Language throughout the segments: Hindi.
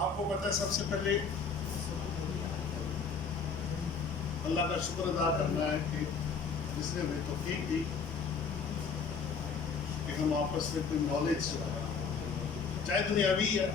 आपको पता है सबसे पहले अल्लाह का शुक्र अदा करना है कि जिसने हमें तौफीक दी कि हम आपस में कोई नॉलेज चाहे दुनियावी है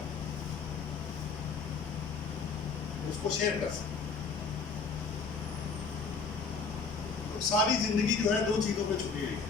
उसको शेयर कर सकते। तो सारी जिंदगी जो है दो चीज़ों पे छुपी हुई है।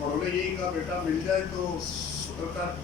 बड़ों ने यही कहा बेटा मिल जाए तो शुक्र कर,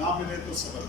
ना मिले तो सब्र।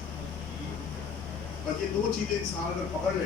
बस ये दो चीज़ें इंसान अगर पकड़ ले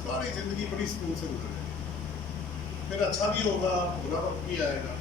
सारी जिंदगी बड़ी सुकून से गुजर जाएगी। फिर अच्छा भी होगा, बुरा वक्त भी आएगा,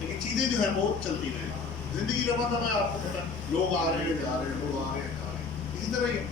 लेकिन चीज़ें जो है वो चलती रहेगी। जिंदगी रवा था, मैं आपको पता है लोग आ रहे हैं जा रहे हैं, लोग आ रहे हैं जा रहे हैं, इसी तरह ही है।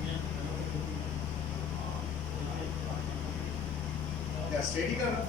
क्या स्टे नहीं कर रहा?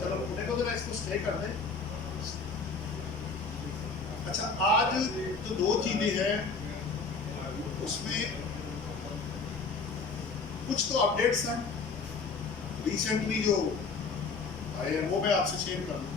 चलो उठने को जरा इसको स्टे कर दे। अच्छा, आज जो दो चीजें हैं उसमें कुछ तो अपडेट्स हैं रिसेंटली जो आए हैं, वो मैं आपसे शेयर कर दूं।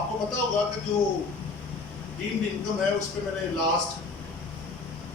आपको पता होगा कि जो डीम्ड इनकम है उस पर मैंने लास्ट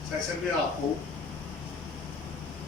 सेशन में आपको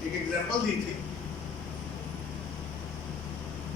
एक एग्जांपल दी थी।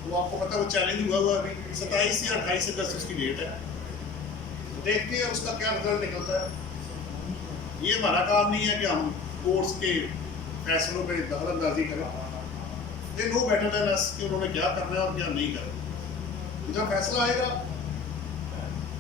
वो आपको पता है वो चैलेंज हुआ अभी 27 या 28 अगस्त उसकी डेट है। तो देखते हैं उसका क्या रिजल्ट निकलता है। ये हमारा काम नहीं है कि हम कोर्ट्स के फैसलों पे दखल अंदाजी करें। They know better than us कि उन्होंने क्या करना है और क्या नहीं करना। जब फैसला आएगा,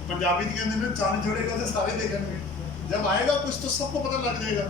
पंजाबी जी कहते हैं चांद छोड़ेगा तो सारे देखेंगे। जब आएगा कुछ तो सबको पता लग जाएगा।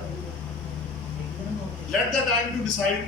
Let the time to decide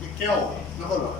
कि क्या होगा। नंबर 1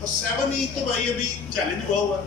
तो 7E तो भाई अभी चैलेंज हुआ है।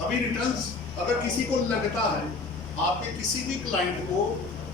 अभी रिटर्न्स अगर किसी को लगता है, आपके किसी भी क्लाइंट को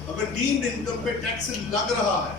अगर डीम्ड इनकम पे टैक्स लग रहा है,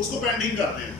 उसको पेंडिंग कर दें।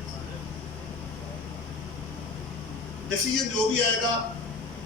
डिसीजन जो भी आएगा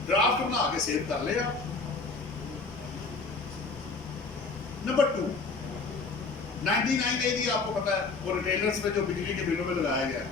ड्राफ्ट बना के सेव कर ले आप। नंबर 2 99A दी आपको पता है वो रिटेलर्स पे जो बिजली के बिलों में लगाया गया है,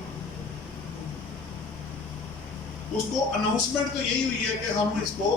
उसको अनाउंसमेंट तो यही हुई है कि हम इसको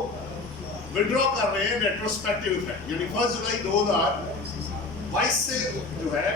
विड्रॉ कर रहे हैं रेट्रोस्पेक्टिव इफेक्ट, यानी 1 जुलाई 2022 से जो है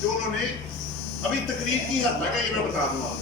जो उन्होंने अभी तकरीर की हद तक है, ये मैं बता दूंगा।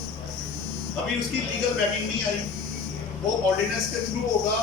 अभी उसकी लीगल बैकिंग नहीं आई, वो ऑर्डिनेंस के थ्रू होगा।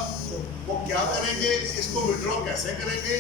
वो क्या करेंगे, इसको विड्रॉ कैसे करेंगे,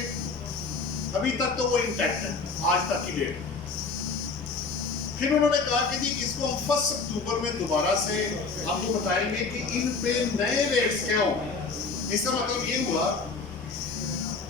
अभी तक तो वो इंटैक्ट है आज तक की डेट। फिर उन्होंने कहा कि जी इसको हम 1 अक्टूबर में दोबारा से आपको बताएंगे कि इन पे नए रेट्स क्या होंगे। इसका मतलब ये हुआ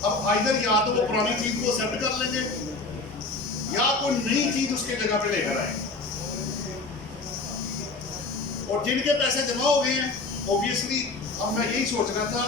अब आइदर या तो वो पुरानी चीज को एक्सेप्ट कर लेंगे या कोई नई चीज उसके जगह पे लेकर आएंगे। और जिनके पैसे जमा हो गए हैं ऑब्वियसली, अब मैं यही सोच रहा था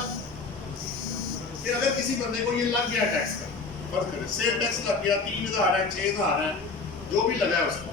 कि अगर किसी बंदे को ये लग गया टैक्स का, फर्ज करें सेल टैक्स लग गया 3000 है 6000 है जो भी लगा है उसको,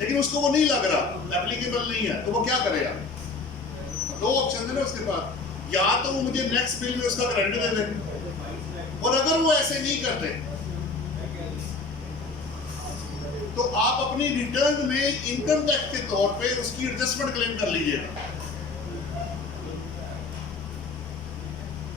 लेकिन उसको वो नहीं लग रहा, एप्लीकेबल नहीं है, तो वो क्या करेगा? दो ऑप्शन है ना उसके पास, या तो वो मुझे नेक्स्ट बिल में उसका क्रेडिट दे दे, और अगर वो ऐसे नहीं करते तो आप अपनी रिटर्न में इनकम टैक्स के तौर पे उसकी एडजस्टमेंट क्लेम कर लीजिएगा।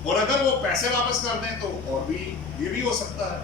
और अगर वो पैसे वापस कर दें तो और भी ये भी हो सकता है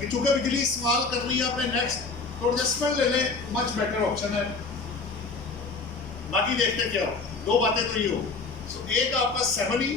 कि चूंकि बिजली इस्तेमाल करनी है अपने नेक्स्ट, तो एडजस्टमेंट ले लें, मच बेटर ऑप्शन है। बाकी देखते क्या हो, दो बातें तो ये हो। सो एक आपका 7E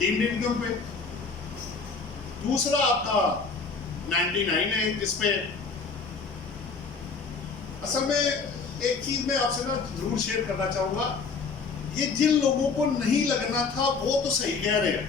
डीम्ड इनकम पे, दूसरा आपका 99 है जिसपे असल में एक चीज मैं आपसे ना जरूर शेयर करना चाहूंगा। ये जिन लोगों को नहीं लगना था वो तो सही कह रहे हैं,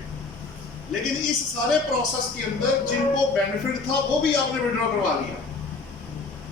लेकिन इस सारे प्रोसेस के अंदर जिनको बेनिफिट था वो भी आपने विड्रॉ करवा लिया।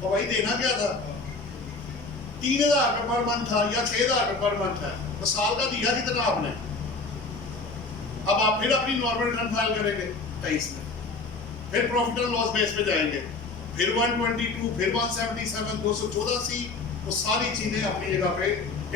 तो भाई देना क्या था, 3000 रुपये पर मंथ था या 6000 रुपये पर मंथ है, तो साल का दिया कितना आपने। अब आप फिर अपनी नॉर्मल रिटर्न फाइल करेंगे 23 में, फिर प्रॉफिट एंड लॉस बेस पे जाएंगे, फिर 122, फिर 177, 284, वो सारी चीजें अपनी जगह पे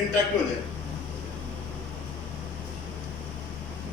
इंटैक्ट हो जाए।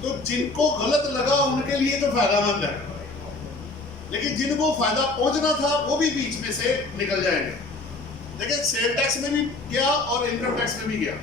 तो जिनको गलत लगा उनके लिए तो फायदामंद है, लेकिन जिनको फायदा पहुंचना था वो भी बीच में से निकल जाएंगे। देखिए सेल टैक्स में भी गया और इनकम टैक्स में भी गया।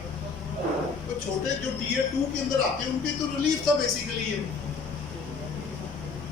तो छोटे जो Tier 2 के अंदर आते हैं उनके तो रिलीफ था बेसिकली ये।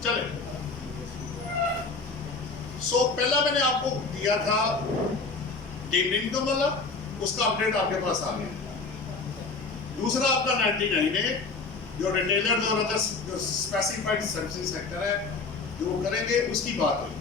चले। सो पहला मैंने आपको दिया था डिविडेंड इनकम वाला, उसका अपडेट आपके पास आ गया। दूसरा आपका 99 है, जो रिटेलर और अदर जो स्पेसिफाइड सर्विसेज सेक्टर है जो वो करेंगे, उसकी बात हुई।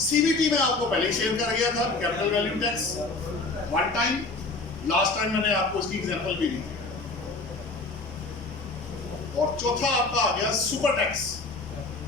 सीबीटी में आपको पहले शेयर कर गया था, capital value tax one time, last time मैंने आपको उसकी एग्जांपल भी दी थी। और चौथा आपका आ गया सुपर टैक्स,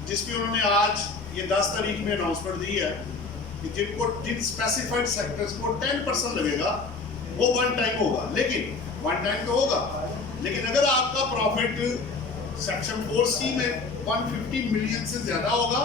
जिसपे उन्होंने आज ये 10 तारीख में अनाउंसमेंट दी है कि जिन स्पेसिफाइड सेक्टर्स को 10% लगेगा वो वन टाइम होगा। लेकिन वन टाइम तो होगा, लेकिन अगर आपका प्रॉफिट सेक्शन 4C में 150 मिलियन से ज्यादा होगा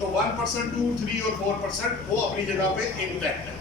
तो 1%, 2, 3 और 4% वो अपनी जगह पे इंटैक्ट है।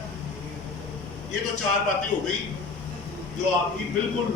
ये तो 4 बातें हो गई जो आपकी बिल्कुल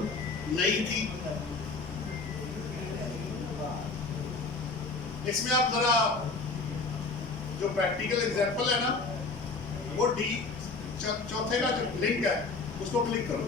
नई थी। इसमें आप जरा जो प्रैक्टिकल एग्जांपल है ना, वो चौथे का जो लिंक है उसको क्लिक करो।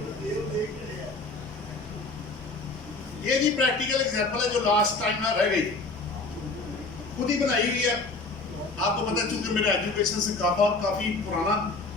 ये भी प्रैक्टिकल एग्जांपल है जो लास्ट टाइम में रह गई थी, खुद ही बनाई हुई है। आपको पता है चूंकि मेरे एजुकेशन से काफी पुराना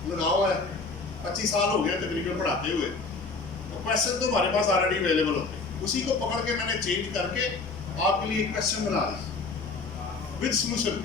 लगाव है, 25 साल हो गए तकरीबन पढ़ाते हुए, तो क्वेश्चन तो हमारे पास ऑलरेडी अवेलेबल होते हैं। उसी को पकड़ के मैंने चेंज करके आपके लिए क्वेश्चन बना दी विद सॉल्यूशन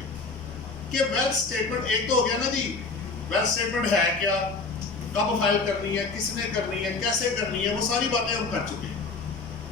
के। वेल्थ स्टेटमेंट एक तो हो गया ना जी, वेल्थ स्टेटमेंट है क्या, कब फाइल करनी है, किसने करनी है, कैसे करनी है, वो सारी बातें हम कर चुके हैं।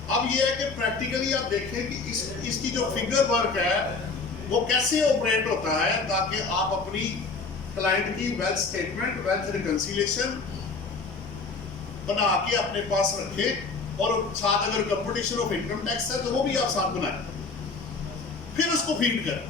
अब ये है कि प्रैक्टिकली आप देखें कि इसकी जो फिगर वर्क है वो कैसे ऑपरेट होता है, ताकि आप अपनी क्लाइंट की वेल्थ स्टेटमेंट, वेल्थ रिकंसिलिएशन बना के अपने पास रखें, और साथ अगर कंपटीशन ऑफ इनकम टैक्स है तो वो भी आप साथ बनाएं, फिर उसको फीड करें।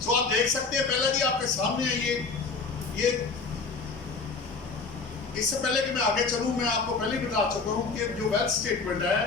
सो आप देख सकते हैं पहला जी आपके सामने है ये इससे पहले कि मैं आगे चलूं, मैं आपको पहले ही बता चुका हूं कि जो वेल्थ स्टेटमेंट है,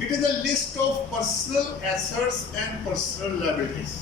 it is a list of personal assets and personal liabilities.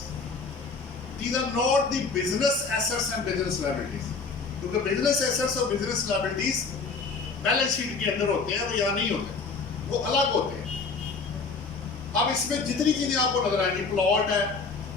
These are not the business assets and business liabilities, क्योंकि बिजनेस एसेट्स और बिजनेस लायबिलिटीज बैलेंस शीट के अंदर होते हैं, वो यहाँ नहीं होते, वो अलग होते हैं। अब इसमें जितनी चीजें आपको नजर आएंगी, प्लॉट है,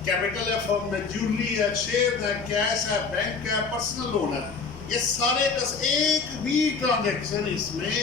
कैपिटल है फर्म में, ज्वेलरी है, शेयर है, कैश है, बैंक है, पर्सनल लोन है, ये सारे एक भी ट्रांजैक्शन इसमें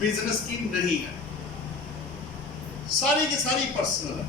बिजनेस की नहीं है, सारी की सारी पर्सनल है।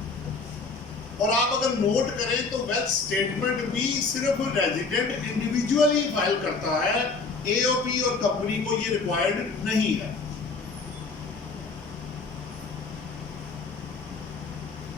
और आप अगर नोट करें तो वेल्थ स्टेटमेंट भी सिर्फ रेजिडेंट इंडिविजुअली फाइल करता है, एओपी और कंपनी को ये रिक्वायर्ड नहीं है।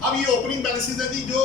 अब ये ओपनिंग बैलेंसेस है जी, जो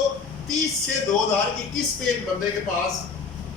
30 से 2021 पे एक बंदे के पास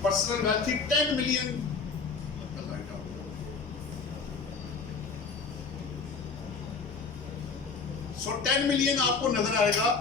पर्सनल वेल्थ थी 10 मिलियन। सो 10 मिलियन आपको नजर आएगा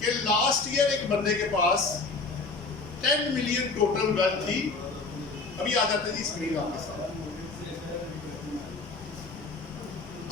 कि लास्ट ईयर एक बंदे के पास 10 मिलियन टोटल वेल्थ थी। अभी आ जाते जी स्क्रीन आपके साथ।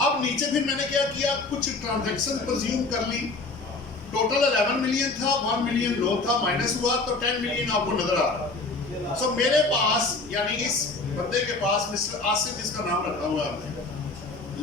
अब नीचे फिर मैंने क्या किया, कुछ ट्रांजैक्शन प्रेज्यूम कर ली, टोटल 11 मिलियन था, 1 मिलियन लोन था, माइनस हुआ तो 10 मिलियन आपको नजर आ रहा। सो मेरे पास, यानी इस बंदे के पास, मिस्टर आसिफ जिसका नाम रखा हुआ है,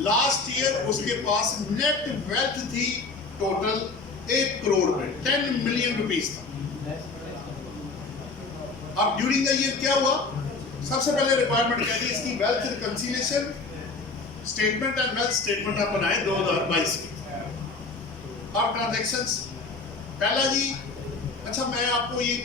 लास्ट ईयर उसके पास नेट वेल्थ थी टोटल 1 करोड़ में, 10 मिलियन रुपीस था। अब ड्यूरिंग द ईयर क्या हुआ, सबसे पहले रिक्वायरमेंट क्या थी, इसकी wealth reconciliation statement and wealth statement आप बनाए 2022 की। अब ट्रांजैक्शंस पहला जी, अच्छा मैं आपको ये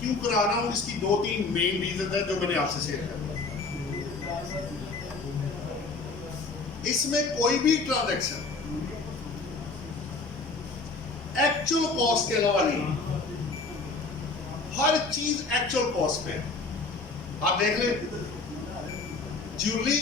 क्यों करा रहा हूं, इसकी 2-3 मेन रीजन है जो मैंने आपसे शेयर किया। इसमें कोई भी ट्रांजैक्शन एक्चुअल कॉस्ट के अलावा नहीं, हर चीज एक्चुअल कॉस्ट पे। आप देख लें, ज्वेलरी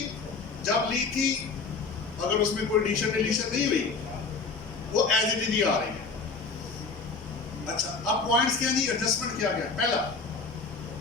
जब ली थी, अगर उसमें कोई एडिशन नहीं हुई, वो एज इट इज आ रही है। अच्छा, अब पॉइंट्स क्या जी, एडजस्टमेंट क्या क्या। पहला,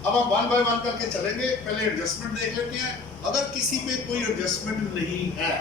अब हम 1 बाय 1 करके चलेंगे, पहले एडजस्टमेंट देख लेते हैं। अगर किसी पे कोई एडजस्टमेंट नहीं है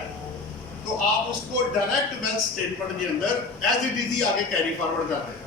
तो आप उसको डायरेक्ट वेल्थ स्टेटमेंट के अंदर एज इट इज ही आगे कैरी फॉरवर्ड कर दें,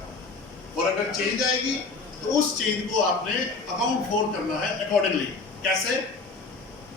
और अगर चेंज आएगी तो उस चेंज को आपने अकाउंट फॉर करना है अकॉर्डिंगली। कैसे?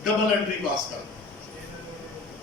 डबल एंट्री पास कर।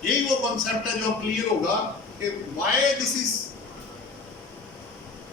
यही वो कॉन्सेप्ट है जो क्लियर होगा कि why this is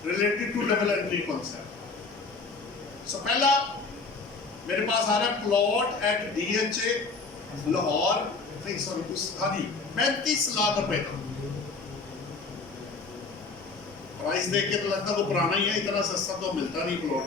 related to double entry concept. So पहला मेरे पास आ रहा है प्लॉट एट DHA लाहौर, नहीं सॉरी हाँ जी 35 लाख रुपए का। प्राइस देख के तो लगता वो पुराना ही है, इतना सस्ता तो मिलता नहीं प्लॉट।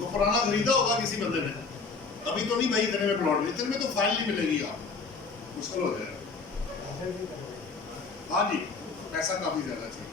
वो पुराना खरीदा होगा किसी बंदे ने, अभी तो नहीं भाई इतने में प्लॉट, इतने में तो फाइल नहीं मिलेगी, आप मुश्किल हो जाएगा। हाँ जी पैसा काफी ज्यादा चाहिए।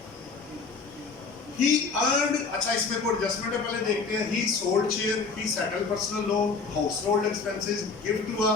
He earned, अच्छा इसमें कोई एडजस्टमेंट है पहले देखते हैं। He sold share, he settled personal loan, household expenses, gift हुआ,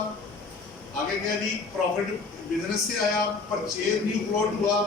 आगे क्या जी प्रॉफिट बिजनेस से आया, परचेज न्यू प्लॉट हुआ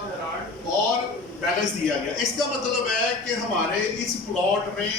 और बैलेंस दिया गया। इसका मतलब है कि हमारे इस प्लॉट में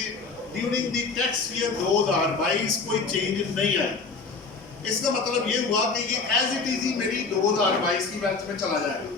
ड्यूरिंग द टैक्स ईयर 2022 कोई चेंज नहीं आई। इसका मतलब ये हुआ कि ये एज इट इज ही मेरी 2022 की वेल्थ में चला जाएगा,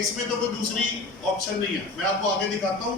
इसमें तो कोई दूसरी ऑप्शन नहीं है। मैं आपको आगे दिखाता हूं।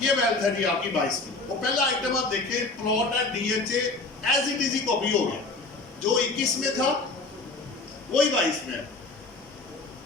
ये वेल्थ है जी आपकी 22 की। वो पहला आइटम आप देखें प्लॉट है DHA एज इट इज ही कॉपी हो गया, जो 21 में था वही 22 में है।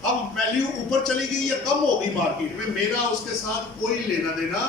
अब वैल्यू ऊपर चली गई या कम हो गई मार्केट में, मेरा उसके साथ कोई लेना देना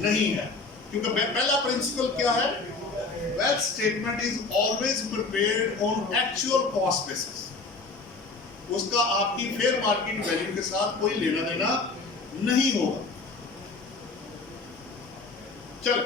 नहीं है, क्योंकि पहला प्रिंसिपल क्या है, wealth statement is always prepared on actual cost basis. उसका आपकी फेयर मार्केट वैल्यू के साथ कोई लेना देना नहीं होगा। चल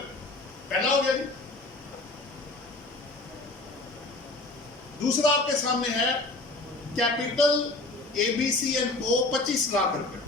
पहला हो गया जी। दूसरा आपके सामने है कैपिटल ABC एंड को 25 लाख रुपए,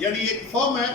यानी एक फर्म है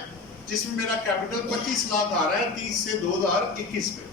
जिसमें मेरा कैपिटल 25 लाख आ रहा है 30 से 2021 में,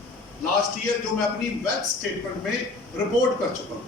लास्ट ईयर जो मैं अपनी वेल्थ स्टेटमेंट में रिपोर्ट कर चुका हूं,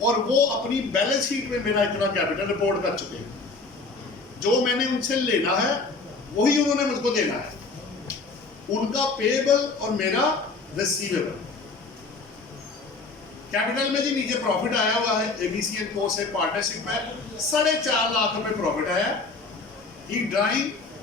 और वो अपनी बैलेंस शीट में मेरा इतना कैपिटल रिपोर्ट कर चुके हैं। जो मैंने उनसे लेना है वही उन्होंने मुझको देना है, उनका पेएबल और मेरा रिसीवेबल। कैपिटल में जी नीचे प्रॉफिट आया हुआ है, ABC एंड को से पार्टनरशिप में 4.5 लाख रुपए प्रॉफिट आया।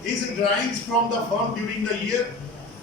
His drawings from the firm during the year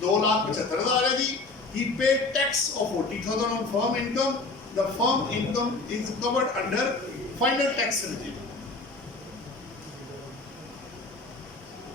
2,75,000 है जी। He paid tax of 40,000 on firm income. The firm income is covered under final tax regime.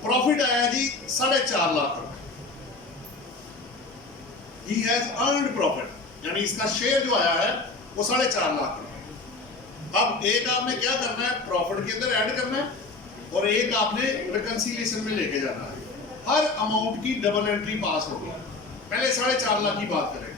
Profit आया जी 4.5 लाख रुपए। He has earned profit, यानी इसका शेयर जो आया है वो 4.5 लाख रुपए। अब एक आपने क्या करना है, प्रॉफिट के अंदर ऐड करना है, और एक आपने रिकंसिलिएशन में लेके जाना है। हर अमाउंट की डबल एंट्री पास होगी। पहले 4.5 लाख की बात करें,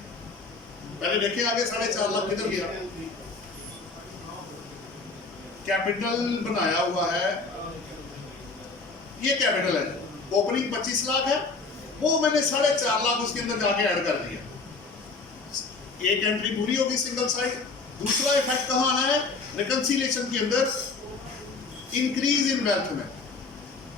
पहले देखिए आगे 4.5 लाख किधर गया। कैपिटल बनाया हुआ है, ये कैपिटल है, ओपनिंग 25 लाख है, वो मैंने 4.5 लाख उसके अंदर जाके ऐड कर दिया। एक एंट्री पूरी होगी सिंगल साइड। दूसरा इफेक्ट कहां आना है, रिकंसिलिएशन के अंदर, इंक्रीज इन वेल्थ में।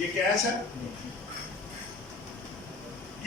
ये कैश है,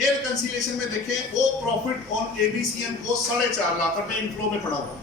ये रिकंसिलिएशन में देखें वो प्रॉफिट ऑन ABC एंड को 4.5 लाख रुपए इनफ्लो में पड़ा हुआ।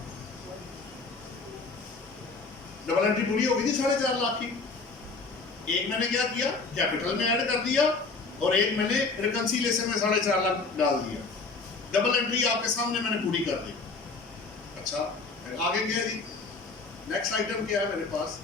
डबल एंट्री पूरी होगी थी 4.5 लाख की। एक मैंने क्या किया, कैपिटल में ऐड कर दिया, और एक मैंने रिकंसिलिएशन में 4.5 लाख डाल दिया। डबल एंट्री आपके सामने मैंने पूरी कर दी। अच्छा आगे क्या है जी, नेक्स्ट आइटम क्या है मेरे पास।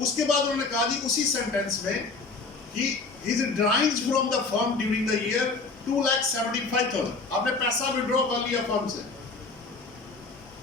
उसके बाद उन्होंने कहा जी उसी सेंटेंस में कि his drawings from the firm during the year 2,75,000, आपने पैसा विड्रॉ कर लिया फर्म से,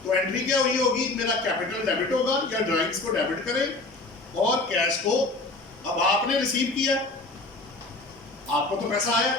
तो एंट्री क्या हुई होगी, मेरा कैपिटल डेबिट होगा या ड्राइंग्स को डेबिट करें और कैश को, अब आपने रिसीव किया, आपको तो पैसा आया,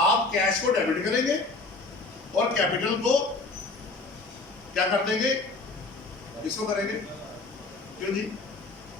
आप कैश को डेबिट करेंगे और कैपिटल को क्या कर देंगे, इसको करेंगे। क्यों जी,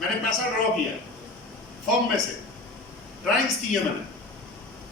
मैंने पैसा ड्रॉ किया फर्म में से, ड्राइंग्स की है मैंने,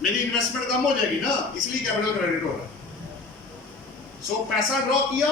मेरी इन्वेस्टमेंट कम हो जाएगी ना, इसलिए कैपिटल क्रेडिट हो रहा है। सो पैसा ड्रॉ किया,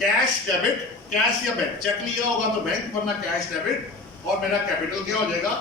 कैश डेबिट, कैश या बैंक, चेक लिया होगा तो बैंक, वरना कैश डेबिट, और मेरा कैपिटल क्या हो जाएगा,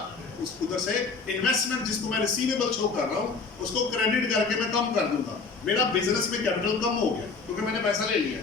उस उधर से इन्वेस्टमेंट जिसको मैं रिसीवेबल शो कर रहा हूं उसको क्रेडिट करके मैं कम कर दूंगा। मेरा बिजनेस में कैपिटल कम हो गया क्योंकि मैंने पैसा ले लिया।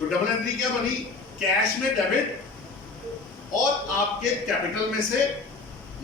तो डबल एंट्री क्या बनी, कैश में डेबिट और आपके कैपिटल में से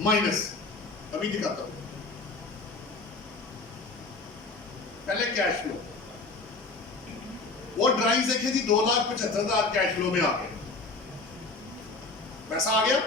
माइनस। अभी दिखाता हूं, पहले कैश फ्लो। वो ड्राइंग देखे जी, 2,75,000 कैश फ्लो में आ गए, पैसा आ गया,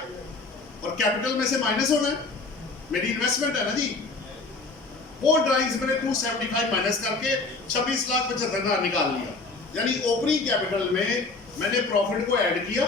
और कैपिटल में से माइनस होना है, मेरी इन्वेस्टमेंट है ना जी। वो ड्राइंग्स मैंने 275 माइनस करके 26,75,000 निकाल लिया, यानी ओपनिंग कैपिटल में मैंने प्रॉफिट को ऐड किया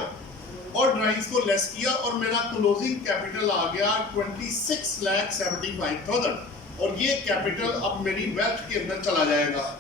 और ड्राइंग्स को लेस किया, और मेरा क्लोजिंग कैपिटल आ गया 26,75,000। और ये कैपिटल अब मेरी वेल्थ के अंदर चला जाएगा,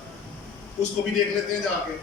उसको भी देख लेते हैं जाके।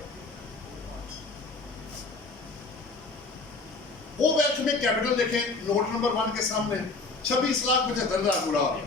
वो वेल्थ में कैपिटल देखें, नोट नंबर 1 के सामने 26,75,000 पूरा आ गया।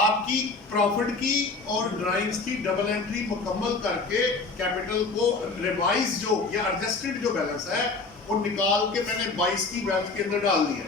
आपकी प्रॉफिट की और ड्राइंग्स की डबल एंट्री मुकम्मल करके कैपिटल को रिवाइज जो या एडजस्टेड जो बैलेंस है वो निकाल के मैंने 22 की वेल्थ के अंदर डाल दिया।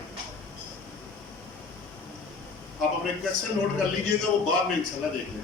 आप अपने क्वेश्चन नोट कर लीजिएगा, वो बाद में इंशाल्लाह देख लें।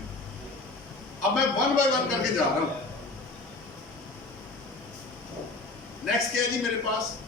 अब मैं 1 बाय 1 करके जा रहा हूं। नेक्स्ट क्या है जी मेरे पास,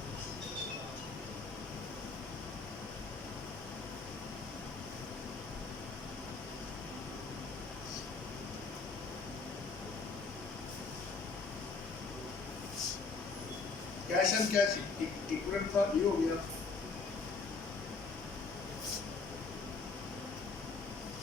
कैश एंड कैश इक्विवेलेंट था, ये हो गया।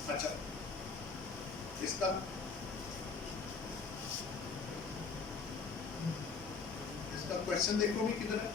अच्छा, इसका क्वेश्चन देखो भी किधर है,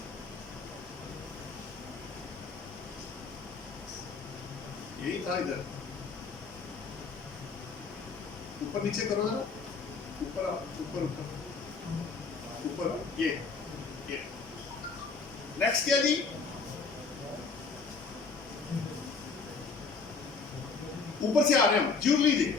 यही था इधर। ऊपर नीचे करो जरा, ऊपर ऊपर ऊपर ऊपर, ये नेक्स्ट क्या जी, ऊपर से आ रहे हैं ज्वेलरी जी।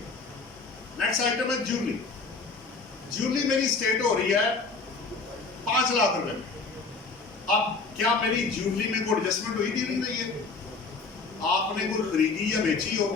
नेक्स्ट आइटम है ज्वेलरी। ज्वेलरी मेरी स्टेट हो रही है 5 लाख रुपए में। अब क्या मेरी ज्वेलरी में कोई एडजस्टमेंट हुई ड्यूरिंग द ईयर? आपने कोई खरीदी या बेची हो,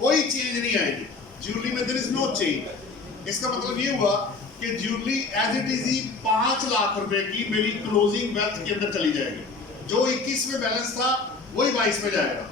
कोई चेंज नहीं आएगी ज्वेलरी में, देयर इज नो चेंज। इसका मतलब ये हुआ कि ज्वेलरी एज इट इज ही 5 लाख रुपए की मेरी क्लोजिंग वेल्थ के अंदर चली जाएगी। जो 21 में बैलेंस था वही 22 में जाएगा।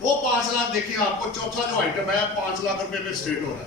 वो 5 लाख देखिए, आपको चौथा जो आइटम है 5 लाख रुपए में स्टेट हो रहा है।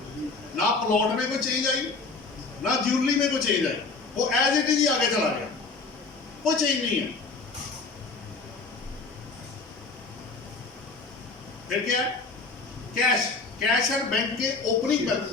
ना प्लॉट में कोई चेंज आई, ना ज्वेलरी में कोई चेंज आई, वो एज इट इज ही आगे चला गया, कोई चेंज नहीं है। फिर क्या है, कैश। कैश एंड बैंक के ओपनिंग बैलेंस,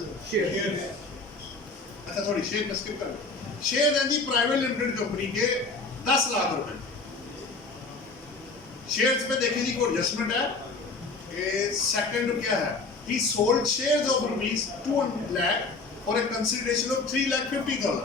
अच्छा थोड़ी शेयर में स्किप कर, शेयर है जी प्राइवेट लिमिटेड कंपनी के 10 लाख रुपए। शेयर्स में देखिए जी कोई एडजस्टमेंट है। सेकंड क्या है, he sold shares of ₹2 lakh for a consideration of 3,50,000।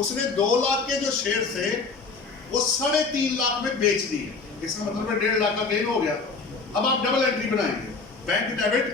उसने 2 लाख के जो शेयर थे वो 3.5 लाख में बेच दिए। इसका मतलब है 1.5 लाख का गेन हो गया। अब आप डबल एंट्री बनाएंगे, बैंक डेबिट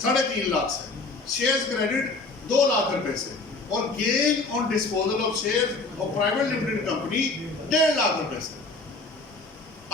3.5 लाख से, शेयर्स क्रेडिट 2 लाख रुपए से, और gain on disposal of shares of private limited company 1.5 lakh रुपए से।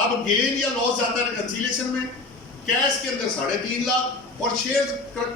अब गेन या लॉस जाता है रिकंसिलिएशन में, कैश के अंदर 3.5 लाख और शेयर्स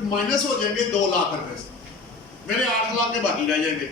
माइनस हो जाएंगे 2 लाख रुपए से, मेरे 8 लाख के बाकी रह जाएंगे।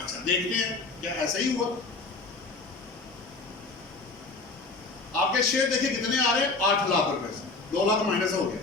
अच्छा देखते हैं क्या ऐसा ही हुआ। आपके शेयर देखिए कितने आ रहे हैं, 8 लाख रुपए से, 2 लाख माइनस हो गया।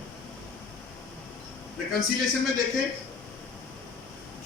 रिकंसिलिएशन में देखें,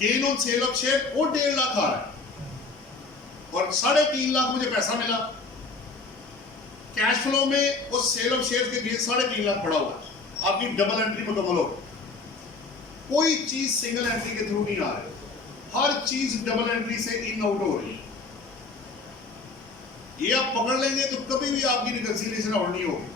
gain on sale of share वो 1.5 लाख आ रहा है और 3.5 लाख मुझे पैसा मिला। कैश फ्लो में उस सेल ऑफ शेयर के गेन 3.5 लाख पड़ा हुआ। आपकी डबल एंट्री मुकम्मल हो, कोई चीज सिंगल एंट्री के थ्रू नहीं आ रही, हर चीज डबल एंट्री से इन आउट हो रही है। ये आप पकड़ लेंगे तो कभी भी आपकी रिकंसिलिएशन आउट नहीं होगी,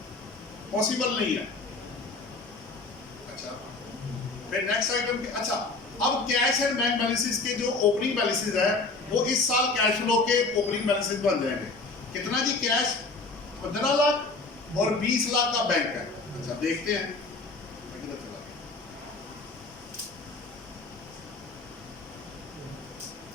पॉसिबल नहीं है। अच्छा फिर नेक्स्ट आइटम के, अच्छा अब कैश एंड बैंक बैलेंसेस के जो ओपनिंग बैलेंसेस है वो इस साल कैश फ्लो के ओपनिंग बैलेंसेस बन जाएंगे। कितना जी, कैश 15 लाख और 20 लाख का बैंक है। अच्छा देखते हैं,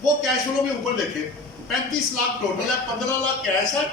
वो कैश फ्लो में ऊपर देखें 35 लाख टोटल है, 15 लाख कैश है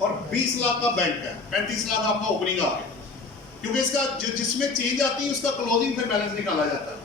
और 20 लाख का बैंक है। 35 लाख आपका ओपनिंग आ गया, क्योंकि इसका जिसमें चेंज आती है उसका क्लोजिंग फिर बैलेंस निकाला जाता है।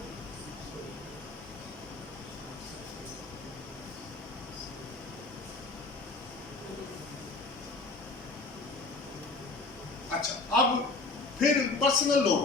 फिर पर्सनल लोन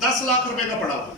10 लाख रुपए का पड़ा हुआ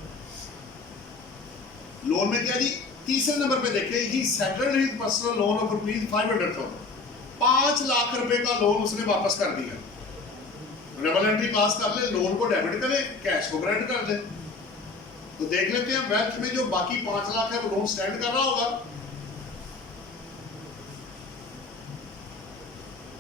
लोन में क्या जी, तीसरे नंबर पे देखिए, ही settled his personal loan of rupees 500,000, 5 lakh रुपए का लोन उसने वापस कर दिया। डबल एंट्री पास कर ले, लोन को डेबिट करें, कैश को क्रेडिट कर दे। तो देख लेते हैं वेल्थ में जो बाकी 5 लाख है वो लोन स्टैंड कर रहा होगा।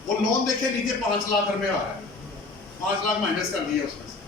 वो लोन देखे नीचे 5 लाख रुपए आ रहा है, 5 लाख माइनस कर दिया उसमें से,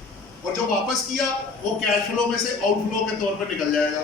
और जो वापस किया वो कैश फ्लो में से आउटफ्लो के तौर पर निकल जाएगा।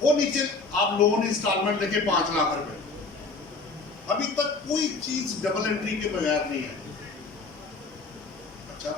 वो नीचे आप लोन इंस्टॉलमेंट देखे 5 लाख रुपए, अभी तक कोई चीज डबल एंट्री के बगैर नहीं है। अच्छा,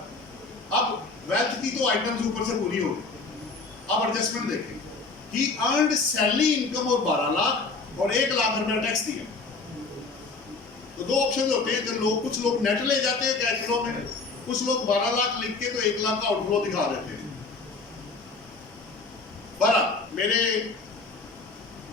अब वेल्थ की तो आइटम्स ऊपर से पूरी हो गई। अब एडजस्टमेंट देखें, ही अर्नड सैलरी इनकम और 12 लाख और 1 लाख रुपया टैक्स दिया। तो दो ऑप्शन होते हैं, जो लोग, कुछ लोग नेट ले जाते हैं कैश फ्लो में, कुछ लोग 12 लाख लिख के तो 1 लाख का आउटफ्लो दिखा देते हैं। 12 मेरे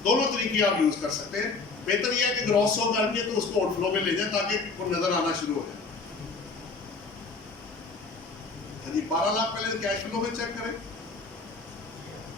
दोनों तरीके आप यूज कर सकते हैं। बेहतर यह है कि ग्रॉस शो करके तो उसको आउटफ्लो में ले जाए ताकि वो नजर आना शुरू हो जाए। यदि 12 लाख पहले कैश फ्लो में चेक करें,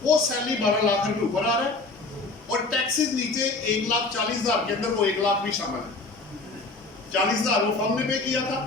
वो सैलरी 12 लाख रुपए ऊपर आ रहा है और टैक्सेस नीचे 1,40,000 के अंदर वो 1 लाख भी शामिल है। 40,000 वो फर्म ने पे किया था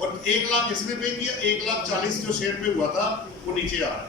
और 1 लाख इसमें पे किया, 1,40,000 जो शेयर पे हुआ था वो नीचे आ रहा है।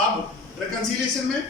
अब रिकंसिलिएशन में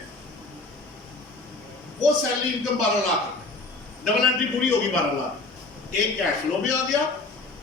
वो salary income 12 lakh, double entry पूरी होगी 12 लाख, एक कैश फ्लो में आ गया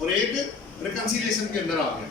और एक रिकंसिलिएशन के अंदर आ गया।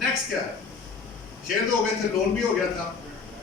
नेक्स्ट क्या है, शेयर तो हो गए थे, लोन भी हो गया था।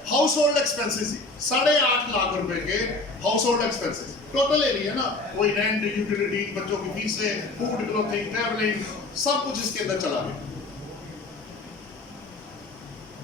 हाउस होल्ड एक्सपेंसेस 8.5 लाख रुपए के house hold expenses total area ना, कोई रेंट, यूटिलिटी, बच्चों की फीसें, फूड, क्लोथिंग, ट्रैवलिंग, सब कुछ इसके अंदर चला गया।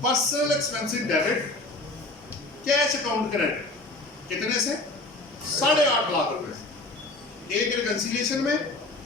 Personal expensive debit, cash account credit, कितने से? 8.5 लाख रुपए से, एक रिकंसिलिएशन में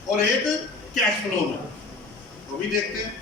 और एक कैश फ्लो में। तो भी देखते हैं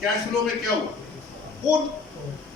कैश फ्लो में क्या हुआ। वो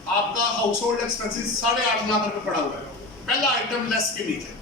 आपका हाउस होल्ड एक्सपेंसेस 8.5 लाख रुपए पड़ा हुआ है, पहला आइटम लेस के नीचे।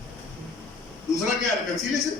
दूसरा क्या है, रिकंसिलिएशन।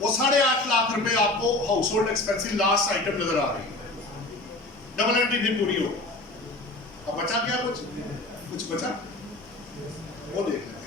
वो 8.5 लाख रुपए आपको house hold expensive last item नजर आ रही है। डबल एंट्री भी पूरी हो, अब बचा क्या? कुछ बचा, वो देख लेते हैं।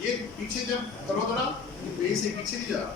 ये पीछे जब करो जरा, ये बेस से पीछे नहीं जा रहा,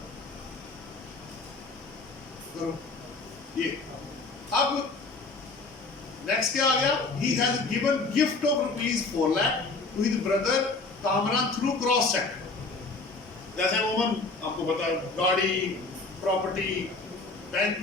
करो ये। अब नेक्स्ट क्या आ गया, he has given gift of rupees 4 lakh to his brother Kamran through cross cheque. जैसे वुमन आपको पता है, गाड़ी, प्रॉपर्टी, बैंक।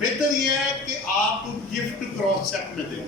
बेहतर यह है कि आप गिफ्ट क्रॉस चेक में दें,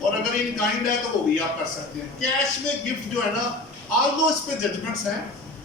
और अगर इन काइंड है तो वो भी आप कर सकते हैं। कैश में गिफ्ट जो है ना, आल्दो इस पे जजमेंट्स हैं,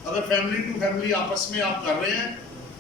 अगर फैमिली टू फैमिली आपस में आप कर रहे हैं,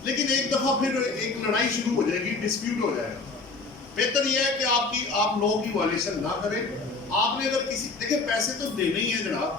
लेकिन एक दफा फिर एक लड़ाई शुरू हो जाएगी, डिस्प्यूट हो जाएगा। बेहतर यह है कि आप लोगों की वायलेशन ना करें। आपने अगर किसी, देखिए पैसे तो देने ही है जनाब,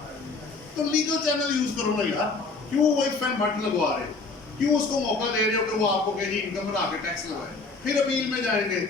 तो लीगल चैनल यूज करो ना यार। क्यों वो इफ एंड बट लगवा रहे हो? क्यों उसको मौका दे रहे हो कि वो आपको कहेगी इनकम बना के टैक्स लगाए, फिर अपील में जाएंगे?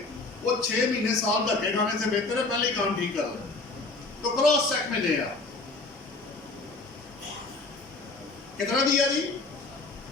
वो 6 महीने साल धक्के खाने से बेहतर है पहले ही काम ठीक कर ले। तो क्रॉस चेक में दे यार। कितना दिया जी?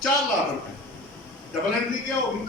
4 लाख रुपए। डबल एंट्री क्या होगी?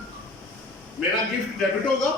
मेरा गिफ्ट डेबिट होगा,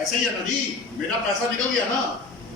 ऐसा ही है ना जी, मेरा पैसा निकल गया ना,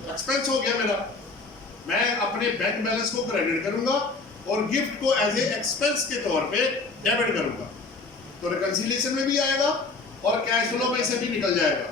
एक्सपेंस हो गया मेरा, मैं अपने बैंक बैलेंस को क्रेडिट करूंगा और गिफ्ट को एज ए एक्सपेंस के तौर पे डेबिट करूंगा। तो रिकंसिलिएशन में भी आएगा और कैश फ्लो में से भी निकल जाएगा।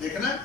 देखना है,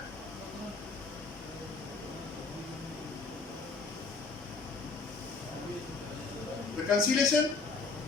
रिकंसिलिएशन,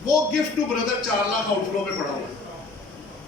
वो gift to brother 4 lakh outflow में पड़ा हुआ है,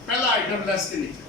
पहला आइटम लेस के नीचे।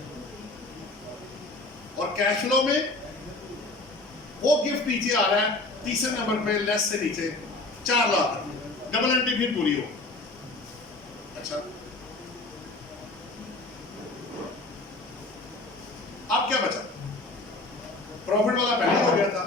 और कैश फ्लो में वो गिफ्ट नीचे आ रहा है तीसरे नंबर पे, लेस से नीचे 4 लाख। डबल एंट्री फिर पूरी हो। अच्छा, अब क्या बचा? प्रॉफिट वाला पहले हो गया था।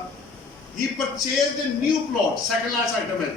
He purchased new plot, second last item है।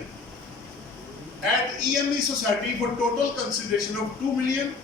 at EME Society for total consideration of 2 million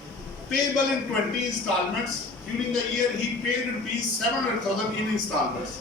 payable in 20 installments. During the year he paid rupees 700,000 in installments.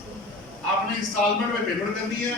आपने इंस्टॉलमेंट में पेमेंट करनी है.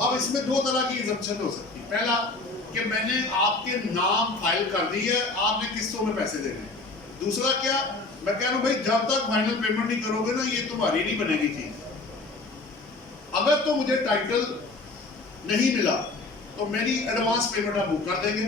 अब इसमें दो तरह की एग्जम्पशन हो सकती है. पहला कि मैंने आपके नाम फाइल कर दी है, आपने किस्तों में पैसे देने. दूसरा क्या, मैं कह रहा हूं भाई जब तक फाइनल पेमेंट नहीं करोगे ना ये तुम्हारी नहीं बनेगी चीज. अगर तो मुझे टाइटल नहीं मिला तो मेरी एडवांस पेमेंट आप बुक कर देंगे.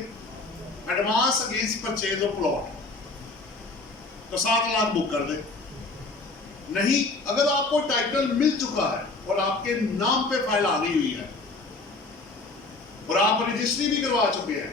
Advance against purchase of plot तो 7 लाख बुक कर दे. नहीं, अगर आपको टाइटल मिल चुका है और आपके नाम पे फाइल आ गई हुई है और आप रजिस्ट्री भी करवा चुके हैं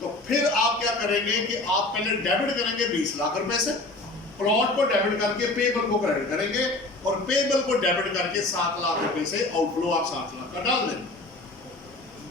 तो फिर आप क्या करेंगे कि आप पहले डेबिट करेंगे 20 लाख रुपए से, प्लॉट को डेबिट करके पेबल को क्रेडिट करेंगे और पेबल को डेबिट करके 7 लाख रुपए से आउटफ्लो आप 7 लाख का डाल देंगे.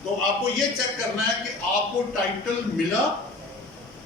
तो आपको ये चेक करना है कि आपको टाइटल मिला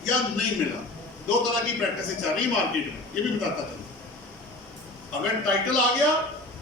या नहीं मिला. दो तरह की प्रैक्टिस चल रही मार्केट में, ये भी बताता चलो. अगर टाइटल आ गया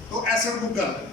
तो एसेट बुक कर लें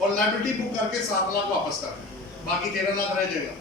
और लायबिलिटी बुक करके 7 लाख वापस कर लें, बाकी 13 लाख रह जाएगा.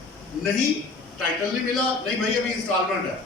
नहीं, टाइटल नहीं मिला, नहीं भाई अभी इंस्टॉलमेंट है.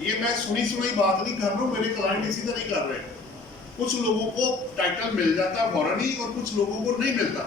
ये मैं सुनी सुनाई बात नहीं कर रहा हूँ, मेरे क्लाइंट इसी तरह नहीं कर रहे. कुछ लोगों को टाइटल मिल जाता है फौरन ही और कुछ लोगों को नहीं मिलता.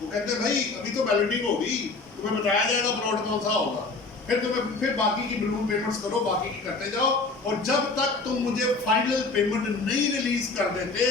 वो कहते हैं भाई अभी तो बैलेटिंग होगी, तुम्हें बताया जाएगा प्लॉट कौन सा होगा, फिर बाकी की बिल्कुल पेमेंट्स करो, बाकी की करते जाओ. और जब तक तुम मुझे फाइनल पेमेंट नहीं रिलीज कर देते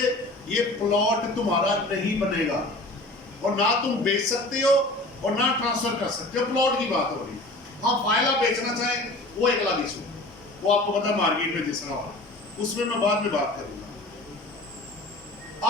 ये प्लॉट तुम्हारा नहीं बनेगा और ना तुम बेच सकते हो और ना ट्रांसफर कर सकते हो. प्लॉट की बात हो रही. हाँ, फाइल आप बेचना चाहें वो एक अलग इशू, वो आपको पता है मार्केट में जिस तरह हो, उसमें मैं बाद में बात करूंगा.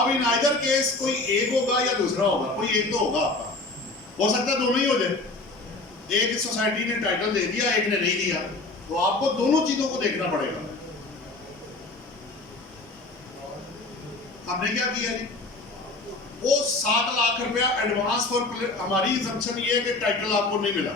अब इन आइदर केस कोई एक होगा या दूसरा होगा, कोई एक तो होगा आपका. हो सकता है दोनों ही हो जाए. एक सोसाइटी ने टाइटल दे दिया, एक ने नहीं दिया, तो आपको दोनों चीजों को देखना पड़ेगा. हमने क्या किया जी, वो 7 लाख रुपया एडवांस फॉर, हमारी assumption ये है कि टाइटल आपको नहीं मिला,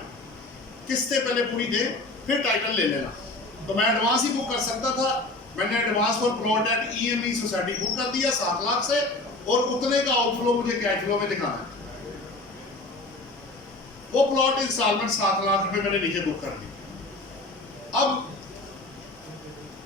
किस्तें पहले पूरी दे फिर टाइटल ले लेना. तो मैं एडवांस ही बुक कर सकता था. मैंने advance for plot at EME society book कर दिया 7 लाख से और उतने का आउटफ्लो मुझे कैश फ्लो में दिखाना है. वो प्लॉट इंस्टॉलमेंट 7 लाख रुपए मैंने नीचे बुक कर दी. अब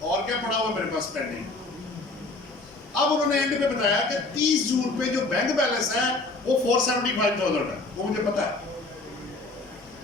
और क्या पड़ा हुआ मेरे पास पेंडिंग. अब उन्होंने एंड पे बताया कि 30 जून पे जो बैंक बैलेंस है वो 475,000 है, वो मुझे पता है.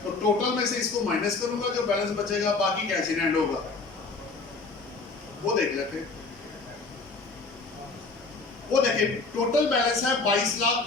तो टोटल में से इसको माइनस करूंगा, जो बैलेंस बचेगा बाकी कैश इन हैंड होगा, वो देख लेते. वो देखिए टोटल बैलेंस है 22 लाख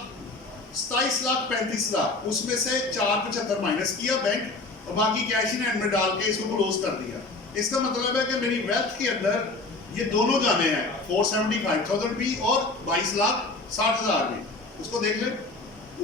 27 लाख 35 लाख, उसमें से 475 माइनस किया बैंक और बाकी कैश इन हैंड में डाल के इसको क्लोज कर दिया. इसका मतलब है कि मेरी वेल्थ के अंदर ये दोनों जाने हैं, 475,000 भी और 22 लाख 60,000 भी. उसको देख ले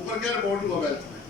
ऊपर क्या रिपोर्ट हुआ वेल्थ में.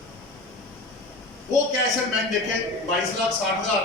वो कैश एंड बैंक देखे 22 लाख 60,000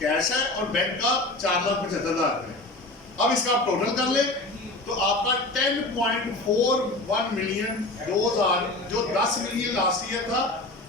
कैश है और बैंक का 4 लाख 75,000 है. अब इसका आप टोटल कर ले तो आपका 10.41 मिलियन 2000 जो 10 मिलियन लास्ट ईयर था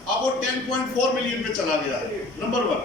अब वो 10.4 मिलियन पे चला गया, नंबर 1.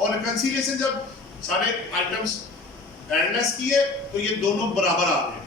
और रिकंसिलिएशन जब सारे आइटम्स एडजस्ट किए तो ये दोनों बराबर आ गए.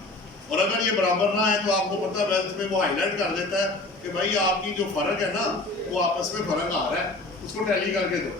और अगर ये बराबर ना है तो आपको पता है वेल्थ में वो हाईलाइट कर देता है कि भाई आपकी जो फर्क है ना वो आपस में फर्क आ रहा है, उसको टैली करके दो.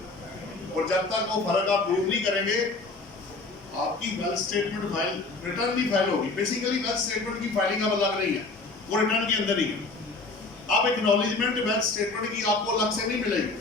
और जब तक वो फर्क आप प्रूव नहीं करेंगे आपकी वेल्थ स्टेटमेंट फाइल रिटर्न की फाइल होगी. बेसिकली वेल्थ स्टेटमेंट की फाइलिंग अब अलग नहीं है, वो रिटर्न के अंदर ही है. अब एक्नॉलेजमेंट वेल्थ स्टेटमेंट की आपको अलग से नहीं मिलेगी.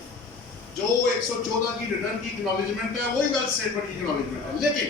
जो 114 की रिटर्न की एक्नॉलेजमेंट है वही वेल्थ स्टेटमेंट की एक्नॉलेजमेंट है. लेकिन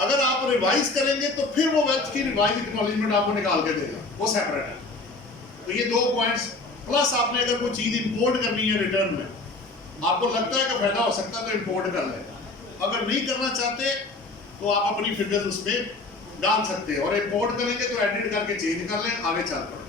अगर आप रिवाइज करेंगे तो फिर वो वेल्थ की रिवाइज एक्नॉलेजमेंट आपको निकाल के देगा, वो सेपरेट है. तो ये 2 पॉइंट्स प्लस आपने अगर कोई चीज इंपोर्ट करनी है रिटर्न में, आपको लगता है कि फायदा हो सकता है तो इंपोर्ट कर लें. अगर नहीं करना चाहते तो आप अपनी फिगर्स उसमें डाल सकते हैं और इंपोर्ट करेंगे तो एडिट करके चेंज कर लें, आगे चल पड़े.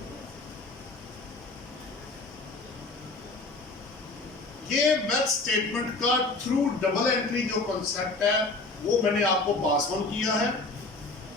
ये वेल्थ स्टेटमेंट का थ्रू डबल एंट्री जो कॉन्सेप्ट है वो मैंने आपको पास ऑन किया है,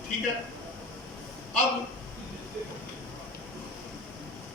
ठीक है. अब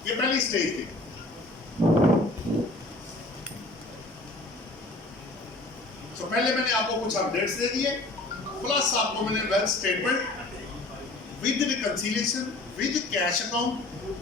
ये पहली स्टेज थी. तो पहले मैंने आपको कुछ अपडेट्स दे दिए प्लस आपको मैंने wealth statement with reconciliation with cash account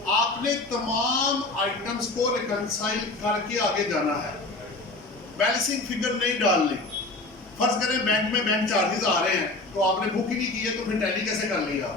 आपने तमाम आइटम्स को रिकंसाइल करके आगे जाना है, बैलेंसिंग फिगर नहीं डालनी। फर्ज करें बैंक में बैंक चार्जेस आ रहे हैं तो आपने बुक ही नहीं की है, तो फिर टैली कैसे कर लिया?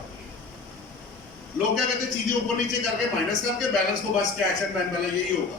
लोग क्या कहते हैं, चीजें ऊपर नीचे करके माइनस करके बैलेंस को बस कैश एंड बैंक बैलेंस, यही होगा।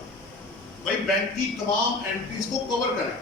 भाई बैंक की तमाम एंट्रीज को कवर करें,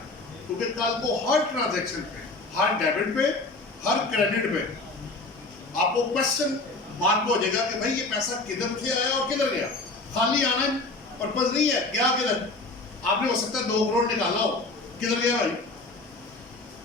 क्योंकि कल को हर ट्रांजैक्शन पे, हर डेबिट पे, हर क्रेडिट पे आपको क्वेश्चन मार्क हो जाएगा कि भाई ये पैसा किधर से आया और किधर गया। खाली आना पर्पज नहीं है, गया किधर? आपने हो सकता है 2 करोड़ निकाला हो, किधर गया भाई?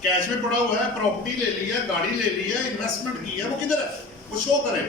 कैश में पड़ा हुआ है, प्रॉपर्टी ले ली है, गाड़ी ले ली है, इन्वेस्टमेंट की है, वो किधर है? वो शो करे।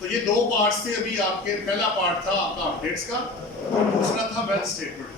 तो ये 2 पार्ट थे अभी आपके। पहला पार्ट था आपका अपडेट्स का और दूसरा था वेल्थ स्टेटमेंट।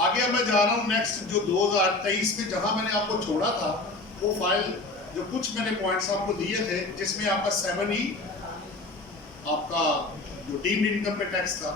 आगे अब मैं जा रहा हूँ नेक्स्ट, जो 2023 में जहां मैंने आपको छोड़ा था वो फाइल, जो कुछ मैंने पॉइंट्स आपको दिए थे, जिसमें आपका 7E आपका जो डीम्ड इनकम पे टैक्स था,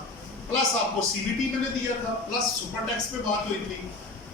प्लस आपको CBT मैंने दिया था, प्लस सुपर टैक्स पे बात हुई थी।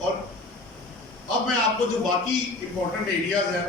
और अब मैं आपको जो बाकी इंपॉर्टेंट एरियाज है,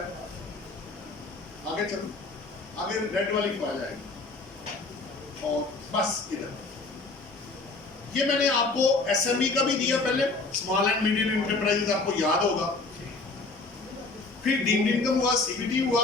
आगे चलो, आगे रेड वाली फाइल आएगी और बस इधर ये मैंने आपको SME का भी दिया पहले, स्मॉल एंड मीडियम एंटरप्राइजेस, आपको याद होगा। फिर डीम्ड इनकम हुआ, CBT हुआ,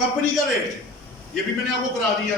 कंपनी का रेट ये भी मैंने आपको करा दिया,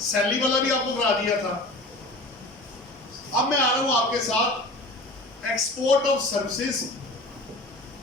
सैलरी वाला भी आपको करा दिया था। अब मैं आ रहा हूं आपके साथ एक्सपोर्ट ऑफ सर्विसेज,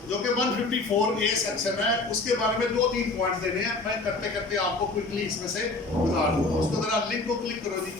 जो कि 154A सेक्शन है, उसके बारे में 2-3 पॉइंट्स देने हैं। मैं करते करते आपको क्विकली इसमें से बता दूंगा। उसको जरा लिंक को क्लिक करो जी।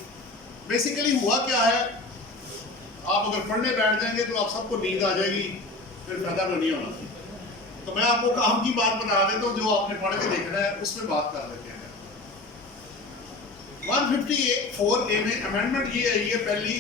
बेसिकली हुआ क्या है, आप अगर पढ़ने बैठ जाएंगे तो आप सबको नींद आ जाएगी, फिर फायदा नहीं होना। तो मैं आपको काम की बात बता देता हूँ, जो आपने पढ़ के देखना है उसमें बात कर लेते हैं। 154A में अमेंडमेंट ये आई है पहली,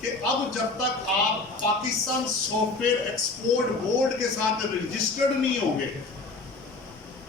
कि अब जब तक आप पाकिस्तान सॉफ्टवेयर एक्सपोर्ट बोर्ड के साथ रजिस्टर्ड नहीं होंगे,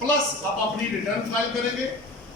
प्लस आप अपनी रिटर्न फाइल करेंगे,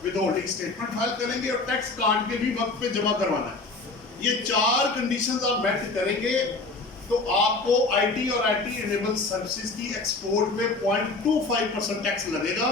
विदहोल्डिंग स्टेटमेंट फाइल करेंगे और टैक्स कार्ड के भी वक्त पे जमा करवाना है, ये 4 कंडीशंस आप मेट करेंगे तो आपको IT और IT इनेबल सर्विसेज की एक्सपोर्ट पे 0.25% टैक्स लगेगा,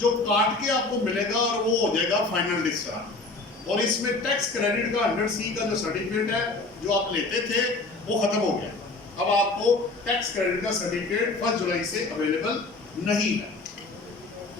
जो काट के आपको मिलेगा और वो हो जाएगा फाइनल डिस्चार्ज। और इसमें टैक्स क्रेडिट का 100C का जो सर्टिफिकेट है जो आप लेते थे वो खत्म हो गया। अब आपको टैक्स क्रेडिट का सर्टिफिकेट 1 जुलाई से अवेलेबल नहीं है।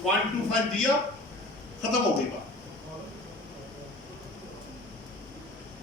0.25 दिया, खत्म हो गई बात।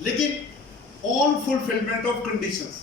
लेकिन ऑन फुलफिलमेंट ऑफ कंडीशंस,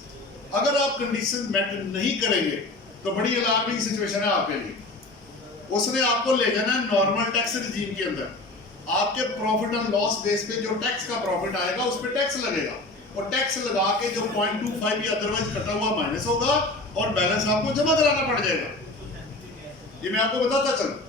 अगर आप कंडीशन मेट नहीं करेंगे तो बड़ी अलार्मिंग सिचुएशन है आपके लिए। उसने आपको ले जाना है नॉर्मल टैक्स रिजीम के अंदर, आपके प्रॉफिट एंड लॉस बेस पे जो टैक्स का प्रॉफिट आएगा उस पर टैक्स लगेगा, और टैक्स लगा के जो 0.25 या अदरवाइज कटा हुआ माइनस होगा और बैलेंस आपको जमा कराना पड़ जाएगा। ये मैं आपको बताता चलूं।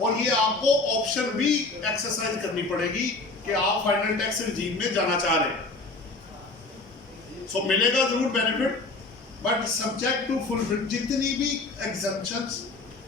और ये आपको ऑप्शन भी एक्सरसाइज करनी पड़ेगी कि आप फाइनल टैक्स रिजीम में जाना चाह रहे हैं। सो मिलेगा जरूर benefit, but subject to fulfil जितनी भी exemptions,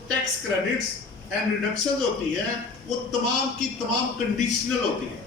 tax credits and reductions होती हैं वो तमाम की तमाम कंडीशनल होती है।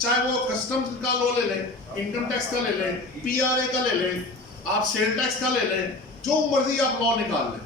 चाहे वो कस्टम्स का लॉ ले लें, इनकम टैक्स का ले लें, PRA का ले लें, आप सेल टैक्स का ले लें, जो मर्जी आप लॉ निकाल लें,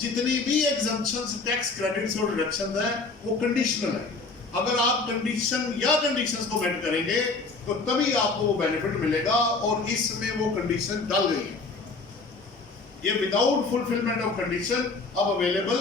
जितनी भी एग्जम्पशंस, टैक्स क्रेडिट्स और रिडक्शंस हैं वो कंडीशनल है। अगर आप कंडीशन या कंडीशंस को मेट करेंगे तो तभी आपको वो बेनिफिट मिलेगा, और इसमें वो कंडीशन डल गई है। ये विदाउट फुलफिलमेंट ऑफ कंडीशन अब अवेलेबल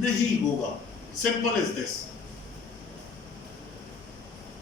नहीं होगा। Simple is this.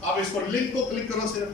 आप इसको लिंक को क्लिक करो सिर्फ।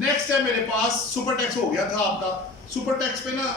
नेक्स्ट है मेरे पास सुपर टैक्स हो गया था आपका। सुपर टैक्स पे ना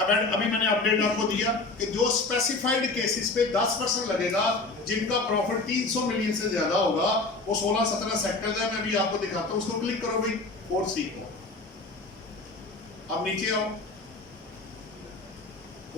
अभी मैंने अपडेट आपको दिया कि जो स्पेसिफाइड केसेस पे 10% लगेगा, जिनका प्रॉफिट 300 मिलियन से ज्यादा होगा, वो 16-17 सेक्टर्स है। मैं भी आपको दिखाता हूं, उसको क्लिक करो भाई 4C को। अब नीचे आओ,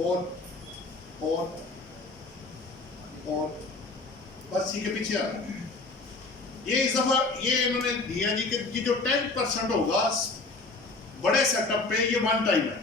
और बस सी के पीछे आ। ये इस दफा ये इन्होंने दिया जी कि ये जो 10% होगा बड़े सेटअप पे, ये 1 टाइम है।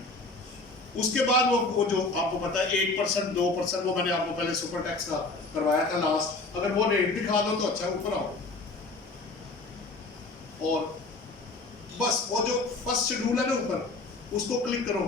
उसके बाद वो जो आपको पता है 1%, 2%, वो मैंने आपको पहले सुपर टैक्स का करवाया था लास्ट। अगर वो रेट दिखा दो तो अच्छा, ऊपर आओ। और बस वो जो फर्स्ट शेड्यूल है ना ऊपर, उसको क्लिक करो,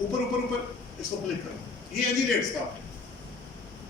ऊपर ऊपर ऊपर इसको क्लिक करो, ये है जी रेट्स का।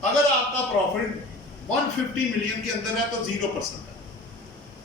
अगर आपका प्रॉफिट 150 मिलियन के अंदर है तो 0% है,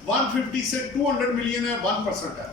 150 से 200 मिलियन है 1% है,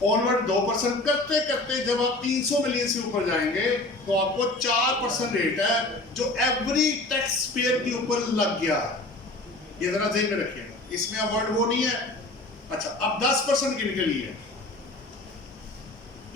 फॉरवर्ड 2% करते करते जब आप 300 मिलियन से ऊपर जाएंगे तो आपको 4% रेट है जो एवरी टैक्स पेयर के ऊपर लग गया है। ये जरा ध्यान में रखिएगा, इसमें अब वर्ड वो नहीं है। अच्छा, अब 10% किन के लिए?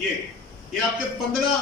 ये आपके 15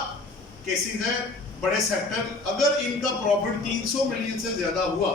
केसेस हैं बड़े सेक्टर, अगर इनका प्रॉफिट 300 मिलियन से ज्यादा हुआ,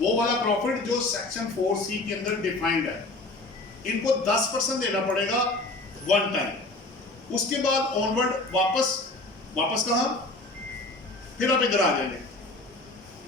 वो वाला प्रॉफिट जो सेक्शन 4C के अंदर डिफाइंड है, इनको 10% देना पड़ेगा वन टाइम। उसके बाद ऑनवर्ड वापस कहां? फिर आप इधर आ जाएंगे।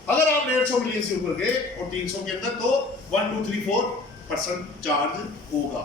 अगर आप 150 मिलियन से ऊपर गए और 300 के अंदर तो 1 2 3 4% चार्ज होगा।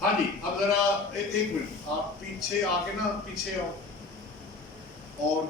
हाँ जी, अब जरा एक मिनट आप पीछे आके ना, पीछे आओ और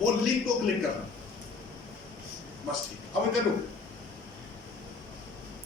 वो लिंक को क्लिक करना, बस ठीक। अब इधर रुक।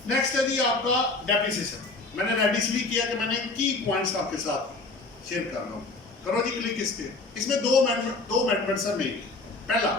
नेक्स्ट है जी आपका डेप्रिसिएशन। मैंने रेड इसलिए किया कि मैंने की पॉइंट्स आपके साथ शेयर कर रहा हूं। करो जी क्लिक इसके। इसमें दो मेथड्स हैं मेन। पहला,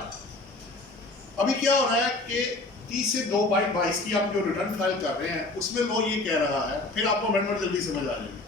अभी क्या हो रहा है कि 30 से 2/22 की आप जो रिटर्न फाइल कर रहे हैं उसमें लो ये कह रहा है, फिर आपको अमेंडमेंट जल्दी समझ आ जाएगी।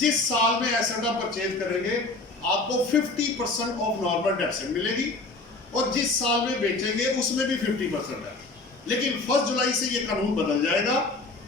जिस साल में एसेट आप परचेज करेंगे आपको 50% ऑफ नॉर्मल डेप्सिट मिलेगी और जिस साल में बेचेंगे उसमें भी 50% है। लेकिन 1 जुलाई से ये कानून बदल जाएगा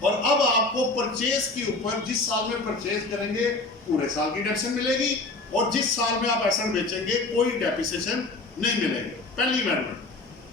और अब आपको परचेज के ऊपर जिस साल में परचेज करेंगे पूरे साल की डेप्सिट मिलेगी और जिस साल में आप एसेट बेचेंगे कोई डेप्रिसिएशन नहीं मिलेगी। पहली अमेंडमेंट।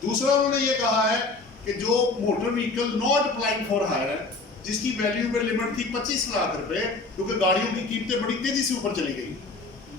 दूसरा, उन्होंने ये कहा है कि जो motor vehicle not applying for hire है, जिसकी वैल्यू पे लिमिट थी 25 लाख रुपए, क्योंकि गाड़ियों की कीमतें बड़ी तेजी से ऊपर चली गई,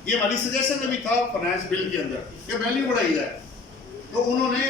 ये हमारी सजेशन में भी था फाइनेंस बिल के अंदर कि वैल्यू बढ़ाई जाए। तो उन्होंने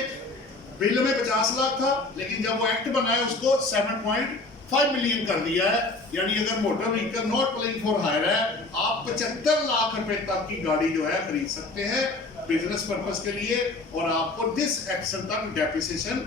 बिल में 50 लाख था, लेकिन जब वो एक्ट बनाया उसको 7.5 मिलियन कर दिया है। यानी अगर motor vehicle not applying for hire है, आप 75 लाख रुपए तक की गाड़ी जो है खरीद सकते हैं बिजनेस पर्पस के लिए और आपको दिस एक्शन तक डेप्रिसिएशन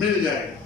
मिल जाएगा।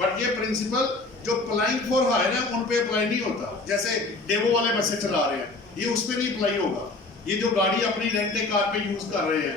बट ये प्रिंसिपल जो अप्लाइंग फॉर हायर है उन पे अप्लाई नहीं होता। जैसे डेवो वाले बसें चला रहे हैं, ये उस पे नहीं अप्लाई होगा। ये जो गाड़ी अपनी रेंटे कार पे यूज कर रहे हैं,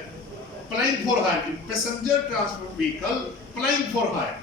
अप्लाइंग फॉर हायर की passenger transport vehicle applying for hire,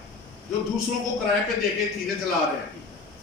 जो दूसरों को किराए पे देके चीजें चला रहे हैं।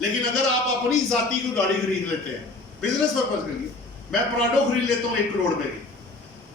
लेकिन अगर आप अपनी जाति की गाड़ी खरीद लेते हैं बिजनेस पर्पज के लिए, मैं प्राडो खरीद लेता हूँ 1 करोड़ रुपए की,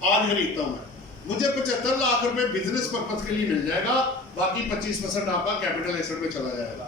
आज खरीदता हूँ मैं, मुझे 75 लाख रुपए बिजनेस पर्पज के लिए मिल जाएगा, बाकी 25% आपका कैपिटल एसेट में चला जाएगा।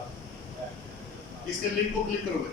इसके लिंक को क्लिक करोगे।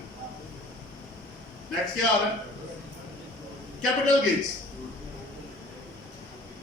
नेक्स्ट क्या आ रहा है? Capital gains.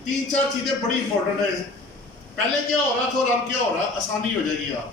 3-4 चीजें बड़ी इंपॉर्टेंट है। पहले क्या हो रहा था और अब क्या हो रहा है, आसानी हो जाएगी आप।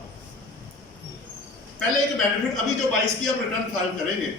पहले एक बेनिफिट, अभी जो 22 की आप रिटर्न फाइल करेंगे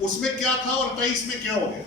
उसमें क्या था और 23 में क्या हो गया।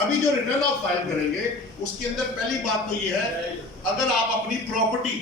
अभी जो रिटर्न आप फाइल करेंगे उसके अंदर पहली बात तो ये है, अगर आप अपनी प्रॉपर्टी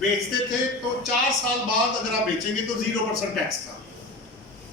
बेचते थे तो 4 साल बाद अगर आप बेचेंगे तो 0% टैक्स था।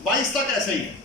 22 तक ऐसा ही है।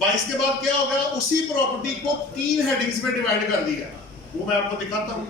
22 के बाद क्या हो गया, उसी प्रॉपर्टी को 3 हेडिंग्स में डिवाइड कर दिया। वो मैं आपको दिखाता हूं।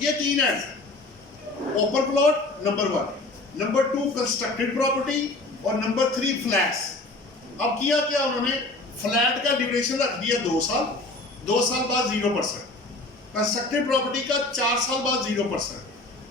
ये 3 heads, open plot number 1, number 2 constructed property और नंबर 3 फ्लैट्स। अब किया क्या उन्होंने, फ्लैट का ड्यूरेशन रख दिया 2 साल, 2 साल बाद 0%, कंस्ट्रक्टेड प्रॉपर्टी का 4 साल बाद 0%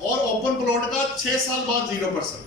और ओपन प्लॉट का 6 साल बाद 0%।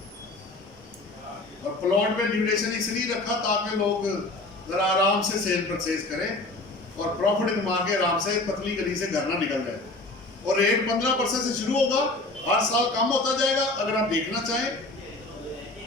और प्लॉट में ड्यूरेशन इसलिए रखा ताकि लोग जरा आराम से सेल परचेज करें और प्रॉफिट कमा के आराम से पतली गली से घर ना निकल जाए। और रेट 15% से शुरू होगा, हर साल कम होता जाएगा। अगर आप देखना चाहें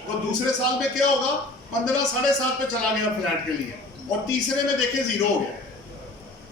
तो दूसरे साल में क्या होगा, 15 7.5 पे चला गया फ्लैट के लिए और तीसरे में देखें 0 हो गया।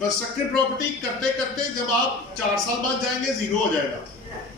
कंस्ट्रक्टेड प्रॉपर्टी करते करते जब आप 4 साल बाद जाएंगे 0 हो जाएगा।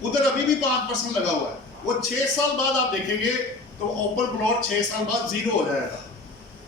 उधर अभी भी 5% लगा हुआ है, वो 6 साल बाद आप देखेंगे तो ओपन प्लॉट 6 साल बाद 0 हो जाएगा।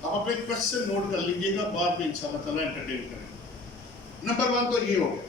आप अपने क्वेश्चन नोट कर लीजिएगा, बाद में इंशाल्लाह ताला एंटरटेन करेंगे। नंबर 1 तो ये हो गया।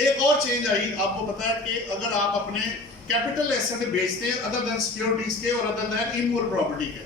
एक और चेंज आई, आपको पता है कि अगर आप अपने कैपिटल एसेट बेचते हैं अदर देन सिक्योरिटीज के और अदर देन इमूवेबल प्रॉपर्टी के,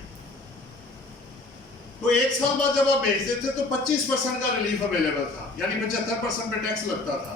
तो 1 साल बाद जब आप बेचते थे तो 25% का रिलीफ अवेलेबल था, यानी 75% पे टैक्स लगता था।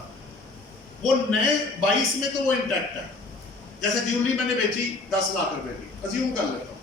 वो नए 22 में तो वो इंटैक्ट है। जैसे ज्वेलरी मैंने बेची 10 लाख रुपए की, अज्यूम कर लेता हूँ,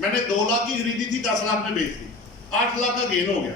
मैंने 2 लाख की खरीदी थी, 10 लाख में बेच दी, 8 लाख का गेन हो गया,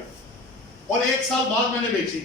और 1 साल बाद मैंने बेची,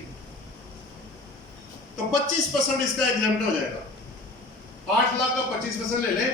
तो 25% इसका एग्जाम्प्ट हो जाएगा। 8 लाख का 25% ले ले,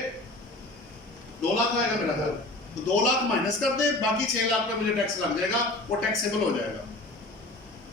2 लाख आएगा मेरा ख्याल, तो 2 लाख माइनस कर दे, बाकी 6 लाख पे मुझे टैक्स लग जाएगा, वो टैक्सेबल हो जाएगा।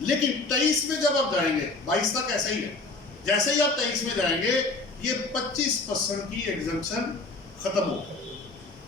लेकिन 23 में जब आप जाएंगे, 22 तक ऐसा ही है, जैसे ही आप 23 में जाएंगे ये 25% की एग्जम्पशन खत्म हो,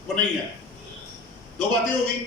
वो नहीं है। 2 बातें हो गई।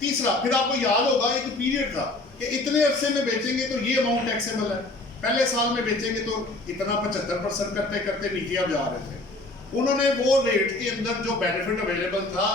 तीसरा, फिर आपको याद होगा एक पीरियड था कि इतने अरसे में बेचेंगे तो ये अमाउंट टैक्सेबल है, पहले साल में बेचेंगे तो इतना 75% करते करते नीचे आप जा रहे थे। उन्होंने वो रेट के अंदर जो बेनिफिट अवेलेबल था,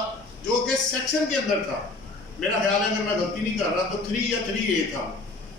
जो कि सेक्शन के अंदर था, मेरा ख्याल है अगर मैं गलती नहीं कर रहा तो 3 या 3A था,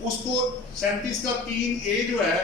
उसको 37 का 3A जो है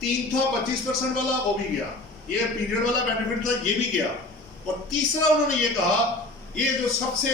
3 था 25% वाला, वो भी गया, ये पीरियड वाला बेनिफिट था, ये भी गया। और तीसरा उन्होंने ये कहा, ये जो सबसे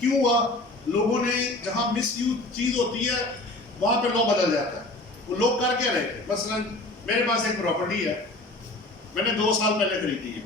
क्यों हुआ, लोगों ने जहां मिसयूज चीज होती है वहां पे लॉ बदल जाता है। वो लोग कर क्या रहे थे, मसलन मेरे पास एक प्रॉपर्टी है, मैंने 2 साल पहले खरीदी है,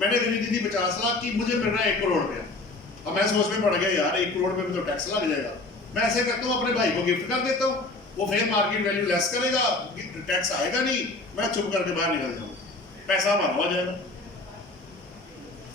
मैंने खरीदी थी 50 लाख की, मुझे मिल रहा है 1 करोड़ रुपया। अब मैं सोच में पड़ गया यार 1 करोड़ में तो टैक्स लग जाएगा, मैं ऐसे करता हूँ अपने भाई को गिफ्ट कर देता हूँ, वो फेयर मार्केट वैल्यू लेस करेगा, टैक्स आएगा नहीं, मैं चुप करके बाहर निकल जाऊंगा, पैसा हमारा हो जाएगा।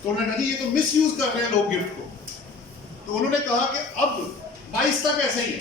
तो उन्होंने कहा ये तो मिस यूज कर रहे हैं लोग गिफ्ट को। तो उन्होंने कहा कि अब 22 तक ऐसा ही है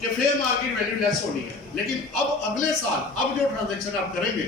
कि फेयर मार्केट वैल्यू लेस होनी है, लेकिन अब अगले साल अब जो ट्रांजेक्शन आप करेंगे,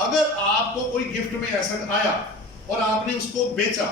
अगर आपको कोई गिफ्ट में एसेट आया और आपने उसको बेचा,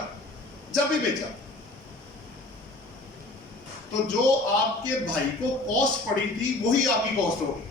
जब भी बेचा, तो जो आपके भाई को कॉस्ट पड़ी थी वही आपकी कॉस्ट होगी।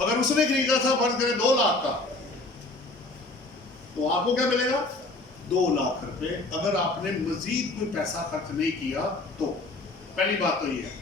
अगर उसने खरीदा था फर्ज करें 2 लाख का, तो आपको क्या मिलेगा, 2 लाख रुपए। अगर आपने मजीद कोई पैसा खर्च नहीं किया तो, पहली बात तो ये है।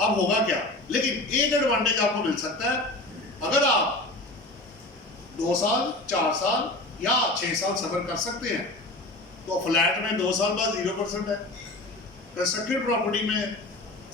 अब होगा क्या, लेकिन एक एडवांटेज आपको मिल सकता है, अगर आप 2 साल 4 साल या 6 साल सफर कर सकते हैं, तो फ्लैट में 2 साल बाद 0% है, कंस्ट्रक्टेड प्रॉपर्टी में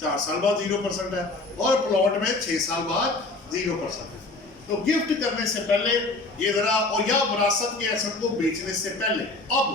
4 साल बाद 0% है, और प्लॉट में 6 साल बाद 0% है। तो गिफ्ट करने से पहले ये जरा, और या विरासत के एसेट को बेचने से पहले अब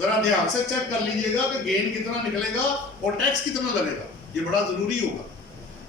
जरा ध्यान से चेक कर लीजिएगा कि गेन कितना निकलेगा और टैक्स कितना लगेगा, ये बड़ा जरूरी होगा,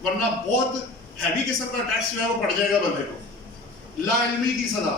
वरना बहुत हैवी किस्म का टैक्स जो है वो पड़ जाएगा बंदे को। लाइल्मी की सजा,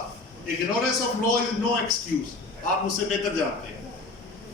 ignorance of law is no excuse, आप मुझसे बेहतर जानते हैं।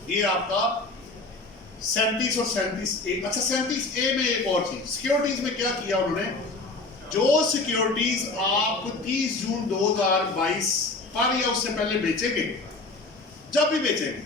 ये आपका 37 और 37A। अच्छा 37A में एक और चीज, सिक्योरिटीज में क्या किया उन्होंने, जो सिक्योरिटीज आप 30 जून 2022 पर या उससे पहले बेचेंगे, जब भी बेचेंगे,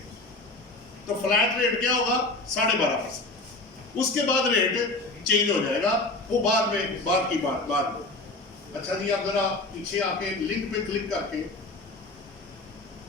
तो फ्लैट रेट क्या होगा 12.5%, उसके बाद रेट चेंज हो जाएगा, वो बाद में, बाद की बात बाद में। अच्छा जी, आप जरा पीछे आके लिंक पे क्लिक करके,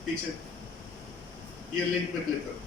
पीछे ये लिंक पे क्लिक करो,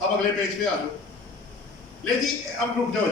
अब अगले पेज पे आ जाओ। ले जी, अब रुक जाओ,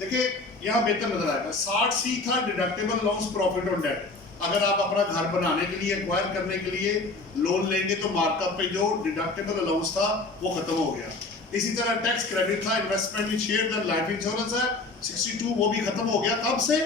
देखिए यहाँ बेहतर नजर आएगा। 60C था deductible loans profit on debt. अगर आप अपना घर बनाने के लिए, एक्वायर करने के लिए लोन लेंगे तो मार्कअप पे जो डिडक्टेबल अलाउंस था वो खत्म हो गया। इसी तरह टैक्स क्रेडिट था, investment in share and life insurance है 62, वो भी खत्म हो गया। कब से,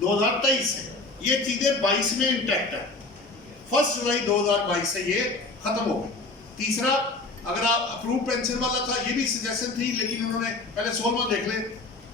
2023 से। ये चीजें 22 में इंटैक्ट है, 1 जुलाई 2022 से ये खत्म हो गई। तीसरा, अगर आप अप्रूव पेंशन वाला था, ये भी सजेशन थी, लेकिन उन्होंने पहले 16वां देख ले,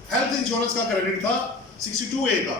हेल्थ इंश्योरेंस का क्रेडिट था 62A का,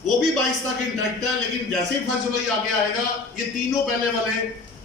वो भी 22 तक इंटैक्ट है, लेकिन जैसे ही 1 जुलाई आगे आएगा, ये तीनों पहले वाले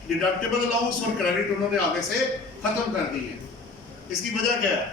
डिडक्टेबल अलाउंस और क्रेडिट उन्होंने आगे से खत्म कर दी है। इसकी वजह क्या है,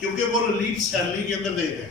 क्योंकि वो रिलीफ सैलरी के अंदर दे गए,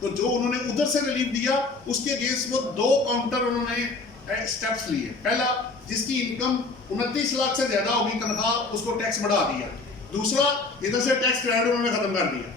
तो जो उन्होंने उधर से रिलीफ दिया उसके अगेंस्ट वो 2 काउंटर उन्होंने स्टेप्स लिए। पहला, जिसकी इनकम 29 लाख से ज्यादा होगी तनख्वाह, उसको टैक्स बढ़ा दिया। दूसरा, इधर से टैक्स क्रेडिट उन्होंने खत्म कर दिया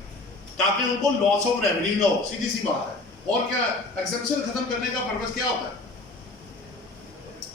ताकि उनको लॉस ऑफ रेवेन्यू ना हो, सीधी सी बात है। और क्या, एग्जेम्पशन खत्म करने का पर्पस क्या होता है,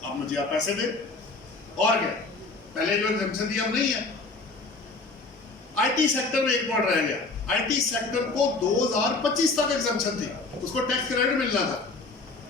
अब मुझे आप पैसे दे, और क्या, पहले जो एग्जेम्पशन दिया अब नहीं है। आईटी सेक्टर में एक पॉइंट रह गया, आईटी सेक्टर को 2025 तक एग्जेम्पशन थी, उसको टैक्स क्रेडिट मिलना था।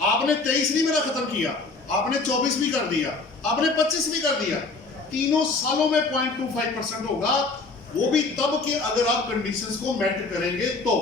आपने 23 नहीं मेरा खत्म किया, आपने 24 भी कर दिया, आपने 25 भी कर दिया, तीनों सालों में 0.25% होगा वो भी तब कि अगर आप कंडीशंस को मेट करेंगे तो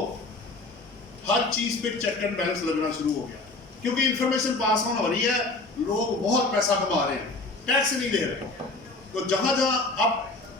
हर चीज पे चेक एंड बैलेंस लगना शुरू हो गया, क्योंकि इंफॉर्मेशन पास ऑन हो रही है, लोग बहुत पैसा कमा रहे हैं, टैक्स नहीं दे रहे। तो जहां जहां अब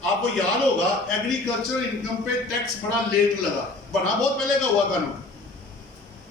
आपको याद होगा एग्रीकल्चर इनकम पे टैक्स बड़ा लेट लगा, बना बहुत पहले का हुआ कानून।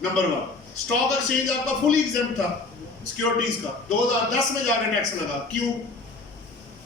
नंबर 1, स्टॉक एक्सचेंज आपका फुली एग्जेम्प्ट था सिक्योरिटीज का, 2010 में जाकर टैक्स लगा, क्यों?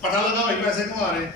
पता लगा भाई पैसे कमा रहे हैं।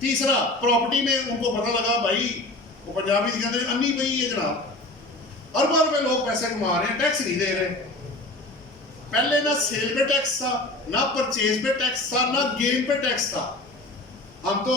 तीसरा, प्रॉपर्टी में उनको पता लगा भाई, वो पंजाबी जी कहते हैं अन्नी पई है जनाब, अरबों रुपए लोग पैसे कमा रहे हैं, टैक्स नहीं दे रहे। पहले ना सेल पे टैक्स था, ना परचेज पे टैक्स था, ना गेन पे टैक्स था। हम तो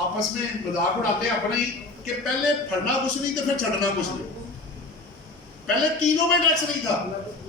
आपस में मजाक उड़ाते हैं अपने ही कि पहले फड़ना कुछ नहीं तो फिर छड़ना कुछ नहीं, पहले तीनों में टैक्स नहीं था,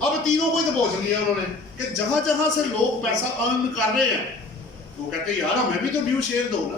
अब तीनों को ही दबोच लिया उन्होंने कि जहां जहां से लोग पैसा अर्न कर रहे हैं तो कहते हैं यार हमें भी तो ड्यू शेयर दो ना,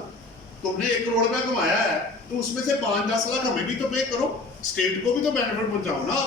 तुमने 1 करोड़ रुपया कमाया है तो उसमें से 5-10 लाख हमें भी तो पे करो, स्टेट को भी तो बेनिफिट पहुंचाओ ना।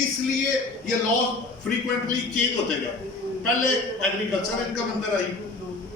इसलिए ये लॉ फ्रीक्वेंटली चेंज होते गए। पहले एग्रीकल्चर इनकम अंदर आई,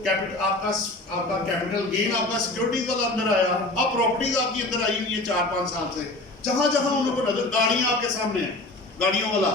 आपका कैपिटल गेन आपका सिक्योरिटीज वाला अंदर आया, अब प्रॉपर्टीज आपकी अंदर आई हुई है 4-5 साल से। जहां जहां उनको नजर, गाड़ियां आपके सामने है, गाड़ियों वाला,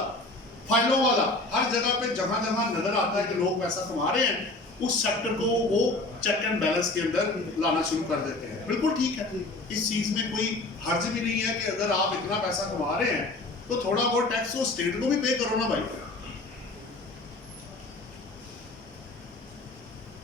फाइलों वाला, हर जगह पे जहां जहां नजर आता है कि लोग पैसा कमा रहे हैं, उस सेक्टर को वो चेक एंड बैलेंस के अंदर लाना शुरू कर देते हैं। बिल्कुल ठीक है, इस चीज में कोई हर्ज भी नहीं है कि अगर आप इतना पैसा कमा रहे हैं तो थोड़ा बहुत टैक्स वो स्टेट को भी पे करो ना भाई।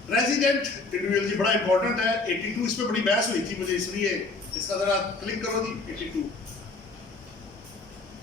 रेजिडेंट इंडिविजुअल जी बड़ा इंपॉर्टेंट है, 82 इस पे बड़ी बहस हुई थी मुझे, इसलिए इसका जरा क्लिक करो जी। 82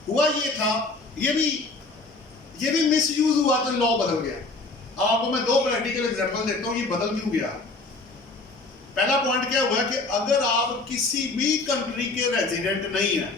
हुआ ये था, ये भी मिसयूज हुआ तो लॉ बदल गया। अब आपको मैं 2 प्रैक्टिकल एग्जांपल देता हूं, ये बदल क्यों गया। पहला पॉइंट क्या हुआ कि अगर आप किसी भी कंट्री के रेजिडेंट नहीं है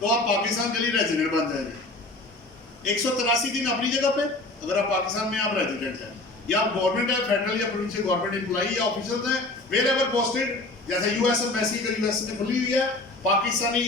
तो आप पाकिस्तान के लिए रेजिडेंट बन जाएंगे। 183 दिन अपनी जगह पे, अगर आप पाकिस्तान में आप रेजिडेंट हैं, या आप गवर्नमेंट है, फेडरल या प्रोविंशियल गवर्नमेंट एम्प्लॉई या ऑफिसर्स हैं, वेयर एवर पोस्टेड, जैसे यूएस एम्बेसी का यूएस में खुली हुई है, पाकिस्तानी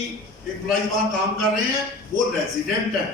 एम्प्लॉई वहां काम कर रहे हैं, वो रेजिडेंट है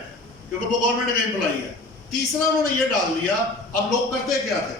क्योंकि वो गवर्नमेंट का एम्प्लॉई है। तीसरा उन्होंने ये डाल दिया, अब लोग करते क्या थे,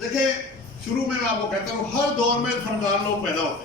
देखें शुरू में मैं आपको कहता हूं हर दौर में फनकार लोग पैदा होते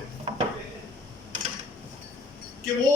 कि वो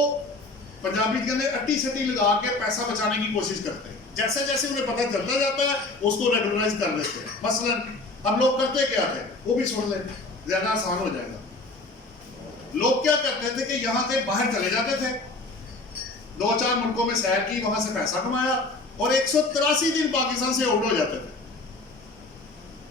पंजाबी के अंदर अट्टी सट्टी लगा के पैसा बचाने की कोशिश करते हैं, जैसे जैसे उन्हें पता चलता जाता है उसको रेगुलराइज कर देते हैं। मसलन अब लोग करते क्या थे, वो भी सुन लें, ज्यादा आसान हो जाएगा। लोग क्या करते थे कि यहां से बाहर चले जाते थे, 2-4 मुल्कों में सैर की, वहां से पैसा कमाया और 183 दिन पाकिस्तान से आउट हो जाते थे।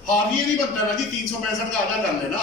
हाफ ये नहीं बनता ना जी 365 का आधा कर लेना,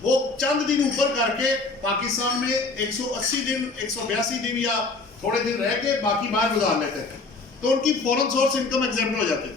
वो चंद दिन ऊपर करके पाकिस्तान में 180 दिन 182 दिन या थोड़े दिन रह के बाकी बाहर गुजार लेते थे, तो उनकी फॉरेन सोर्स इनकम एग्जेम्प्ट हो जाती थी,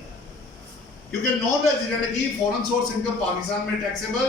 क्योंकि नॉन रेजिडेंट की फॉरेन सोर्स इनकम पाकिस्तान में टैक्सेबल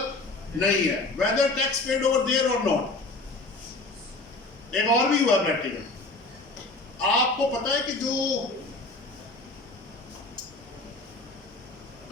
नहीं है, whether tax paid over there और नॉट। एक और भी हुआ प्रैक्टिकल, आपको पता है कि जो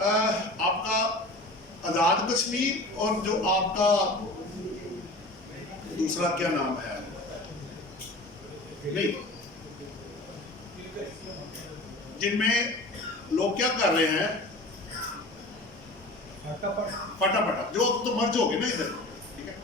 आपका आजाद कश्मीर और जो आपका दूसरा क्या नाम है, नहीं, जिनमें लोग क्या कर रहे हैं फटाफट, जो अब तो मर्ज हो गए ना इधर, ठीक है।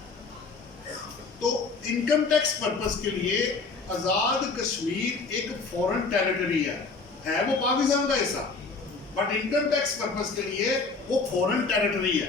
तो इनकम टैक्स पर्पस के लिए आजाद कश्मीर एक फॉरेन टेरिटरी है वो पाकिस्तान का हिस्सा, बट इनकम टैक्स पर्पस के लिए वो फॉरेन टेरिटरी है।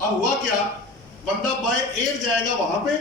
अब हुआ क्या, बंदा बाय एयर जाएगा वहां पे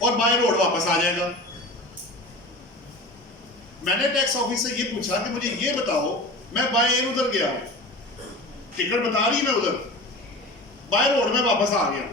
और बाय रोड वापस आ जाएगा। मैंने टैक्स ऑफिस से ये पूछा कि मुझे ये बताओ, मैं बाय एयर उधर गया हूं, टिकट बता रही मैं उधर, बाय रोड में वापस आ गया,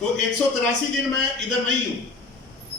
तो 183 दिन मैं इधर नहीं हूं,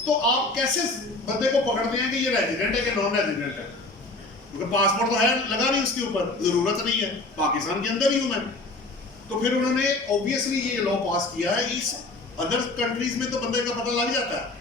तो आप कैसे बंदे को पकड़ते हैं कि ये रेजिडेंट है कि नॉन रेजिडेंट है, क्योंकि पासपोर्ट तो है लगा नहीं उसके ऊपर, जरूरत नहीं है, पाकिस्तान के अंदर ही हूं मैं। तो फिर उन्होंने ऑब्वियसली ये लॉ पास किया है, इस अदर कंट्रीज में तो बंदे का पता लग जाता है,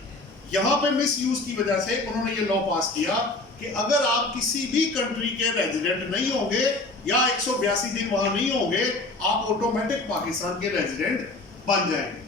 यहां पे मिस यूज की वजह से उन्होंने ये लॉ पास किया कि अगर आप किसी भी कंट्री के रेजिडेंट नहीं होंगे या 182 दिन वहां नहीं होंगे, आप ऑटोमेटिक पाकिस्तान के रेजिडेंट बन जाएंगे।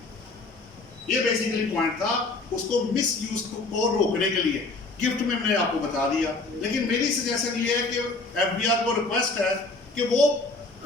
ये बेसिकली पॉइंट था, उसको मिस यूज को रोकने के लिए गिफ्ट में मैंने आपको बता दिया। लेकिन मेरी सजेशन ये है कि एफबीआर को रिक्वेस्ट है कि वो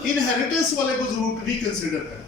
इनहेरिटेंस वाले को जरूर रिकंसिडर करें,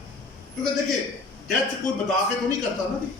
क्योंकि देखिए डेथ कोई बता के तो नहीं करता ना जी,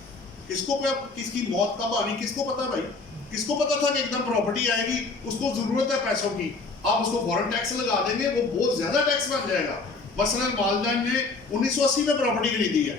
किसको क्या किसकी मौत कब आनी किसको पता भाई, किसको पता था कि एकदम प्रॉपर्टी आएगी, उसको जरूरत है पैसों की, आप उसको फॉरेन टैक्स लगा देंगे, वो बहुत ज्यादा टैक्स बन जाएगा। मसलन वालदैन ने 1980 में प्रॉपर्टी खरीदी है,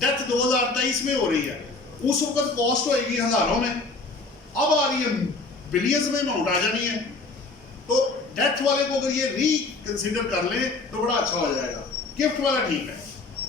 डेथ 2023 में हो रही है, उस वक्त कॉस्ट होएगी हजारों में, अब आ रही है बिलियंस में अमाउंट आ जानी है। तो डेथ वाले को अगर ये रीकंसिडर कर लें तो बड़ा अच्छा हो जाएगा। गिफ्ट वाला ठीक है,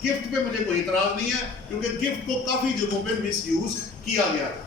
गिफ्ट पे मुझे कोई इतराज नहीं है, क्योंकि गिफ्ट को काफी जगहों पे मिसयूज किया गया था।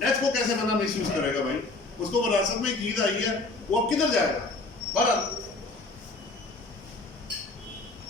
डेथ को कैसे बंदा मिसयूज करेगा भाई, उसको विरासत में चीज आई है, वो अब किधर जाएगा। बहरहाल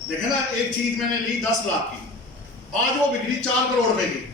देखे ना, एक चीज मैंने ली 10 लाख की, आज वो बिक्री 4 करोड़ रुपए की,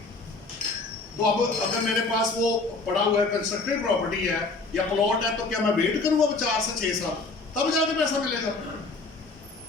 तो अब अगर मेरे पास वो पड़ा हुआ है कंस्ट्रक्टेड प्रॉपर्टी है या प्लॉट है, तो क्या मैं वेट करूंगा 4 से 6 साल तब जाके पैसा मिलेगा,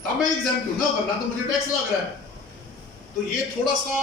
तब मैं एग्जाम्प्ट हूं ना, वरना तो मुझे टैक्स लग रहा है। तो ये थोड़ा सा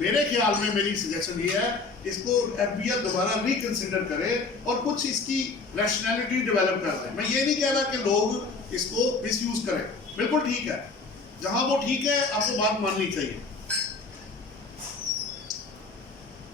मेरे ख्याल में मेरी सजेशन ये है, इसको एफबीआई दोबारा रिकंसिडर करे और कुछ इसकी रैशनैलिटी डेवलप कर रहे हैं। मैं ये नहीं कह रहा कि लोग इसको मिसयूज करें, बिल्कुल ठीक है, जहां वो ठीक है आपको बात माननी चाहिए।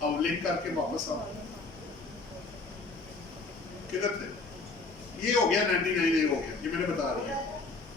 अब लिंक करके वापस आओ, किधर थे, ये हो गया 99, ये हो गया, ये मैंने बता दिया।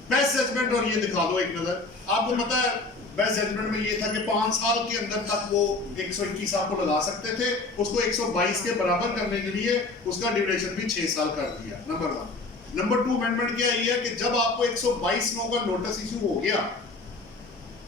बेस्ट जजमेंट और ये दिखा दो एक नजर। आपको पता है बेस्ट जजमेंट में ये था कि 5 साल के अंदर तक वो 121 आपको लगा सकते थे, उसको 122 के बराबर करने के लिए उसका ड्यूरेशन भी 6 साल कर दिया, नंबर 1। नंबर 2 अमेंडमेंट क्या है कि जब आपको 122 का नोटिस इशू हो गया,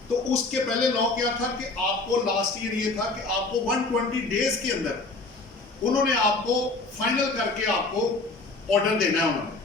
तो उसके पहले लॉ क्या था कि आपको लास्ट ईयर ये था कि आपको 120 डेज के अंदर उन्होंने आपको फाइनल करके आपको ऑर्डर देना है उन्होंने।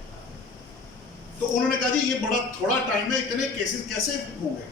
तो उन्होंने कहा जी ये बड़ा थोड़ा टाइम है, इतने केसेस कैसे होंगे।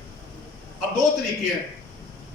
अब 2 तरीके हैं,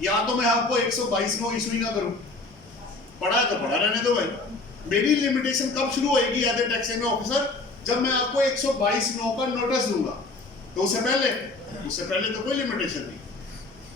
या तो मैं आपको 122 नो इशू ही ना करूं, पढ़ा है तो पढ़ा रहने दो भाई। मेरी लिमिटेशन कब शुरू होएगी एज ए टैक्स ऑफिसर, जब मैं आपको 122 नो का नोटिस दूंगा। तो उससे पहले तो कोई लिमिटेशन नहीं,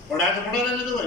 पढ़ा है तो पढ़ा रहने दो भाई,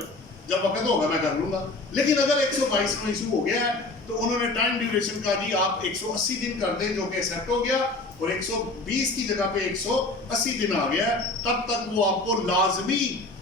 जब वक्त होगा मैं कर लूंगा। लेकिन अगर 122 नो इशू हो गया है तो उन्होंने टाइम ड्यूरेशन का जी आप 180 दिन कर दें, जो कि एक्सेप्ट हो गया, और 120 की जगह पे 180 दिन आ गया, तब तक वो आपको लाजमी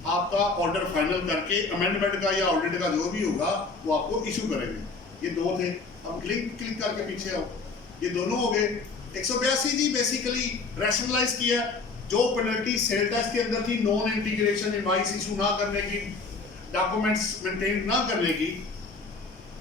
आपका ऑर्डर फाइनल करके अमेंडमेंट का या ऑडिट का जो भी होगा वो आपको इशू करेंगे। ये 2 थे। अब क्लिक करके पीछे आओ, ये दोनों हो गए। 182 जी बेसिकली रैशनलाइज किया, जो पेनल्टी सेल टैक्स के अंदर थी, नॉन इंटीग्रेशन इनवॉइस इशू ना करने की, डॉक्यूमेंट्स मेंटेन ना करने की,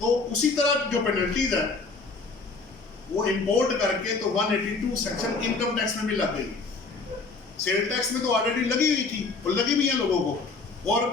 तो उसी तरह जो पेनल्टीज है वो इंपोर्ट करके तो 182 सेक्शन इनकम टैक्स में भी लग गई। सेल टैक्स में तो ऑलरेडी लगी हुई थी, वो लगी भी है लोगों को। और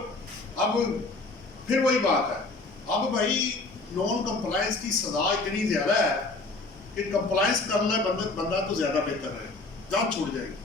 अब फिर वही बात है, अब भाई नॉन कंप्लायंस की सजा इतनी ज्यादा है कि कंप्लायंस कर ले बंदा तो ज्यादा बेहतर है, जान छूट जाएगी।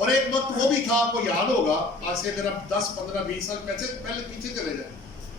और एक वक्त वो भी था, आपको याद होगा, आज से अगर आप 10, 15, 20 साल पहले पीछे चले जाए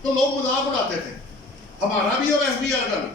तो लोग मजाक उड़ाते थे, हमारा भी और एफबीआई का भी।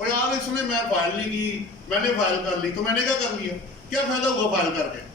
और यार इसने मैं फाइल नहीं की, मैंने फाइल कर ली, तो मैंने क्या कर लिया, क्या फायदा हुआ फाइल करके,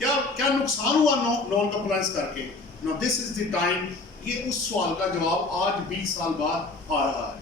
क्या नुकसान हुआ नॉन कंप्लायंस करके। No this is the time, ये उस सवाल का जवाब आज 20 साल बाद आ रहा है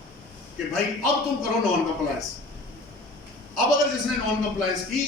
कि भाई अब तुम करो नॉन कंप्लायंस। अब अगर जिसने नॉन कंप्लायंस की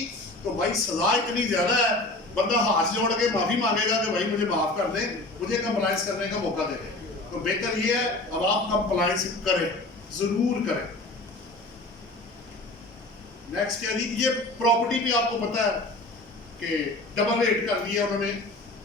तो भाई सजा इतनी ज्यादा है, बंदा हाथ जोड़ के माफी मांगेगा कि भाई मुझे माफ कर दे, मुझे कंप्लायंस करने का मौका दे दे। तो बेहतर ये है अब आप कंप्लायंस करें, जरूर करें। नेक्स्ट क्या जी, ये प्रॉपर्टी पे आपको पता है कि डबल रेट कर दिया उन्होंने।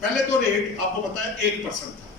पहले तो रेट आपको पता है 1% था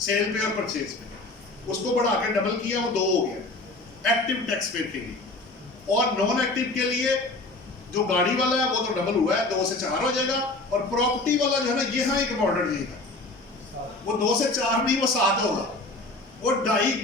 सेल पे और परचेज पे, उसको बढ़ा के डबल किया, वो 2 हो गया एक्टिव टैक्स पेड के लिए। और नॉन एक्टिव के लिए जो गाड़ी वाला है वो तो डबल हुआ है, 2 से 4 हो जाएगा। और प्रॉपर्टी वाला जो है ना, यहाँ एक बॉर्डर जी है, वो 2 से 4 नहीं, वो 7 होगा। वो 2.5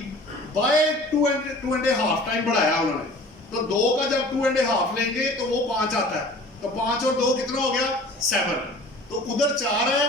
बाय 2.5 टाइम बढ़ाया उन्होंने। तो 2 का जब 2.5 लेंगे तो वो 5 आता है, तो 5 और 2 कितना हो गया 7। तो उधर 4 है,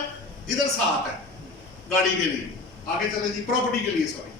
इधर 7 है गाड़ी के लिए। आगे चले जी, प्रॉपर्टी के लिए, सॉरी।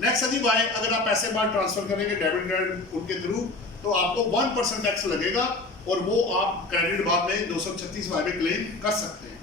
नेक्स्ट है जी वाई, अगर आप पैसे बाद ट्रांसफर करेंगे डेबिट क्रेडिट उनके थ्रू, तो आपको 1% टैक्स लगेगा, और वो आप क्रेडिट बाद में 236 वाई में क्लेम कर सकते हैं।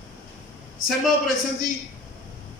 सेमा ऑपरेशन जी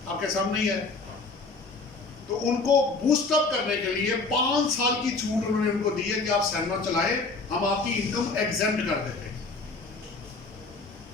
आपके सामने ही है, तो उनको बूस्ट अप करने के लिए 5 साल की छूट उन्होंने उनको दी है कि आप सेमा चलाएं, हम आपकी इनकम एग्जेम्प्ट कर देते हैं।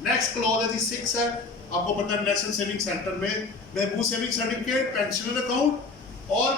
नेक्स्ट क्लॉज है जी 6 है, आपको पता है नेशनल सेविंग सेंटर में महबूब सेविंग सर्टिफिकेट, पेंशनर अकाउंट और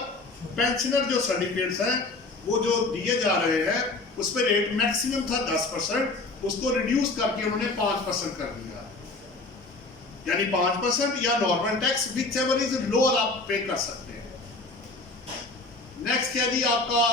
पेंशनर जो सर्टिफिकेट्स हैं वो जो दिए जा रहे हैं उस पर रेट मैक्सिमम था 10%, उसको रिड्यूस करके उन्होंने 5% कर दिया, यानी 5% या normal tax which ever is lower आप पे कर सकते हैं। नेक्स्ट क्या जी आपका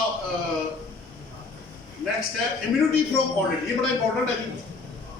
नेक्स्ट है इम्यूनिटी फ्रॉम ऑडिट। ये बड़ा इंपॉर्टेंट है जी।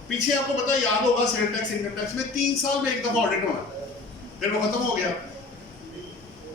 पीछे आपको पता याद होगा सेल टैक्स इनकम टैक्स में 3 साल में एक दफा ऑडिट होना, फिर वो खत्म हो गया।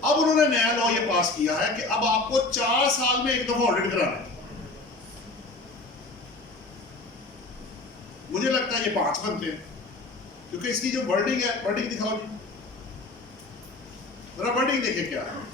अब उन्होंने नया लॉ ये पास किया है कि अब आपको 4 साल में एक दफा ऑडिट कराना है। मुझे लगता है ये 5 बनते हैं, क्योंकि इसकी जो वर्डिंग है, वर्डिंग दिखाओ जी, जरा वर्डिंग देखिए क्या है।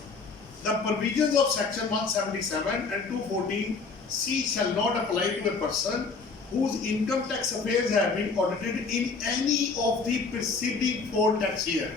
The provisions of section 177 and 214C shall not apply to a person whose income tax affairs have been audited in any of the preceding 4 tax year।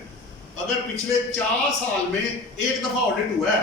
अगर पिछले 4 साल में एक दफा ऑडिट हुआ है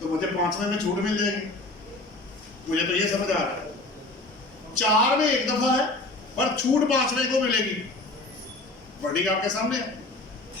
तो मुझे 5वें में छूट मिल जाएगी। मुझे तो ये समझ आ रहा है 4 में एक दफा है पर छूट 5वें को मिलेगी। वर्डिंग आपके सामने है,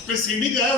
प्रीसीडिंग है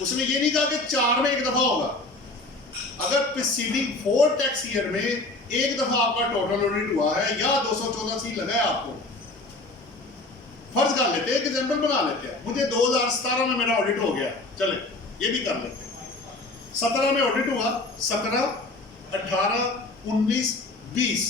उसने ये नहीं कहा कि 4 में एक दफा होगा। अगर प्रीसीडिंग 4 टैक्स ईयर में एक दफा आपका टोटल ऑडिट हुआ है या 214C लगा है आपको, फर्ज कर लेते हैं, एग्जांपल बना लेते हैं, मुझे 2017 में मेरा ऑडिट हो गया, चले ये भी कर लेते हैं। 17 में ऑडिट हुआ, 17, 18, 19, 20,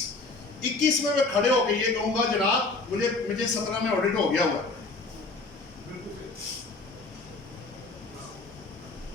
21 में मैं खड़े होकर ये कहूंगा जनाब मुझे 17 में ऑडिट हो गया हुआ।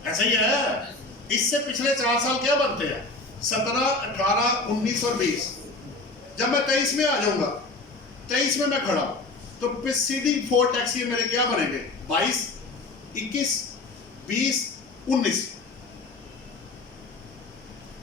ऐसा ही है। इससे पिछले 4 साल क्या बनते हैं? 17, 18, 19 और 20। जब मैं 23 में आ जाऊंगा, 23 में मैं खड़ा, तो प्रीसीडिंग 4 टैक्स ईयर मेरे क्या बनेंगे? 22, 21, 20, 19।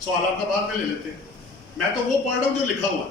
सवाल आपका बाद में ले लेते हैं। मैं तो वो पढ़ रहा हूं जो लिखा हुआ,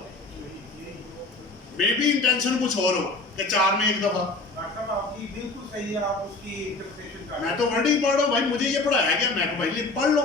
मे भी इंटेंशन कुछ और हो कि 4 में एक दफा। आपकी बिल्कुल सही है, आप उसकी इंटरप्रिटेशन कर। मैं तो वर्डिंग पढ़ रहा हूं भाई, मुझे ये पढ़ाया गया, मैं तो भाई पढ़ लो।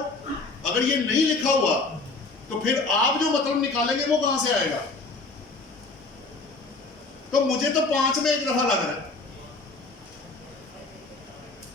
अगर ये नहीं लिखा हुआ तो फिर आप जो मतलब निकालेंगे वो कहां से आएगा? तो मुझे तो 5 में एक दफा लग रहा है,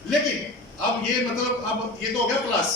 लेकिन अब ये मतलब अब ये तो हो गया प्लस,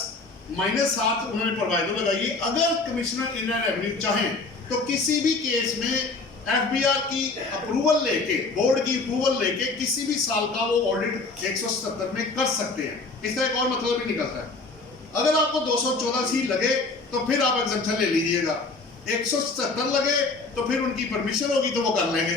-7 उन्होंने प्रोवाइडर लगाई। अगर कमिश्नर इंडियन रेवेन्यू चाहें तो किसी भी केस में एफबीआर की अप्रूवल लेके, बोर्ड की अप्रूवल लेके किसी भी साल का वो ऑडिट 177 में कर सकते हैं। इसका एक और मतलब भी निकलता है। अगर आपको 214C लगे तो फिर आप एग्जम्पशन ले लीजिएगा, 177 लगे तो फिर उनकी परमिशन होगी तो वो कर लेंगे।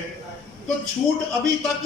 तो छूट अभी तक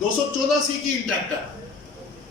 214C की इंटैक्ट है,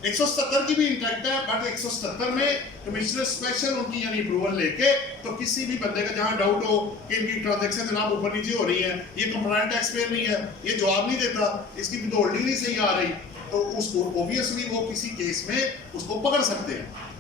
177 की भी इंटैक्ट है, बट 177 में कमिश्नर स्पेशल उनकी यानी अप्रूवल लेके तो किसी भी बंदे का जहां डाउट हो कि इनकी ट्रांजैक्शन जनाब ऊपर नीचे हो रही है, ये कंप्लायंट टैक्स पेयर नहीं है, ये जवाब नहीं देता, इसकी भी होल्डिंग नहीं सही आ रही, तो उसको ऑब्वियसली वो किसी केस में उसको पकड़ सकते हैं।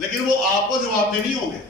लेकिन वो आपको जवाब देनी होंगे,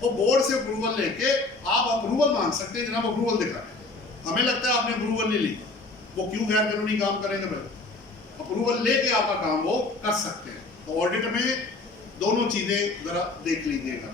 वो बोर्ड से अप्रूवल लेके आप अप्रूवल मांग सकते हैं, जनाब अप्रूवल दिखाएं। हमें लगता है आपने अप्रूवल नहीं ली, वो क्यों गैर कानूनी काम करेंगे भाई? अप्रूवल लेके आपका काम वो कर सकते हैं। तो ऑडिट में दोनों चीजें जरा देख लीजिएगा।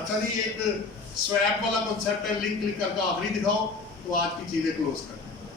अच्छा जी, एक स्वैप वाला कॉन्सेप्ट है, लिंक क्लिक करके आखिरी दिखाओ तो आज की चीजें क्लोज कर।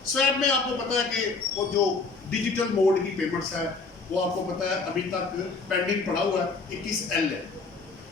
स्वैप में आपको पता है कि वो जो डिजिटल मोड की पेमेंट्स है वो आपको पता है अभी तक पेंडिंग पड़ा हुआ है, 21L है।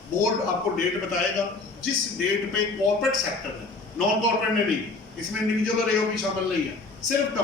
बोर्ड आपको डेट बताएगा जिस डेट पे कॉर्पोरेट सेक्टर में, नॉन कॉर्पोरेट में नहीं, इसमें इंडिविजुअल और एओपी शामिल नहीं है, सिर्फ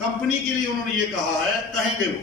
कंपनी के लिए उन्होंने ये कहा है, कहेंगे वो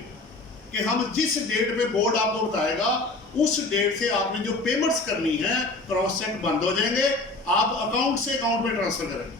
कि हम जिस डेट पे बोर्ड आपको बताएगा उस डेट से आपने जो पेमेंट्स करनी है क्रॉस चेक बंद हो जाएंगे, आप अकाउंट से अकाउंट में ट्रांसफर करेंगे।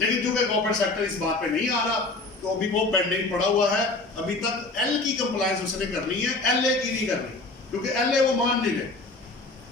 लेकिन चूंकि कॉर्पोरेट सेक्टर इस बात पे नहीं आ रहा तो अभी वो पेंडिंग पड़ा हुआ है। अभी तक एल की कंप्लायंस उसने करनी है, एलए की नहीं करनी, क्योंकि एलए वो मान नहीं रहे।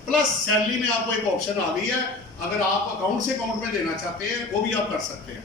प्लस सैलरी में आपको एक ऑप्शन आ गई है, अगर आप अकाउंट से अकाउंट में देना चाहते हैं वो भी आप कर सकते हैं,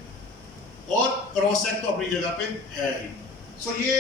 और क्रॉस चेक तो अपनी जगह पे है ही। सो ये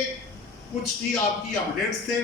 कुछ ही आपकी अपडेट्स थे,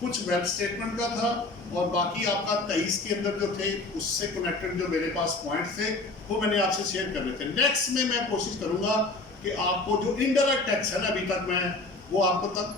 कुछ वेब स्टेटमेंट का था, और बाकी आपका 23 के अंदर जो थे उससे कनेक्टेड जो मेरे पास पॉइंट्स थे वो मैंने आपसे शेयर कर रहे थे। नेक्स्ट में मैं कोशिश करूंगा कि आपको जो इनडायरेक्ट टैक्स है ना, अभी तक मैं वो आपको तक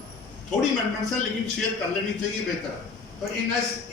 थोड़ी अमेंडमेंट्स है लेकिन शेयर कर लेनी चाहिए, बेहतर है। तो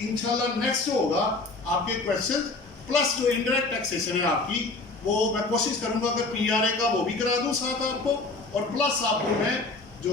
इंशाल्लाह नेक्स्ट जो होगा आपके क्वेश्चन प्लस जो इनडायरेक्ट टैक्सेशन है आपकी, वो मैं कोशिश करूंगा कि PRA का वो भी करा दूं साथ आपको, और प्लस आपको मैं जो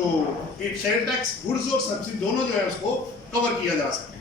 सेल टैक्स गुड्स और सब्सिडी दोनों जो है उसको कवर किया जा सके।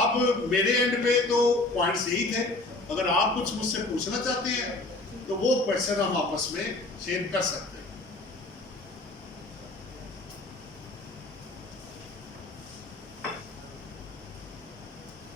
अब मेरे एंड पे तो पॉइंट्स यही थे। अगर आप कुछ मुझसे पूछना चाहते हैं तो वो क्वेश्चन हम आपस में शेयर कर सकते हैं।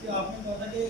कि आपने कहा था कि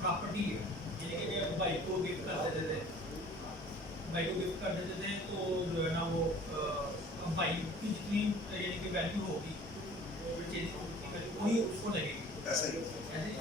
प्रॉपर्टी है, यानी कि आप बाइक को गिफ्ट कर देते थे, तो जो है ना वो बाइक की जितनी यानी कि वैल्यू होगी वही उसको लगेगी। ऐसा ही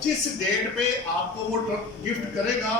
जिस डेट पे आपको वो गिफ्ट करेगा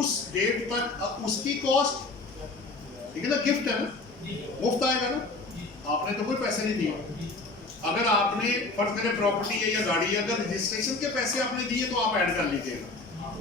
उस डेट तक उसकी कॉस्ट, ठीक है ना, गिफ्ट है ना, मुफ्त आएगा ना, आपने तो कोई पैसे नहीं दिए। अगर आपने फर्ज करें प्रॉपर्टी है या गाड़ी है, अगर रजिस्ट्रेशन के पैसे आपने दिए तो आप ऐड कर लीजिएगा,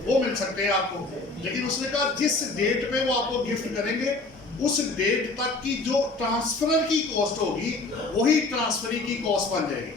वो मिल सकते हैं आपको। लेकिन उसने कहा जिस डेट पे वो आपको गिफ्ट करेंगे उस डेट तक की जो ट्रांसफर की कॉस्ट होगी वही ट्रांसफरी की कॉस्ट बन जाएगी।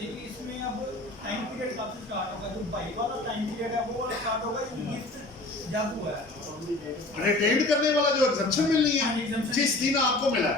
लेकिन इसमें अब टाइम पीरियड कब से स्टार्ट होगा? जो बाइक वाला टाइम पीरियड है वो स्टार्ट होगा या गिफ्ट जब हुआ है? रिटेन करने वाला जो एग्जम्पशन मिलनी हाँ, है exemption। जिस दिन आपको मिला,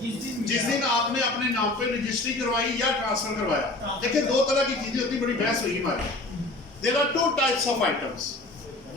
जिस दिन आपने अपने नाम पे रजिस्ट्री करवाई या ट्रांसफर करवाया। देखिए दो तरह की चीजें होती, बड़ी बहस हुई हमारी। There are two types of items,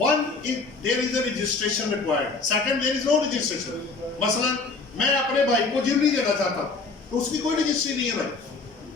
one is there is a registration required, second there is no registration. मसलन मैं अपने भाई को ज्वेलरी देना चाहता हूं तो उसकी कोई रजिस्ट्री नहीं है भाई,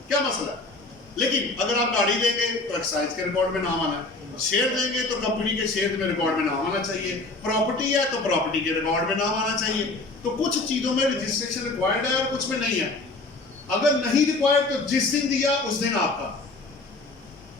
क्या मसला है? लेकिन अगर आप गाड़ी देंगे तो एक्साइज के रिकॉर्ड में नाम आना है, शेयर देंगे तो कंपनी के शेयर में रिकॉर्ड में नाम आना चाहिए, प्रॉपर्टी है तो प्रॉपर्टी के रिकॉर्ड में नाम आना चाहिए। तो कुछ चीजों में रजिस्ट्रेशन रिक्वायर्ड है और कुछ में नहीं है। अगर नहीं रिक्वायर्ड तो जिस दिन दिया उस दिन आपका,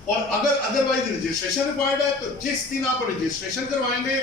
और अगर अदरवाइज रजिस्ट्रेशन रिक्वायर्ड है तो जिस दिन आप रजिस्ट्रेशन करवाएंगे,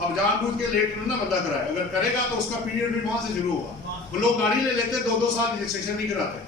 अब जानबूझ के लेट ना बंदा कराए, अगर करेगा तो उसका पीरियड भी वहां से शुरू होगा। वो लोग गाड़ी ले लेते हैं 2-2 साल रजिस्ट्रेशन नहीं कराते,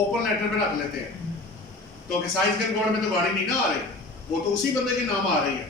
ओपन लेटर में रख लेते हैं, तो एक्साइज के रिकॉर्ड में तो गाड़ी नहीं ना आ रही, वो तो उसी बंदे के नाम आ रही है।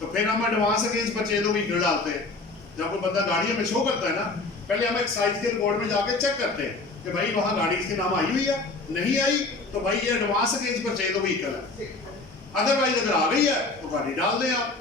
तो फिर हम advance against purchase of vehicle डालते हैं। जब कोई बंदा गाड़ी हमें शो करता है ना, पहले हम एक्साइज के रिकॉर्ड में जाके चेक करते हैं कि भाई वहां गाड़ी इसके नाम आई हुई है, नहीं आई तो भाई ये advance against purchase of vehicle है। अदरवाइज अगर आ गई है तो गाड़ी डाल दें आप।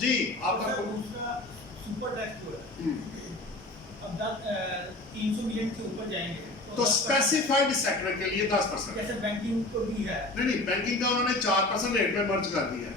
जी आपका दूसरा सुपर टैक्स जो है, अब 300 मिलियन से ऊपर जाएंगे तो स्पेसिफाइड सेक्टर के लिए 10%, जैसे बैंकिंग को भी है। नहीं बैंकिंग का उन्होंने 4% रेट में मर्ज कर दिया है,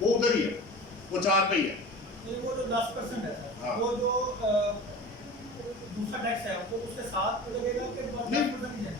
वो उधर ही है, वो 4 पे ही है। वो जो 10% है हाँ। वो जो दूसरा टैक्स है वो उसके साथ लगेगा कि 10% है?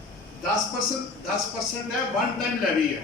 10% है, वन टाइम लेवी है,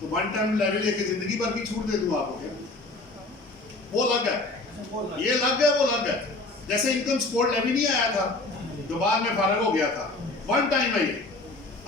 तो वन टाइम लेवी लेके जिंदगी भर की छूट दे दूं आपको क्या? वो अलग है, ये अलग है, वो अलग है। जैसे इनकम सपोर्ट लेवी नहीं आया था जो बाद में फारग हो गया था, वन टाइम है ये,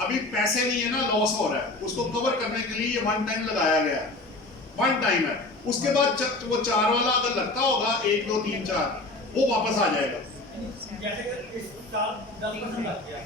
अभी पैसे नहीं है ना, लॉस हो रहा है, उसको कवर करने के लिए ये वन टाइम लगाया गया है, वन टाइम है। उसके बाद वो 4 वाला अगर लगता होगा 1, 2, 3, 4 वो वापस आ जाएगा। जैसे कि इस साल 10% लग गया,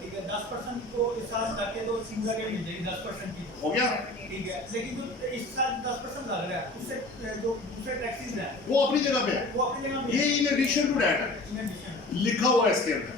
ठीक है, 10% को इस साल लगे तो सिंगल रेट मिल जाएगी 10% की, हो गया, ठीक है। लेकिन जो इस साल 10% लग रहा है उससे जो दूसरे टैक्सेस हैं वो अपनी जगह पे है, वो अपनी जगह पे ये इन एडिशन टू दैट है, in addition। लिखा हुआ है इसके अंदर।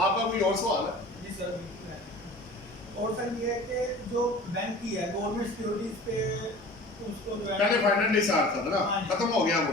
आपका कोई और सवाल है? जी सर, बिल्कुल है। और सर ये है कि जो बैंक की है गवर्नमेंट सिक्योरिटीज पे उसको जो है पहले फाइनेंस डिस्चार्ज था ना, हाँ जी। खत्म हो गया वो।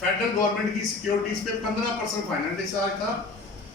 फेडरल गवर्नमेंट की सिक्योरिटीज पे 15% फाइनेंस डिस्चार्ज था,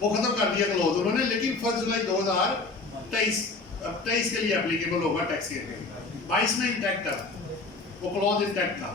वो खत्म कर दिया क्लोज उन्होंने। लेकिन 1 जुलाई 2023 के लिए एप्लीकेबल होगा टैक्स ईयर, 22 में इंटैक्ट था वो क्लोज, इंटैक्ट था।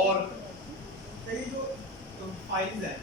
और ये जो फाइल्स हैं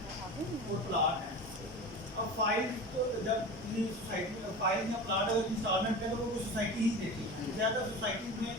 वो प्लाट है, अब फाइल तो जब सोसाइटी में फाइल या प्लाट अगर इंस्टॉलमेंट है तो वो सोसाइटी ही देती है। ज़्यादा सोसाइटी में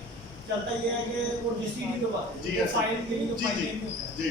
चलता ये है कि वो डिस्ट्रीब्यूट करवाते जी, हैं, ऐसा। फाइल के लिए जी, फाइल जी, नहीं होता है। जी।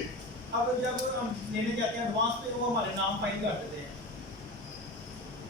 अब जब हम लेने जाते हैं एडवांस पे वो हमारे नाम फाइल कर देते हैं,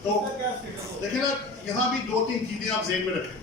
तो उसका क्या स्टेटस होगा? देखिए ना, यहाँ भी 2-3 चीजें आप जेहन में रखें।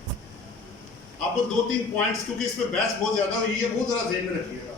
आपको 2-3 पॉइंट्स, क्योंकि इस पे बहस बहुत ज्यादा हुई है, वो जरा जेहन में रखिएगा।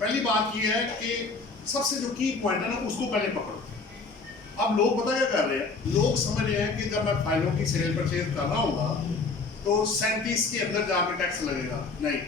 पहली बात ये है कि सबसे जो की पॉइंट है ना उसको पहले पकड़ो। अब लोग पता क्या कर रहे हैं, लोग समझ रहे हैं कि जब मैं फाइलों की सेल परचेज कर रहा हूँ तो 37 के अंदर जाकर टैक्स लगेगा। नहीं,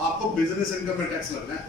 आपको बिजनेस इनकम में टैक्स लगना है,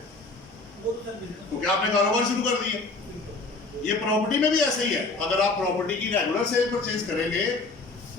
वो तो सर बिजनेस क्योंकि आपने कारोबार शुरू कर दिया। ये प्रॉपर्टी में भी ऐसा ही है। अगर आप प्रॉपर्टी की रेगुलर सेल परचेज करेंगे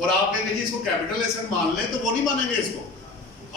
और आप कहेंगे जी इसको कैपिटल एसेट मान लें, तो वो नहीं मानेंगे इसको,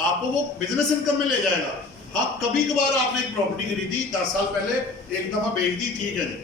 आपको वो बिजनेस इनकम में ले जाएगा। हाँ, कभी कभार आपने एक प्रॉपर्टी खरीदी 10 साल पहले, एक दफा बेच दी, ठीक है जी,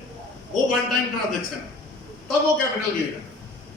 वो वन टाइम ट्रांजेक्शन है, तब वो कैपिटल गेन है।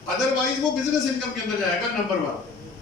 अदरवाइज वो बिजनेस इनकम के अंदर जाएगा, नंबर 1।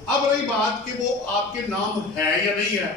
अब रही बात कि वो आपके नाम है या नहीं है,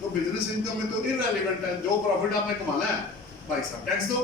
तो बिजनेस इनकम में तो इररेलेवेंट है। जो प्रॉफिट आपने कमाना है भाई साहब टैक्स दो।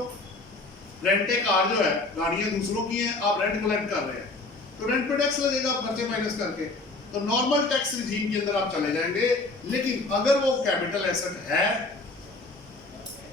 रेंटे कार जो है, गाड़ियां दूसरों की हैं, आप रेंट कलेक्ट कर रहे हैं तो रेंट पे टैक्स लगेगा, आप खर्चे माइनस करके। तो नॉर्मल टैक्स रिजीम के अंदर आप चले जाएंगे। लेकिन अगर वो कैपिटल एसेट है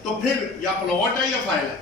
तो फिर या प्लॉट है या फाइल है।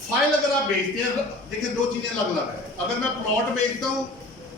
फाइल अगर आप बेचते हैं, देखिए दो चीजें अलग अलग है। अगर मैं प्लॉट बेचता हूं,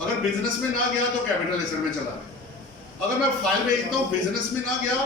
अगर बिजनेस में ना गया तो कैपिटल एसेट में चला गया। अगर मैं फाइल बेचता हूं, बिजनेस में ना गया,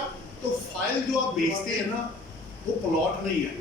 तो फाइल जो आप बेचते हैं ना, वो प्लॉट नहीं है,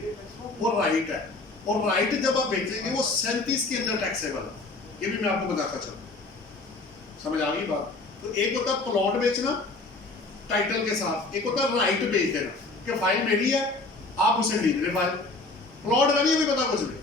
वो राइट है। और राइट जब आप बेचेंगे वो 37 के अंदर टैक्सेबल है। ये भी मैं आपको बताता चलूं, समझ आ गई बात। तो एक होता है प्लॉट बेचना टाइटल के साथ, एक होता है राइट बेच देना कि फाइल मेरी है, आप उसे खरीद रहे। फाइल प्लॉट का नहीं अभी पता कुछ नहीं,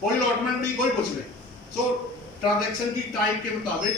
कोई अलॉटमेंट नहीं, कोई कुछ नहीं। सो ट्रांजैक्शन की टाइप के मुताबिक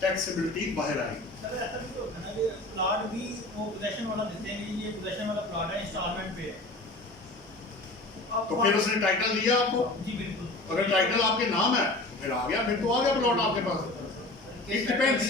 टैक्सेबिलिटी बाहर आएगी। सर ऐसा भी तो होता है ना कि प्लॉट भी वो पोजीशन वाला देते हैं कि ये पोजीशन वाला प्लॉट है, इंस्टॉलमेंट पे है। तो फिर उसने टाइटल दिया आपको, जी बिल्कुल। अगर टाइटल आपके नाम है तो फिर आ गया, फिर तो आ गया प्लॉट आपके पास। It depends.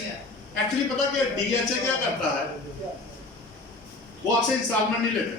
एक्चुअली पता क्या डीएचए क्या करता है, वो आपसे इंस्टॉलमेंट नहीं लेते,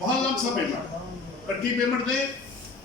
वहां लंप सम पेमेंट, कट्टी पेमेंट दे,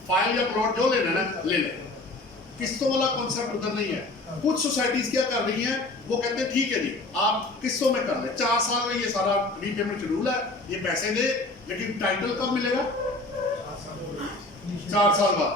फाइल या प्लॉट जो लेना ना ले ले। किस्तों वाला कॉन्सेप्ट उधर नहीं है। कुछ सोसाइटीज क्या कर रही हैं, वो कहते हैं ठीक है जी आप किस्तों में कर ले, 4 साल में ये सारा रीपेमेंट शेड्यूल है, ये पैसे दे, लेकिन टाइटल कब मिलेगा? 4 साल बाद।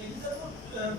लेकिन सर वो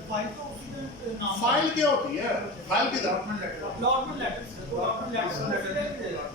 फाइल तो उसी का नाम फाइल क्या होती है? फाइल किधर? अलॉटमेंट लेटर, अलॉटमेंट लेटर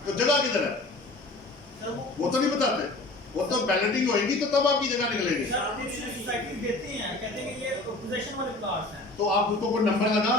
तो जगह किधर है सर वो तो नहीं बताते। वो तो बैलेटिंग होएगी तो तब आपकी जगह निकलेगी। सर कुछ सोसाइटी देते हैं, कहते हैं कि ये पोजीशन वाले प्लॉट्स हैं। तो आप उसको कोई नंबर लगा,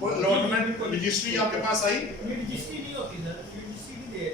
कोई अलॉटमेंट रजिस्ट्री आपके पास आई, ये रजिस्ट्री नहीं होती सर, ये रजिस्ट्री नहीं दे।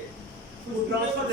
वो ट्रांसफर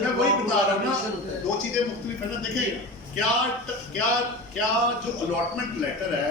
मैं वही बता रहा हूँ ना, दो चीजें मुख्तलिफ है ना। देखिए क्या जो अलॉटमेंट लेटर है,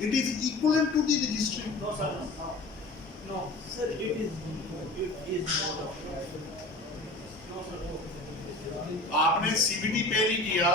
it is equal to the registry. No, sir, it is not. आपने सीबीडी पे नहीं किया,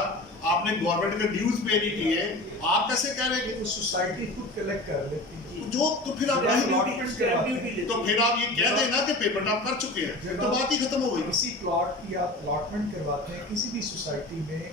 आपने गवर्नमेंट के ड्यूज पे नहीं किए, आप कैसे कह रहे हैं सोसाइटी खुद कलेक्ट कर लेती है जो? तो फिर आप allotment करवाते हैं। तो फिर आप ये कह देना कि पेमेंट आप कर चुके हैं, फिर तो बात ही खत्म हो गई। किसी प्लॉट की आप अलॉटमेंट करवाते हैं किसी भी सोसाइटी में,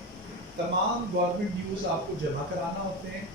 तमाम गवर्नमेंट ड्यूज आपको जमा कराना होते हैं।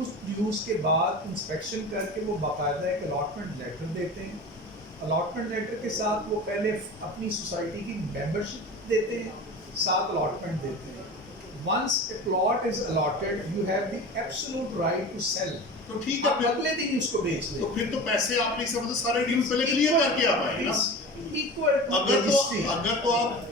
उस ड्यूज के बाद इंस्पेक्शन करके वो बाकायदा एक अलॉटमेंट लेटर देते हैं। अलॉटमेंट लेटर के साथ वो पहले अपनी सोसाइटी की मेंबरशिप देते हैं, साथ अलॉटमेंट देते हैं। Once a plot is allotted you have the absolute right to sell. तो ठीक है, आप फिर अगले दिन उसको बेच दें। तो फिर तो पैसे आपने समझ सारे ड्यूज पहले क्लियर करके आ पाए ना। इक्वल टू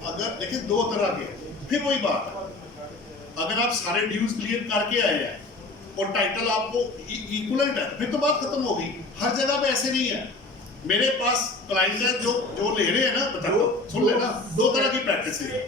अगर देखिए दो तरह के, फिर वही बात है, अगर आप सारे ड्यूज क्लियर करके आए हैं और टाइटल आपको इक्वलेंट है, फिर तो बात खत्म हो गई। हर जगह पे ऐसे नहीं है। मेरे पास क्लाइंट है जो ले रहे हैं ना, बताओ सुन लेना, दो तरह की प्रैक्टिस है।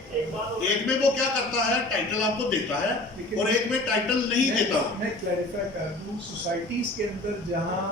एक में वो क्या करता है, टाइटल आपको देता है, और एक में टाइटल नहीं देता। मैं क्लैरिफाई कर दूं, सोसाइटीज के अंदर जहां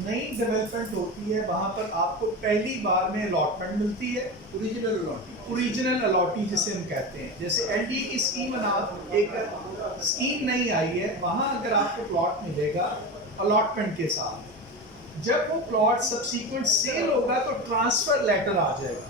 नई डेवलपमेंट होती है वहां पर आपको पहली बार में अलॉटमेंट मिलती है, ओरिजिनल अलॉटी जिसे हम कहते हैं। जैसे एलडी की स्कीम एक स्कीम नहीं आई है, वहां अगर आपको प्लॉट मिलेगा अलॉटमेंट के साथ। जब वो प्लॉट सब्सीक्वेंट सेल होगा तो ट्रांसफर लेटर आ जाएगा।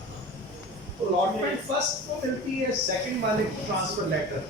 तो अलॉटमेंट फर्स्ट को मिलती है, सेकंड वाले को ट्रांसफर लेटर,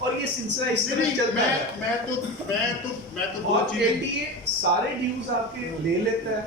और ये सिलसिला इस तरह चलता है। मैं तो दो और चीजें, एलडीए सारे ड्यूज आपके ले लेता है,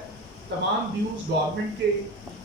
तमाम ड्यूज गवर्नमेंट के,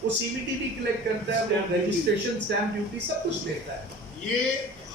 वो सीबीटी भी कलेक्ट करता है, वो रजिस्ट्रेशन स्टैम्प ड्यूटी सब कुछ लेता है। ये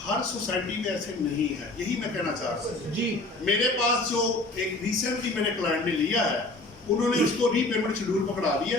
हर सोसाइटी में ऐसे नहीं है, यही मैं कहना चाह रहा हूँ जी। मेरे पास जो एक रिसेंटली मेरे क्लाइंट ने लिया है, उन्होंने उसको रीपेमेंट शेड्यूल पकड़ा दिया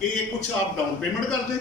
कि ये कुछ आप डाउन पेमेंट कर दें,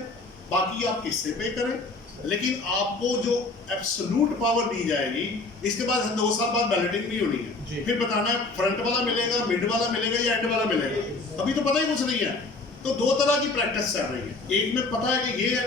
बाकी आप किससे पे करें, लेकिन आपको जो एब्सोल्यूट पावर दी जाएगी, इसके बाद 2 साल बाद बैलेटिंग नहीं होनी है। फिर बताना है फ्रंट वाला मिलेगा, मिड वाला मिलेगा या एंड वाला मिलेगा, अभी तो पता ही कुछ नहीं है। तो दो तरह की प्रैक्टिस चल रही है, एक में पता है कि ये है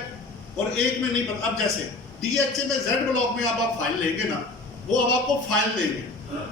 और एक में नहीं पता। अब जैसे डीएचए में जेड ब्लॉक में आप फाइल लेंगे ना, वो अब आपको फाइल देंगे,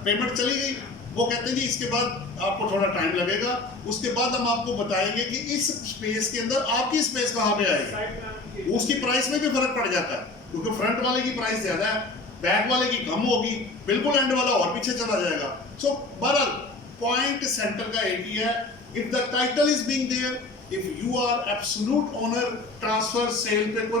पेमेंट चली गई, वो कहते हैं जी इसके बाद आपको थोड़ा टाइम लगेगा, उसके बाद हम आपको बताएंगे कि इस स्पेस के अंदर आपकी स्पेस कहाँ पे आएगी। उसकी प्राइस में भी फर्क पड़ जाता है, क्योंकि फ्रंट वाले की प्राइस ज्यादा है, बैक वाले की कम होगी, बिल्कुल एंड वाला और पीछे चला जाएगा। सो बहरहाल पॉइंट सेंटर का एक ही है, if the title is being there, if you are absolute owner, transfer sale पे कोई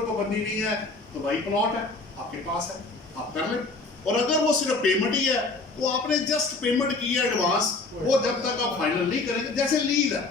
पाबंदी नहीं है, तो भाई प्लॉट है आपके पास है, आप कर लें। और अगर वो सिर्फ पेमेंट ही है तो आपने जस्ट पेमेंट की है एडवांस, वो जब तक आप फाइनल नहीं करेंगे, जैसे लीज है,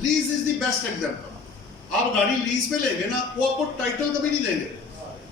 lease is the best example. आप गाड़ी लीज पे लेंगे ना, वो आपको टाइटल कभी नहीं देंगे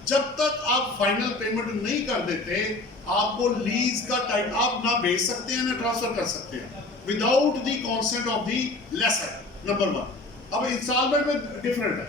जब तक आप फाइनल पेमेंट नहीं कर देते। आपको लीज का टाइटल आप ना बेच सकते हैं ना ट्रांसफर कर सकते हैं without the consent of the lessor, number 1। अब इंस्टॉलमेंट में डिफरेंट है,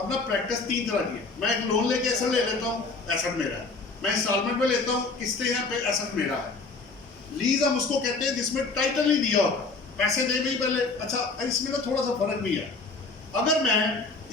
अपना प्रैक्टिस 3 तरह की है। मैं एक लोन लेके एसेट ले लेता हूँ, एसेट मेरा है। मैं इंस्टॉलमेंट में लेता हूँ, किस्तें हैं पे, एसेट मेरा है। लीज हम उसको कहते हैं जिसमें टाइटल ही दिया होगा, पैसे दे भी पहले। अच्छा, इसमें ना थोड़ा सा फर्क भी है। अगर मैं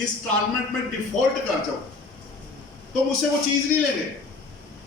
इंस्टॉलमेंट में डिफॉल्ट कर जाऊँ तो मुझसे वो चीज नहीं लेंगे,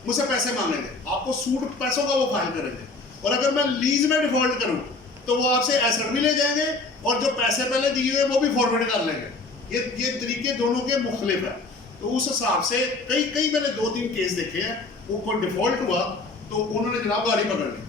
मुझसे पैसे मांगेंगे, आपको सूट पैसों का वो फाइल करेंगे। और अगर मैं लीज में डिफॉल्ट करूँ तो वो आपसे एसेट भी ले जाएंगे और जो पैसे पहले दिए हुए वो भी फॉरवर्ड कर लेंगे। ये तरीके दोनों के मुख्तलिफ है। तो उस हिसाब से कई मैंने 2-3 केस देखे हैं, वो कोई डिफॉल्ट हुआ तो उन्होंने जनाब गाड़ी पकड़ ली,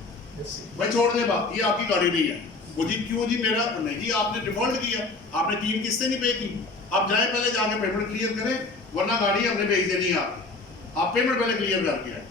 भाई छोड़ दे बात, ये आपकी गाड़ी नहीं है। वो जी क्यों जी, मेरा नहीं जी, आपने डिफॉल्ट किया, आपने 3 किस्तें नहीं पे की, आप जाए पहले जाके पेमेंट क्लियर करें, वरना गाड़ी हमने भेज देनी है आप पेमेंट पहले क्लियर करके आए।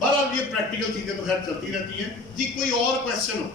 बहरहाल ये प्रैक्टिकल चीजें तो खैर चलती रहती हैं जी। कोई और क्वेश्चन हो?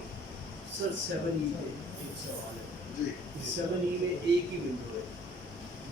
सर 7E में एक सवाल है जी। 7E में एक ही विंडो है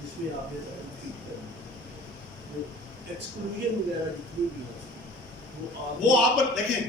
जिसमें आपने ठीक करना है, एक्सक्लूजन वगैरह जितनी भी हो वो आप देखें,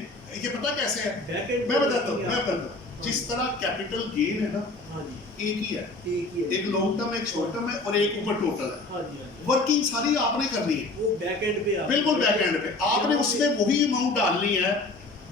ये पता कैसे है, बैक एंड मैं बताता हूँ। जिस तरह कैपिटल गेन है ना, हाँ जी एक ही है, एक ही है, एक लॉन्ग टर्म, एक शॉर्ट टर्म है और एक ऊपर टोटल है। हाँ जी हाँ जी। वर्किंग सारी आपने करनी है, वो बैक एंड पे बिल्कुल बैक एंड पे आपने उसमें वही अमाउंट डालनी है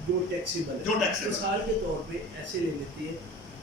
जो टैक्सेबल है, जो taxable है। मिसाल के तौर पे ऐसे ले लेती है,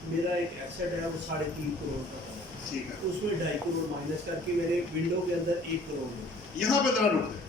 मेरा एक एसेट है वो 3.5 करोड़ का था, ठीक है। उसमें 2.5 करोड़ माइनस करके मेरे विंडो के अंदर 1 करोड़ है। यहाँ पे जरा रुक जाए,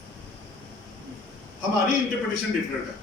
हमारी इंटरप्रिटेशन डिफरेंट है।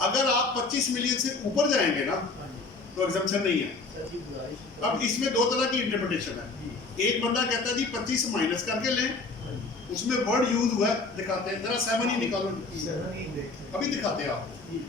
अगर आप 25 मिलियन से ऊपर जाएंगे ना हाँ जी तो एग्जम्पशन नहीं है। सर जी गुजारिश है। अब इसमें 2 तरह की इंटरप्रिटेशन है। जी एक बंदा कहता है जी 25 माइनस करके लें, हाँ जी उसमें वर्ड यूज हुआ है, दिखाते हैं जरा 7 ही निकालो, 7 ही देखते हैं। अभी दिखाते हैं आपको। जी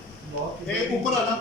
एक ऊपर आना,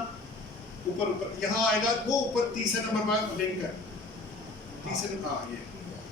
ऊपर यहाँ आएगा, वो ऊपर तीसरे नंबर पर लिंक है, तीसरे, हाँ ये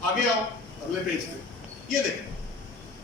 आगे आओ अगले पेज पे, ये देखें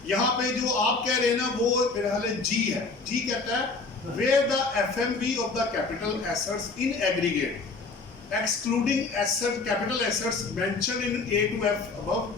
यहाँ पे जो आप कह रहे हैं ना वो मेरा ख्याल है जी है। जी कहता है where the FMV of the capital assets in aggregate excluding asset capital assets mentioned in A to F above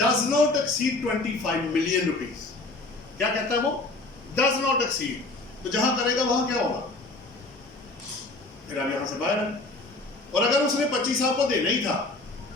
does not exceed 25 million rupees। क्या कहता है वो? does not exceed। तो जहां करेगा वहां क्या होगा? फिर आप यहां से बाहर है। और अगर उसने 25 आपको देना ही था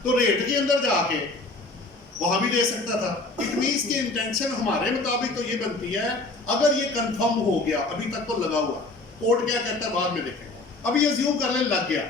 तो रेट के अंदर जाके वहां भी दे सकता था। इट मींस की इंटेंशन हमारे मुताबिक तो ये बनती है, अगर ये कंफर्म हो गया, अभी तक तो लगा हुआ, कोर्ट क्या कहता है बाद में देखेंगे, अभी अज्यूम कर ले लग गया,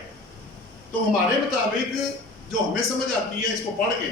तो हमारे मुताबिक जो हमें समझ आती है इसको पढ़ के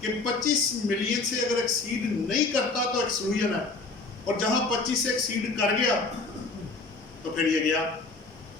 कि 25 मिलियन से अगर एक्सीड नहीं करता तो एक्सक्लूजन है, और जहां 25 से एक्सीड कर गया तो फिर ये गया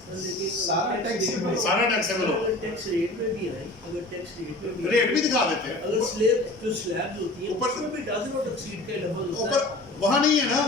सर लेकिन सारा taxable सारा टैक्सेबल हो। अगर टैक्स रेट में भी है, अगर टैक्स रेट में भी रेट भी दिखा देते हैं अगर स्लैब जो स्लैब्स होती है ऊपर- उसमें भी डज नॉट एक्सीड का लेवल होता ऊपर, है। वहां नहीं है ना,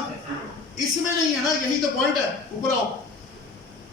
इसमें नहीं है ना, यही तो पॉइंट है। ऊपर आओ,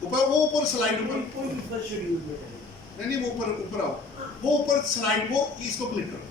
ऊपर वो ऊपर स्लाइड ऊपर, कोई भी फर्स्ट शेड्यूल में है। नहीं वो ऊपर आओ, वो ऊपर स्लाइड को इसको क्लिक करो,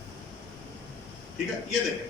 ठीक है, ये देखें।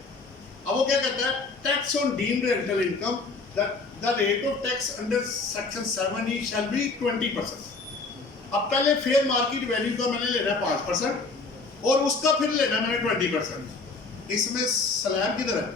अब वो क्या कहता है, tax on deemed rental income, the rate of tax under section 7E shall be 20%। अब पहले फेयर मार्केट वैल्यू का मैंने लेना है 5% और उसका फिर लेना मैंने 20%। इसमें स्लैब किधर है?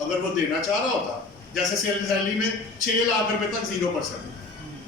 अगर वो देना चाह रहा होता, जैसे सेल सैलरी में 6 लाख रुपए तक 0%,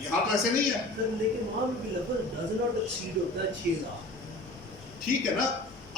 यहाँ तो ऐसे नहीं है, सर लेकिन वहाँ भी लेवल डज नॉट एक्सीड होता है 6 लाख। ठीक है ना।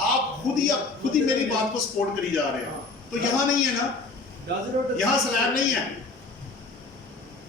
आप खुद ही मेरी बात को सपोर्ट करी जा रहे हैं, तो यहाँ नहीं है ना, डज नॉट यहाँ स्लैब नहीं है,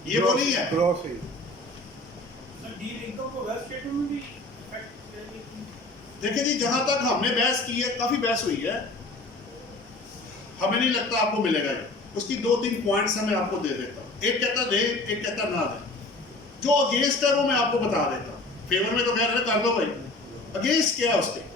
ये वो नहीं है। ग्रॉस है। डील इनकम को वेल्थ स्टेटमेंट में भी इफेक्ट देखिए जी, जहां तक हमने बहस की है, काफी बहस हुई है, हमें नहीं लगता आपको मिलेगा ये। उसकी 2-3 पॉइंट्स मैं आपको दे देता हूँ। एक कहता दे, एक कहता ना दे। जो अगेंस्ट है वो मैं आपको बता देता हूँ, फेवर में तो कह रहे कर दो भाई, अगेंस्ट क्या है उसके।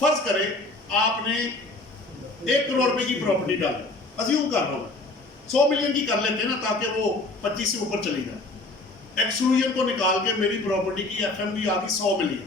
फर्ज करें आपने 1 करोड़ रुपए की प्रॉपर्टी डालें, अज्यूम कर रहा हूँ 100 मिलियन की कर लेते हैं ना, ताकि वो 25 से ऊपर चली जाए। एक्सक्लूजन को निकाल के मेरी प्रॉपर्टी की एफएमवी आ गई 100 मिलियन।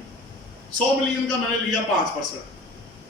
100 मिलियन का मैंने लिया 5%,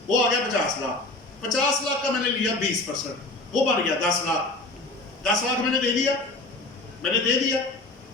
वो आ गया 50 लाख। 50 लाख का मैंने लिया 20%, वो बन गया 10 लाख। 10 लाख मैंने दे दिया,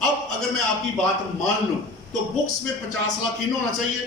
अब अगर मैं आपकी बात मान लूं तो बुक्स में 50 लाख इन होना चाहिए।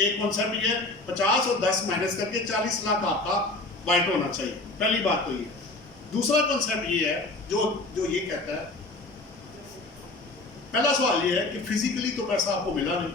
एक कॉन्सेप्ट ये है, 50 और 10 माइनस करके 40 लाख आपका वाइट होना चाहिए। पहली बात तो ये। दूसरा कॉन्सेप्ट ये है जो ये कहता है, पहला सवाल ये है कि फिजिकली तो पैसा आपको मिला नहीं,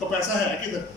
तो पैसा है किधर?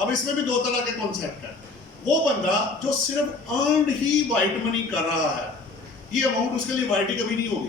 अब इसमें भी 2 तरह के कॉन्सेप्ट है। वो बंदा जो सिर्फ अर्नड ही वाइट मनी कर रहा है, ये अमाउंट उसके लिए वाइट ही कभी नहीं होगी,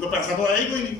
तो पैसा तो आया ही कोई नहीं।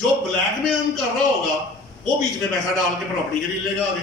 जो ब्लैक में अर्न कर रहा होगा वो बीच में पैसा डाल के प्रॉपर्टी खरीद लेगा आगे,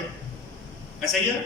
ऐसा ही है,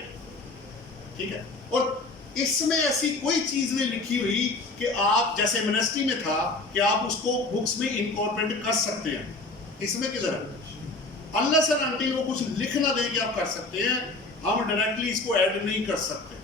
ठीक है। और इसमें ऐसी कोई चीज नहीं लिखी हुई कि आप जैसे मिनिस्ट्री में था कि आप उसको बुक्स में इनकॉर्पोरेट कर सकते हैं, इसमें किधर है? अनलेस एंड अनटिल वो कुछ लिख ना दें कि आप कर सकते हैं, हम डायरेक्टली इसको ऐड नहीं कर सकते।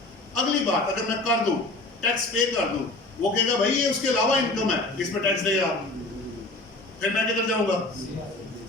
अगली बात, अगर मैं कर दूं, टैक्स पे कर दूं, वो कहेगा भाई ये उसके अलावा इनकम है, इस पर टैक्स देगा, फिर मैं किधर जाऊंगा?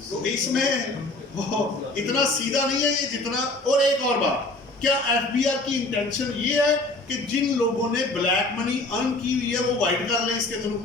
तो इसमें वो इतना सीधा नहीं है ये जितना। और एक और बात, क्या एफबीआर की इंटेंशन ये है कि जिन लोगों ने ब्लैक मनी अर्न की हुई है वो वाइट कर लें इसके थ्रू?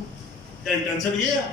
क्या इंटेंशन ये है?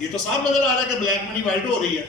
ये तो साफ नजर आ रहा है कि ब्लैक मनी वाइट हो रही है।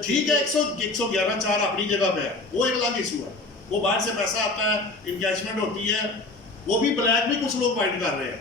ठीक है, 111(4) अपनी जगह पे है, वो एक अलग इशू है। वो बाहर से पैसा आता है, इनकैशमेंट होती है, वो भी ब्लैक में कुछ लोग वाइट कर रहे हैं।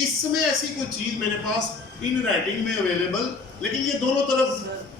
इसमें ऐसी कोई चीज मेरे पास इन राइटिंग में अवेलेबल, लेकिन ये दोनों तरफ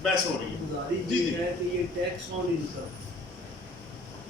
बहस हो रही है। गुजारिश जी, ये जी। है कि ये टैक्स ऑन इनकम,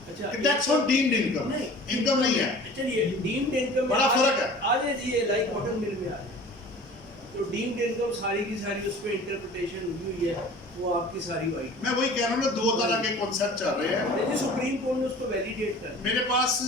अच्छा टैक्स ऑन डीम्ड इनकम, नहीं, इनकम नहीं है। चलिए डीम्ड इनकम बड़ा फर्क है। आ जाए जी, लाइक कॉटन मिल में आ जाए, तो डीम्ड इनकम सारी की सारी उस पर इंटरप्रिटेशन हुई हुई है, वो आपकी सारी वाइट। मैं वही कह रहा हूँ ना, 2 तरह के कॉन्सेप्ट चल रहे हैं। देखिए सुप्रीम कोर्ट ने उसको वैलिडेट कर मेरे पास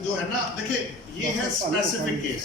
जो है ना, देखिए ये है स्पेसिफिक केस,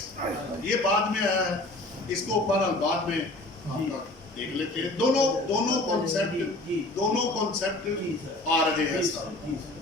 ये बाद में आया है, इसको बहरहाल बाद में आपका देख लेते हैं। दोनों कॉन्सेप्ट जी सर। आ रहे हैं साथ। जी सर।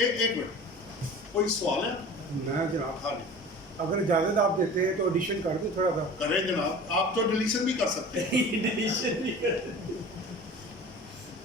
एक मिनट, कोई सवाल है? मैं जनाब, हाँ जी, अगर इजाज़त आप देते हैं तो एडिशन कर दूं थोड़ा सा। करें जनाब, आप तो डिलीशन भी कर सकते हैं।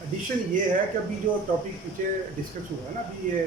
एडिशन ये है कि अभी जो टॉपिक पीछे डिस्कस हुआ है ना, अभी ये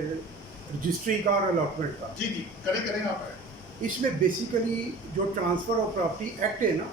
रजिस्ट्री का और अलॉटमेंट का, जी जी, करें आप। इसमें बेसिकली जो ट्रांसफ़र ऑफ प्रॉपर्टी एक्ट है ना,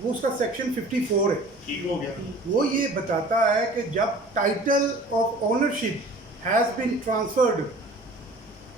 वो उसका सेक्शन 54 है। ठीक हो गया। वो ये बताता है कि जब title of ownership has been transferred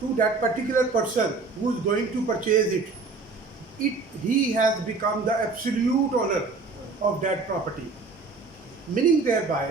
to that particular person who is going to purchase it, he has become the absolute owner of that property, meaning thereby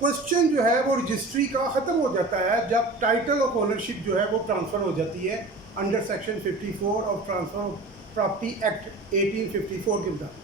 question जो है वो रजिस्ट्री का ख़त्म हो जाता है जब टाइटल ऑफ ओनरशिप जो है वो ट्रांसफ़र हो जाती है under section 54 of transfer of property act 1854 के मुताबिक।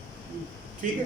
ठीक है,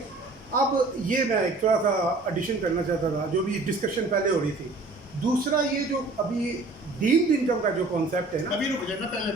अब ये मैं एक थोड़ा सा एडिशन करना चाहता था, जो भी डिस्कशन पहले हो रही थी। दूसरा ये जो अभी डीम्ड इनकम का जो कॉन्सेप्ट है ना, अभी रुक जाए ना, पहले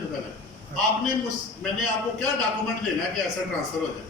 मैंने आपको क्या डॉक्यूमेंट देना है कि ऐसा ट्रांसफर हो जाए?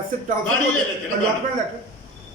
एसेट गाड़ी ले लेते हैं ना, अलॉटमेंट लेटर,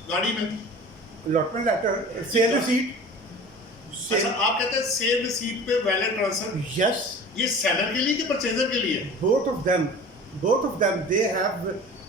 गाड़ी में। Allotment letter, sale receipt. अच्छा, आप कहते हैं सेल रिसीट पे वैलिड ट्रांसफर, यस, ये सेलर के लिए कि परचेजर के लिए? both of them they have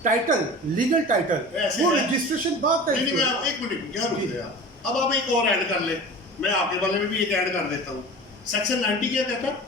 title, legal title, ऐसे वो है? रजिस्ट्रेशन बात का नहीं, issue मैं है। आप एक मिनट यहाँ रुक गया। अब आप एक और ऐड कर ले, मैं आपके वाले में भी एक ऐड कर देता हूँ। सेक्शन 90 क्या कहता है? वो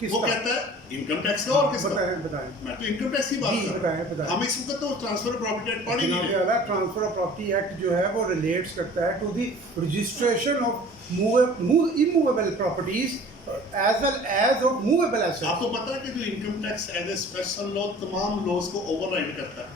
किसका? कहता है इनकम टैक्स का और किसका? बताएं। मैं तो इनकम टैक्स की बात जी, कर रहा हूँ। बताएं। हम इस वक्त तो ट्रांसफर प्रॉपर्टी एक्ट पढ़ ही नहीं जनाब रहे। वाला ट्रांसफर ऑफ प्रॉपर्टी एक्ट जो है वो रिलेट्स करता है to the registration of immovable properties as well as of movable assets. आपको पता है कि जो income tax as a special law तमाम लॉज को ओवरराइड करता है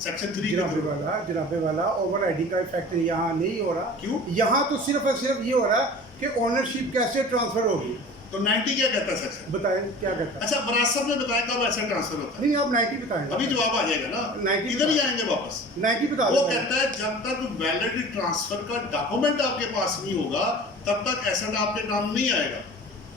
सेक्शन 3 के थ्रू। जनाबे वाला ओवर आईडी का इफेक्ट यहाँ नहीं हो रहा। क्यों? यहाँ तो सिर्फ और सिर्फ ये हो रहा है कि ओनरशिप कैसे ट्रांसफर होगी। तो 90 क्या कहता है सेक्शन? बताएं क्या कहता है। अच्छा, विरासत में बताएं कब ऐसा ट्रांसफर होता है? नहीं, आप 90 बताएं। अभी जवाब आ जाएगा ना, 90 इधर ही आएंगे वापस। 90 बता वो दें। कहता है जब तक वैलिड ट्रांसफर का डॉक्यूमेंट आपके पास नहीं होगा तब तक एसेट आपके नाम नहीं आएगा।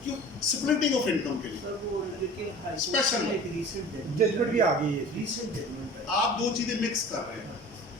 क्यों? स्प्लिटिंग ऑफ इनकम के लिए। सर वो लेकिन हाई Special कोर्ट में एक रीसेंट जजमेंट भी आ गई है। रीसेंट जजमेंट है। आप दो चीजें मिक्स कर रहे हैं।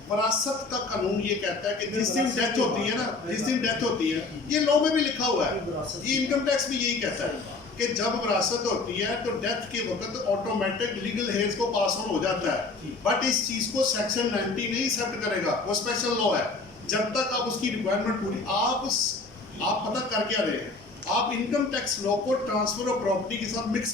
वरासत का कानून ये कहता है कि जिस दिन डेथ होती है ना, जिस दिन डेथ होती है, ये लॉ में भी लिखा हुआ है, ये इनकम टैक्स भी यही कहता है कि जब विरासत होती है तो डेथ के वक्त ऑटोमेटिक लीगल हेयर्स को पास ऑन हो जाता है। बट इस चीज को सेक्शन 90 नहीं एक्सेप्ट करेगा, वो स्पेशल लॉ है। जब तक आप उसकी रिक्वायरमेंट पूरी आप पता कर क्या रहे हैं, आप इनकम टैक्स लॉ को ट्रांसफर ऑफ प्रॉपर्टी के साथ मिक्स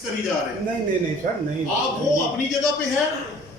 करी जा रहे हैं। नहीं सर, नहीं। आप वो अपनी जगह पे है।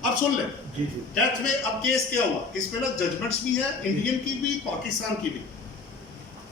अब सुन ले, जी। डेथ में अब केस क्या हुआ, इसमें ना जजमेंट्स भी है, इंडियन की भी, पाकिस्तान की भी।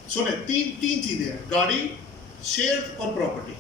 सुने, तीन चीजें हैं, गाड़ी, शेयर और प्रॉपर्टी।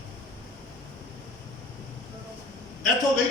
डेथ हो गई,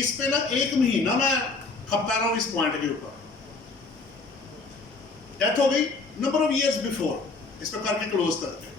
इस पे ना 1 महीना मैं खपता रहा हूं इस पॉइंट के ऊपर। डेथ हो गई नंबर ऑफ इयर्स बिफोर, इस पे करके क्लोज करते हैं।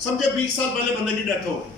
समझे 20 साल पहले बंदे की डेथ हो गई,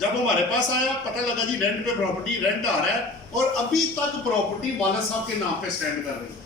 जब हमारे पास आया पता लगा जी रेंट पे प्रॉपर्टी, रेंट आ रहा है और अभी तक प्रॉपर्टी वाला साहब के नाम पे स्टैंड कर रही है,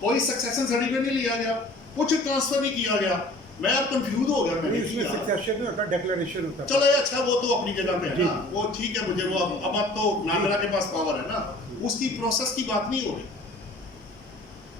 कोई सक्सेशन सर्टिफिकेट नहीं लिया गया, कुछ ट्रांसफर नहीं किया गया। मैं अब कंफ्यूज हो गया, मैंने इसमें सक्सेशन नहीं होता, डिक्लेरेशन होता। चलो ये अच्छा, वो तो अपनी जगह पे है ना, वो ठीक है। मुझे वो अब तो नागरा के पास पावर है ना, उसकी प्रोसेस की बात नहीं हो रही।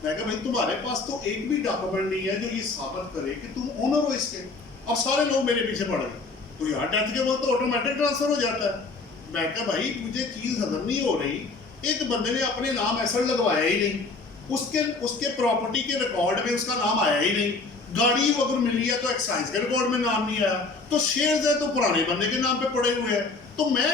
मैं कहा भाई तुम्हारे पास तो एक भी डॉक्यूमेंट नहीं है जो ये साबित करे कि तुम ओनर हो इसके। अब सारे लोग मेरे पीछे पड़ गए, तो यार डेथ के वक्त तो ऑटोमेटिक ट्रांसफर हो जाता है। मैं कहा भाई तुझे चीज हजम नहीं हो रही, एक बंदे ने अपने नाम एसेट लगवाया ही नहीं, उसके प्रॉपर्टी के रिकॉर्ड में उसका नाम आया ही नहीं, गाड़ी अगर मिली है तो एक्साइज के रिकॉर्ड में नाम नहीं आया, तो शेयर्स है तो पुराने बंदे के नाम पे पड़े हुए हैं, तो मैं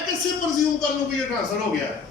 कैसे प्रिज्यूम कर लूं कि ये ट्रांसफर हो गया है।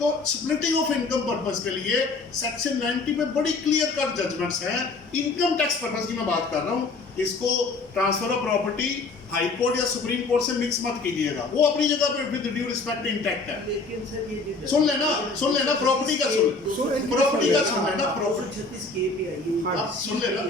तो स्प्लिटिंग ऑफ इनकम पर्पस के लिए सेक्शन 90 में बड़ी क्लियर कट जजमेंट्स हैं। इनकम टैक्स पर्पस की मैं बात कर रहा हूँ, इसको transfer of property high court या सुप्रीम कोर्ट से मिक्स मत कीजिएगा, वो अपनी जगह पे विद ड्यू रिस्पेक्ट इंटैक्ट है। लेकिन सर ये सुन लेना प्रॉपर्टी का प्रॉपर्टी का सुन लेना, प्रॉपर्टी 36 के पे आई अब सुन लेना,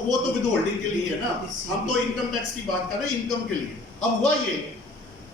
वो तो विद होल्डिंग के लिए है ना, हम तो इनकम टैक्स की बात कर रहे हैं, इनकम के लिए। अब हुआ ये,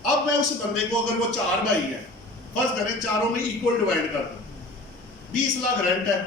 अब मैं उस बंदे को, अगर वो 4 भाई है, फर्ज करें चारों में इक्वल डिवाइड कर दूं, 20 लाख रेंट है,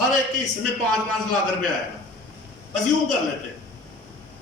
हर एक के हिस्से में 5-5 लाख रुपए आएगा, अज्यूम कर लेते हैं,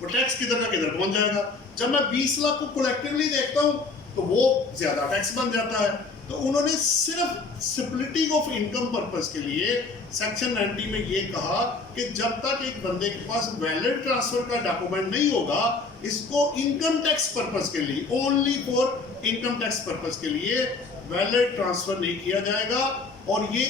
वो टैक्स किधर का किधर पहुंच जाएगा। जब मैं 20 लाख को कलेक्टिवली देखता हूं तो वो ज्यादा टैक्स बन जाता है। तो उन्होंने सिर्फ स्प्लिटिंग ऑफ इनकम पर्पस के लिए सेक्शन 90 में ये कहा कि जब तक एक बंदे के पास वैलिड ट्रांसफर का डॉक्यूमेंट नहीं होगा, इसको इनकम टैक्स पर्पस के लिए, only for income tax purpose के लिए वैलिड ट्रांसफर नहीं किया जाएगा, और ये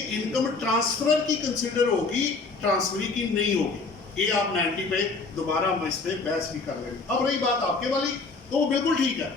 इनकम ट्रांसफर की कंसिडर होगी, ट्रांसफरी की नहीं होगी। ये आप 90 पे दोबारा हम इस पे बहस भी कर लेंगे। अब रही बात आपके वाली, तो वो बिल्कुल ठीक है,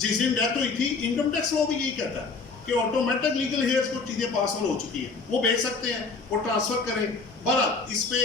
जिस दिन डेथ हुई थी इनकम टैक्स लॉ भी यही कहता है कि ऑटोमेटिक लीगल हेयर्स को चीजें पास ऑन हो चुकी है, वो भेज सकते हैं, वो ट्रांसफर करें। बहरहाल इस पे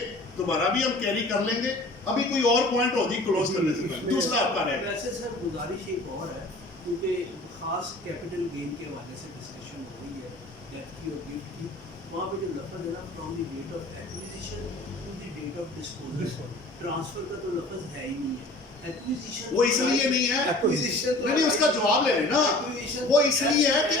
दोबारा भी हम कैरी कर लेंगे। अभी कोई और पॉइंट होगी क्लोज करने से पहले, दूसरा आपका रहेगा। वैसे सर गुजारिश एक और है, क्योंकि खास कैपिटल गेन के हवाले से डिस्कशन हो रही है, डेथ की और गिफ्ट की, वहाँ पे जो लफ्ज़ है ना, from the date of acquisition to the date of disposal, transfer का तो लफ्ज़ है ही नहीं है। एक्विजिशन वो इसलिए नहीं है, एक्विजिशन तो नहीं उसका जवाब ले लेना, Acquisition वो इसलिए है कि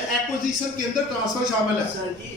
एक्विजिशन के अंदर ट्रांसफर शामिल है, सर जी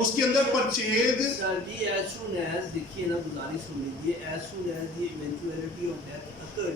उसके अंदर purchase. Sir ji as soon as, देखिए ना, गुजारिश सुन लीजिए, as soon as the eventuality of death occur,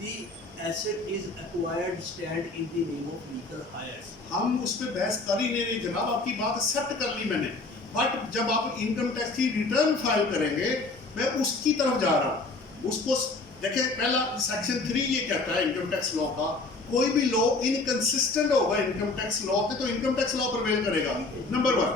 the asset is acquired stand in the name of legal heirs. हम उस पर बहस कर ही नहीं रहे जनाब, आपकी बात एक्सेप्ट कर ली मैंने, बट जब आप इनकम टैक्स की रिटर्न फाइल करेंगे, मैं उसकी तरफ जा रहा हूँ। उसको देखिए, पहला सेक्शन 3 ये कहता है इनकम टैक्स लॉ का, कोई भी लॉ इनकंसिस्टेंट होगा इनकम टैक्स लॉ के तो इनकम टैक्स लॉ प्रिवेल करेगा, नंबर 1।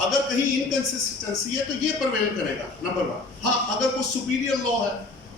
अगर कहीं इनकंसिस्टेंसी है तो ये प्रिवेल करेगा, नंबर 1। हाँ, अगर कोई सुपीरियर लॉ है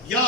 या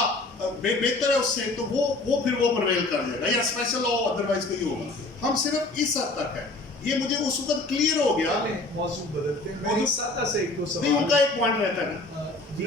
बेहतर है उससे, तो वो फिर वो प्रिवेल कर जाएगा, या स्पेशल लॉ अदरवाइज कोई होगा। हम सिर्फ इस हद तक है, ये मुझे उस वक्त क्लियर हो गया। मौजूद बदलते हैं, मेरी सादा से एक दो नहीं, सवाल। उनका एक पॉइंट रहता है ना, जी,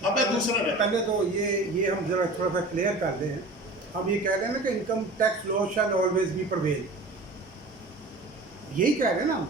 अब मैं दूसरा रहता है। पहले तो ये हम जरा थोड़ा सा क्लियर कर लें। हम ये कह रहे हैं ना कि income tax law shell always be prevail, यही कह रहे हैं ना हम।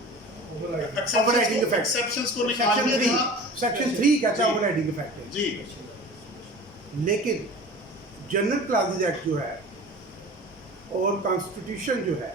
Overriding effect, exceptions को निकाल दिया था। सेक्शन 3 कहता है जी। ओवरराइडिंग इफेक्ट जी, लेकिन जनरल क्लासेस एक्ट जो है और कॉन्स्टिट्यूशन जो है,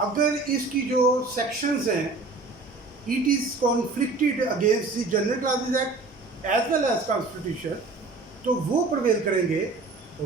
अगर इसकी जो सेक्शंस हैं, it is conflicted against the general clauses act as well as constitution, तो वो प्रिवेल करेंगे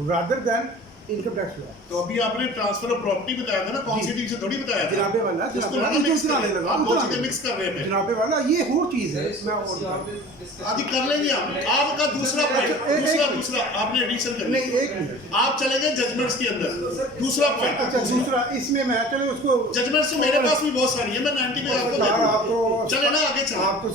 रादर देन इनकम टैक्स हुआ है। तो अभी आपने ट्रांसफर ऑफ प्रॉपर्टी बताया था ना, कौन सी जी। चीज से थोड़ी बताया था। जनाबे वाला उसको जनाबे ना वाला मिक्स दूसरा कर आने लगा, आप दो दूसरा चीजें आने मिक्स कर रहे थे। जनाबे वाला ये और चीज़ है, मैं और बता रहा हूँ। आदि कर लेंगे हम। आपका दूसरा पॉइंट, दूसरा आपने एडिशन कर नहीं, एक मिनट। आप चले गए जजमेंट्स के अंदर। दूसरा पॉइंट, अच्छा, दूसरा इसमें मैं चलो उसको जजमेंट्स तो मेरे पास भी बहुत सारी है, मैं 90 पे आपको दे यार, आप तो दूंगा। चले ना आगे चले। आप तो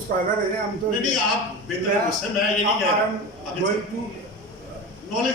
स्कॉलर हैं, हम तो नहीं आप बेहतर है मुझसे, मैं ये नहीं कह रहा। आगे गोइंग चले। टू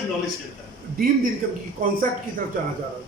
नॉलेज शेयर कर। डीम्ड इनकम की कॉन्सेप्ट की तरफ जाना चाह रहा हूँ।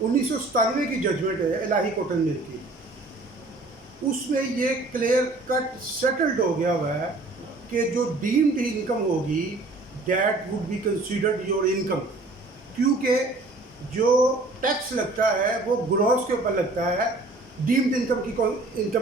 1997 की जजमेंट है इलाही कॉटन मिल की, उसमें ये क्लियर कट सेटल्ड हो गया हुआ है कि जो डीम्ड इनकम होगी that would be considered your income, क्योंकि जो टैक्स लगता है वो ग्रॉस के ऊपर लगता है डीम्ड इनकम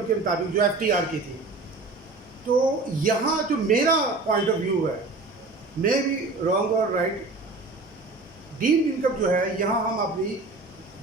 के मुताबिक जो FTR की थी। तो यहाँ जो मेरा पॉइंट ऑफ व्यू है, मे बी रॉन्ग और राइट, डीम्ड इनकम जो है यहाँ हम अपनी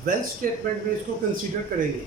वेल्थ स्टेटमेंट में इसको कंसीडर करेंगे।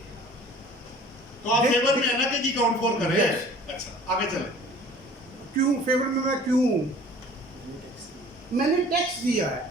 तो आप फेवर में है ना कि काउंट फॉर करें। Yes. अच्छा आगे चले। क्यों फेवर में मैं क्यों हूँ? मैंने टैक्स दिया है,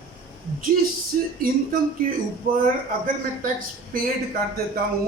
जिस इनकम के ऊपर अगर मैं टैक्स पेड कर देता हूँ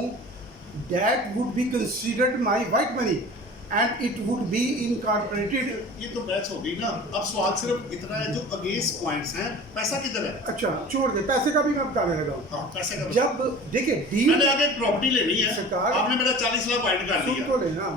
that would be considered my white money and it would be incorporated. ये तो मैच हो गई ना। अब सवाल सिर्फ इतना है, जो अगेंस्ट पॉइंट्स हैं, पैसा किधर है। अच्छा छोड़ दे, पैसे का भी मैं बताने लगा हूँ। हाँ, पैसे का जब देखिए मैंने डीम्ड, आगे प्रॉपर्टी लेनी है, सरकार- आपने मेरा 40 लाख वाइट कर सुन दिया। तो लेना,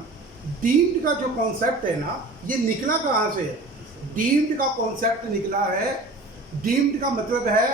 डीम्ड का जो कॉन्सेप्ट है ना, ये निकला कहाँ से है? डीम्ड का कॉन्सेप्ट निकला है, डीम्ड का मतलब है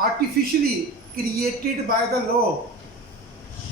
artificially created by the law,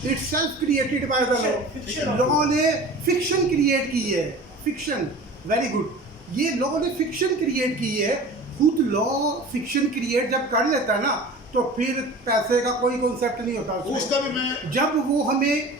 it's self created by the law. Law ने फिक्शन क्रिएट की है, फिक्शन, वेरी गुड। ये लॉ ने फिक्शन क्रिएट की है। खुद लॉ फिक्शन क्रिएट जब कर लेता है ना, तो फिर पैसे का कोई कॉन्सेप्ट नहीं होता उसमें। उसका भी मैं जब वो हमें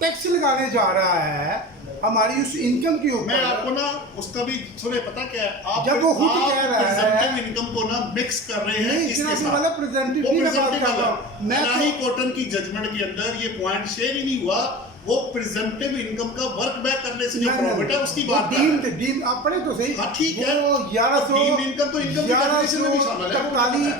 टैक्स लगाने जा रहा है हमारी उस इनकम के मैं आपको ऊपर, ना उसका भी सुने, पता क्या है, आप जब वो खुद कह रहा है- प्रेजेंटिव इनकम को ना मिक्स कर रहे हैं नहीं, इसके इतना साथ। वाला प्रेजेंटिव वो नहीं मैं बात प्रेजेंटिव कर रहा वाला हूँ। मैं इलाही तो कॉटन की जजमेंट के अंदर ये पॉइंट शेयर ही नहीं हुआ। वो प्रेजेंटिव इनकम का वर्क बैक करने से जो प्रॉफिट है उसकी बात कर रहे हैं। डीम आप पढ़े तो सही। हाँ, ठीक है। वो 1100 डीम्ड इनकम तो इनकम की definition में भी शामिल है, वो पता 1143 है।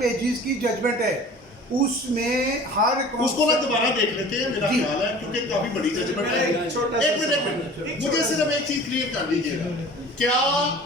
पेजेस की जजमेंट है, उसमें हर उसको ना दोबारा देख लेते हैं, मेरा जी। ख्याल है, क्योंकि काफी बड़ी जजमेंट है। एक छोटा सा एक मिनट सवाल। मुझे सिर्फ एक चीज क्लियर कर दीजिएगा, क्या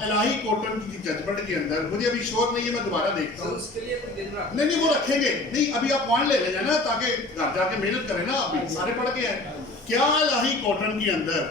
इलाही कॉटन की जजमेंट के अंदर, मुझे अभी श्योर नहीं है, मैं दोबारा देखता हूँ। उसके लिए कोई दिन रख नहीं वो रखेंगे नहीं, अभी आप पॉइंट ले लेना ना, ताकि घर जाके मेहनत करें ना, आप भी सारे पढ़ के आए। क्या इलाही कॉटन के अंदर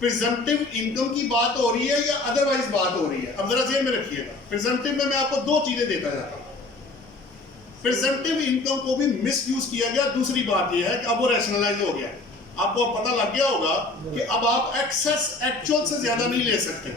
प्रेजेंटिव इनकम की बात हो रही है या अदरवाइज बात हो रही है? अब जरा जेब में रखिएगा। प्रेजेंटिव में मैं आपको दो चीजें देता जाता हूं। प्रेजेंटिव इनकम को भी मिसयूज किया गया। दूसरी बात यह है कि अब वो रैशनलाइज हो गया। आपको अब पता लग गया होगा कि अब आप एक्सेस एक्चुअल से ज्यादा नहीं ले सकते,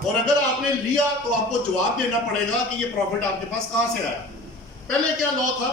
और अगर आपने लिया तो आपको जवाब देना पड़ेगा कि ये प्रॉफिट आपके पास कहां से आया। पहले क्या लॉ था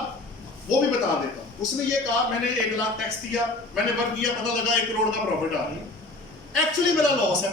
वो भी बता देता हूं। उसने ये कहा मैंने 1 लाख टैक्स दिया, मैंने वर्क किया, पता लगा 1 करोड़ का प्रॉफिट आ गया, एक्चुअली मेरा लॉस है।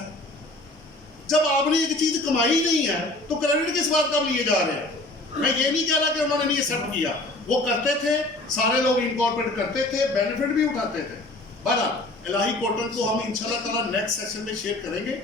जब आपने एक चीज कमाई नहीं है तो क्रेडिट किस बात का लिए जा रहे हैं? मैं ये नहीं कह रहा कि उन्होंने नहीं एक्सेप्ट किया, वो करते थे, सारे लोग इनकॉर्पोरेट करते थे, बेनिफिट भी उठाते थे। बहरहाल इलाही कॉटन को हम इंशाल्लाह ताला नेक्स्ट सेशन में शेयर करेंगे,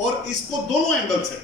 और इसको दोनों एंगल से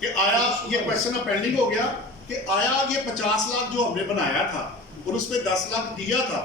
कि आया ये क्वेश्चन अब पेंडिंग हो गया कि आया ये 50 लाख जो हमने बनाया था और उसमें 10 लाख दिया था,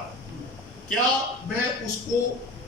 क्या मैं उसको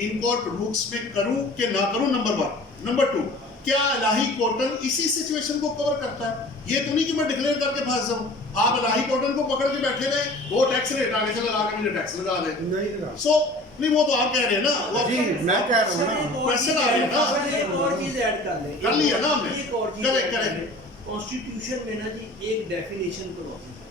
इनकॉर्पोरेट बुक्स में करूं कि ना करूं? नंबर 1। नंबर 2, क्या इलाही कॉटन इसी सिचुएशन को कवर करता है? ये तो नहीं कि मैं डिक्लेयर करके फंस जाऊं। आप इलाही कॉटन को पकड़ के बैठे रहे, वो टैक्स रेट आगे से लगा के मुझे टैक्स लगा दे। नहीं लगा। सो नहीं, वो तो आप कह रहे हैं ना, वो जी मैं कह रहा हूँ ना, क्वेश्चन आ रहे हैं ना। एक और चीज ऐड कर लें। कर लिया ना हमने? एक और चीज करें, add कर करें। लें। कॉन्स्टिट्यूशन में ना जी एक डेफिनेशन क्लॉज है।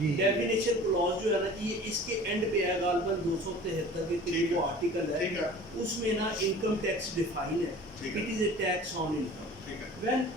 जी डेफिनेशन क्लॉज जो है ना जी, ये इसके एंड पे है, गालबन 273 के ठीक करीब है। वो आर्टिकल है। ठीक है। उसमें ना इनकम टैक्स डिफाइन है। ठीक है। It is a tax on income. ठीक है। When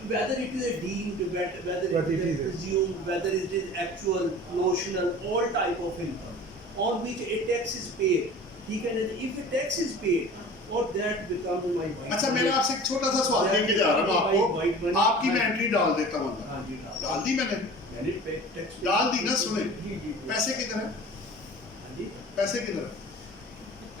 whether it is a deemed, whether But it it is is. presumed, whether it is actual, notional, all type of income on which a tax is paid. ठीक है ना? If a tax is paid, or that becomes my white अच्छा, money. मेरा आपसे एक छोटा सा सवाल लेके जा रहा हूँ White money. आपको, आपकी मैं एंट्री डाल देता हूँ अंदर। हाँ जी, डाल दी मैंने, मैंने tax डाल दी ना? सुने, जी जी पैसे किधर है? हाँ जी। पैसे किधर है?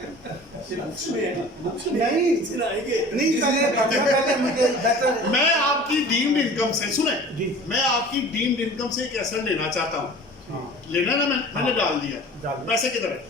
बुक्स में है, बुक्स में नहीं। इतना आएंगे नहीं पहले मुझे बेटर मैं आपकी डीम्ड इनकम से सुने जी। मैं आपकी डीम्ड इनकम से एक एसेट लेना चाहता हूँ, हाँ, लेना ना मैंने डाल दिया, डाल दिया। पैसे किधर है?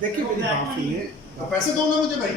देखिए मेरी बात सुनिए, तो पैसे दो ना मुझे भाई,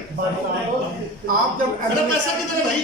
आप जब मेरा पैसा किधर है भाई?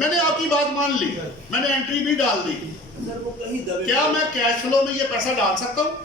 मैंने आपकी बात मान ली, मैंने एंट्री भी डाल दी, सर वो कहीं दबे क्या मैं कैश फ्लो में ये पैसा डाल सकता हूँ?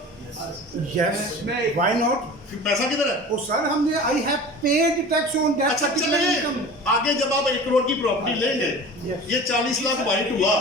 यस मैं- व्हाई नॉट? फिर पैसा किधर है? ओ सर हमने I have paid tax on that अच्छा पर्टिकुलर इनकम। चलिए आगे जब आप 1 करोड़ की प्रॉपर्टी लेंगे, Yes. ये 40 लाख वाइट हुआ,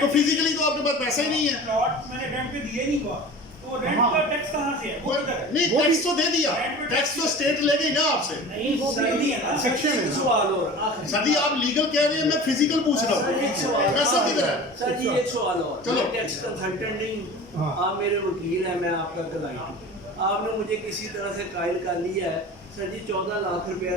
तो फिजिकली तो आपके पास पैसा ही नहीं है। प्लॉट मैंने रेंट पे दिए नहीं हुआ, तो रेंट हाँ। का टैक्स कहाँ से है? वो किधर है? नहीं वो टैक्स भी- तो दे दिया, टैक्स तो स्टेट ले गई ना आपसे। नहीं वो भी नहीं है ना। सेक्शन है एक ना। सवाल और आखिरी सदी आप लीगल कह रहे हैं, मैं फिजिकल पूछ रहा सर, एक हूँ, सवाल पैसा किधर है? सर जी एक सवाल और चलो। मैं टैक्स कंसल्टेंट नहीं हाँ। आप मेरे वकील हैं, मैं आपका क्लाइंट हूँ, आपने मुझे किसी तरह से कायल कर लिया है सर जी 14 लाख रुपया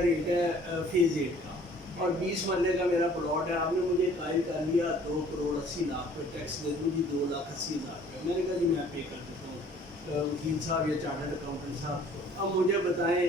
रेट है फेज 8 का और 20 मरले का मेरा प्लॉट है, आपने मुझे कायल कर लिया 2 करोड़ 80 लाख पे टैक्स दे दूँ जी 2 लाख 80 हज़ार रुपये, मैंने कहा जी मैं पे कर देता हूँ वकील साहब या चार्टर्ड अकाउंटेंट साहब, अब मुझे बताएं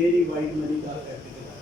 मेरी वाइट मनी का कैपिटल है,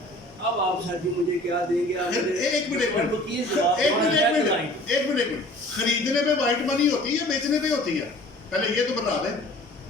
अब आप सर जी मुझे क्या देंगे? आप एक मिनट वकील जवाब एक मिनट दें, एक मैं मिनट एक मिनट एक मिनट खरीदने पे वाइट मनी होती है, बेचने पे होती है? पहले ये तो बता दें,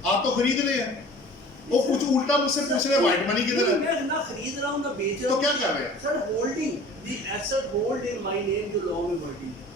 आप तो खरीद रहे हैं, वो कुछ उल्टा मुझसे पूछ रहे हैं वाइट मनी किधर है? मैं ना खरीद रहा हूँ ना बेच रहा तो हूँ। क्या कर रहे हैं? Sir holding the asset hold in my name जो लॉ में वर्डिंग है,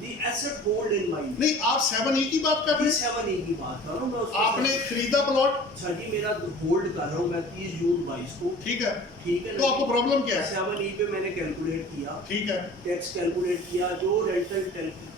the asset hold in my name. नहीं आप 7E की बात कर रहे हैं, 7E की बात कर रहा हूँ मैं उसको। आपने खरीदा प्लॉट, सर जी मेरा होल्ड कर रहा हूँ मैं 30 जून 22 को, ठीक है, ठीक है तो आपको प्रॉब्लम क्या है? 7E पे मैंने कैलकुलेट किया, ठीक है, टैक्स कैलकुलेट किया, जो रेंटल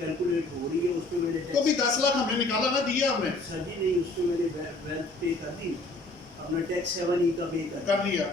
कैलकुलेट हो रही है उस पे मैंने तो भी 10 लाख हमने निकाला ना, दिया हमने, सर जी नहीं उस पे मैंने वेल्थ पे कर दी, अपना टैक्स 7E का पे कर दिया। कर दिया।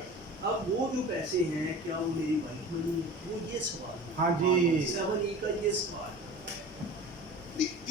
अब वो जो पैसे हैं क्या वो मेरी वाइट मनी है? वो ये सवाल है। हाँ जी। 7E का ये सवाल है।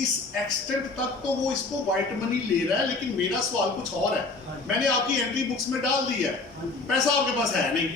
इस एक्सटेंट तक तो वो इसको वाइट मनी ले रहा है, लेकिन मेरा सवाल कुछ और है। हाँ। मैंने आपकी एंट्री बुक्स में डाल दी है, हाँ जी। पैसा आपके पास है नहीं,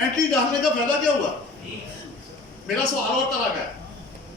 एंट्री डालने का फायदा क्या हुआ? मेरा सवाल और तरह का है।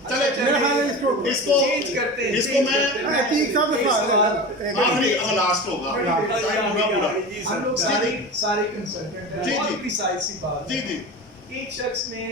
चले मेरा ख्याल है इसको चेंज करते हैं, इसको चेंज मैं करते हैं। ठीक है, एक सवाल- आखिरी लास्ट होगा, टाइम पूरा पूरा। जी हम लोग सर। सारे कंसल्टेंट हैं, जी, बहुत जी। प्रिसाइज सी बात जी है। जी एक शख्स ने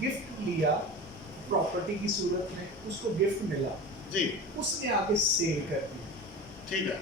गिफ्ट लिया प्रॉपर्टी की सूरत में, उसको गिफ्ट मिला, जी उसने आगे सेल कर दिया, ठीक है।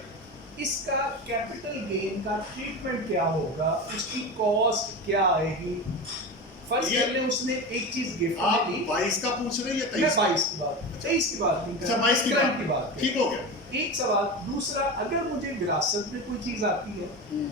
इसका कैपिटल गेन का ट्रीटमेंट क्या होगा, उसकी कॉस्ट क्या आएगी? फर्स्ट ये- कर ले उसने एक चीज गिफ्ट आप में ली, 22 का पूछ रहे हैं या मैं 23 का? 22 की बात, 23 की बात नहीं कर अच्छा रहा, 22 की current बात, कर ठीक रहा। हो गया। एक सवाल दूसरा, अगर मुझे विरासत में कोई चीज आती है,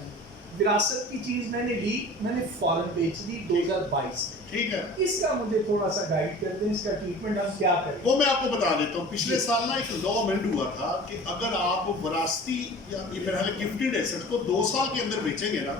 विरासत की चीज मैंने ली, मैंने फौरन बेच दी 2022 में, ठीक है, इसका मुझे थोड़ा सा गाइड कर दें, इसका ट्रीटमेंट हम क्या करें? वो मैं आपको बता देता हूँ। पिछले साल ना एक लॉ अमेंड हुआ था कि अगर आप विरासती या ये मेरा गिफ्टेड एसेट को 2 साल के अंदर बेचेंगे ना,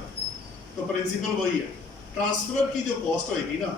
तो प्रिंसिपल वही है, ट्रांसफर की जो कॉस्ट होगी ना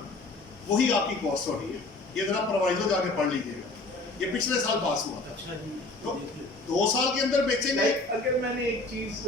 वही आपकी कॉस्ट होनी है। ये जरा प्रोवाइजो जाके पढ़ लीजिएगा, ये पिछले साल पास हुआ था। अच्छा जी तो देख लो। 2 साल के अंदर बेचेंगे। Like, अगर मैंने एक चीज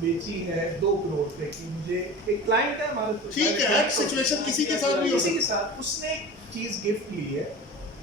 बेची है 2 करोड़ रुपए की, मुझे एक क्लाइंट है हमारे, ठीक है, सिचुएशन किसी के साथ भी हो किसी के सकता साथ उसने एक चीज गिफ्ट ली है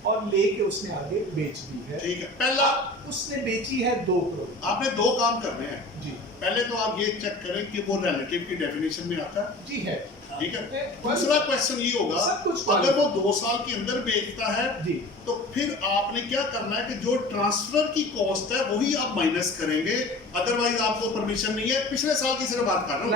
और लेके उसने आगे बेच दी है। है, ठीक है, पहला उसने बेची है 2 करोड़। आपने 2 काम करने हैं। जी पहले तो आप ये चेक करें कि वो रिलेटिव की डेफिनेशन में आता है, जी है, ठीक है। है। दूसरा क्वेश्चन ये होगा, सब कुछ अगर वो 2 साल के अंदर बेचता है जी तो फिर आपने क्या करना है कि जो ट्रांसफर की कॉस्ट है वही आप माइनस करेंगे, अदरवाइज आपको परमिशन नहीं है। पिछले साल की सिर्फ बात कर रहा हूँ,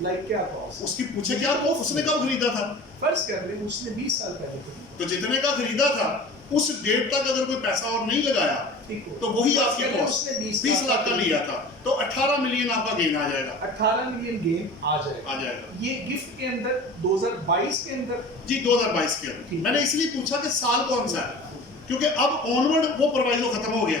लाइक क्या कॉस्ट? उसकी पूछे क्या कॉस्ट, उसने कब खरीदा था? फर्ज कर ले उसने 20 साल पहले खरीदा, तो जितने का खरीदा था उस डेट तक अगर कोई पैसा और नहीं लगाया ठीक हो, तो वही फर्ज आपकी कर ले कॉस्ट उसने 20 लाख का लिया था, तो 18 मिलियन आपका गेन आ जाएगा, 18 मिलियन गेन आ जाएगा। आ जाएगा। ये गिफ्ट के अंदर 2022 के अंदर जी 2022 के अंदर। ठीक। मैंने इसलिए पूछा कि साल कौन सा है, क्योंकि अब ऑनवर्ड वो प्रोवाइजो खत्म हो गया,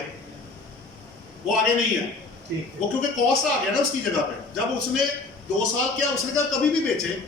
वो आगे नहीं है ठीक है। वो, क्योंकि कॉस्ट आ गया ना उसकी जगह पे। जब उसने 2 साल किया, उसने कहा कभी भी बेचे,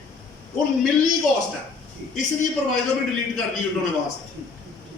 वो मिलनी कॉस्ट है, इसलिए प्रोवाइजो भी डिलीट कर दी उन्होंने वहां से,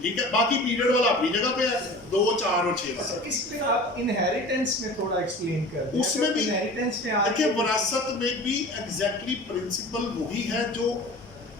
ठीक है। बाकी पीरियड वाला अपनी जगह पे है, 2, 4 और 6 वाला। इस पे आप इनहेरिटेंस में थोड़ा एक्सप्लेन कर दें। उसमें भी इनहेरिटेंस में आज देखिए विरासत में भी एग्जैक्टली प्रिंसिपल वही है जो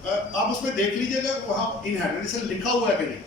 आप उसमें देख लीजिएगा, वहाँ इनहेरिटेंस लिखा हुआ है कि नहीं।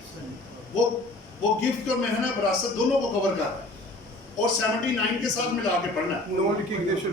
वो गिफ्ट और मेहनत विरासत दोनों को कवर करता है। और 79 के साथ मिला के पढ़ना है। नो लिक्विडेशन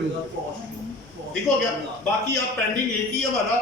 ठीक हो गया। बाकी आप पेंडिंग एक ही हमारा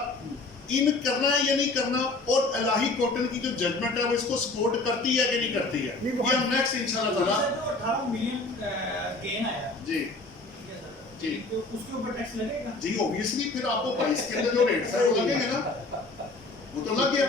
इन करना है या नहीं करना, और इलाही कॉटन की जो जजमेंट है वो इसको सपोर्ट करती है कि नहीं करती है, नहीं, ये हम नेक्स्ट इंशाल्लाह ताला। सर, जो 18 मिलियन गेन आया जी ठीक है सर, जी तो उसके ऊपर टैक्स लगेगा? जी ऑब्वियसली फिर आपको 22 के अंदर जो रेट है वो लगेंगे ना, वो तो लग गया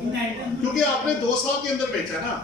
इन आइटम क्योंकि आपने 2 साल के अंदर बेचा ना।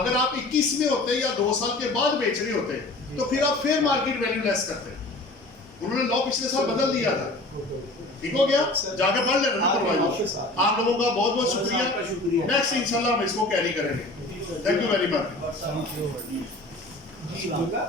अगर आप 21 में होते या 2 साल के बाद बेच रहे होते तो फिर आप फेयर मार्केट वैल्यू लेस करते। उन्होंने लॉ पिछले साल बदल दिया था। ठीक हो गया, जाके पढ़ लेना ना प्रोवाइड। आप लोगों का बहुत बहुत आपका शुक्रिया। शुक्रिया। नेक्स्ट इंशाल्लाह हम इसको कैरी करेंगे। Thank you very much. जी अब्दुल्ला,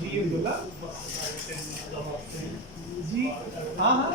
जी अब्दुल्ला, जी हाँ हाँ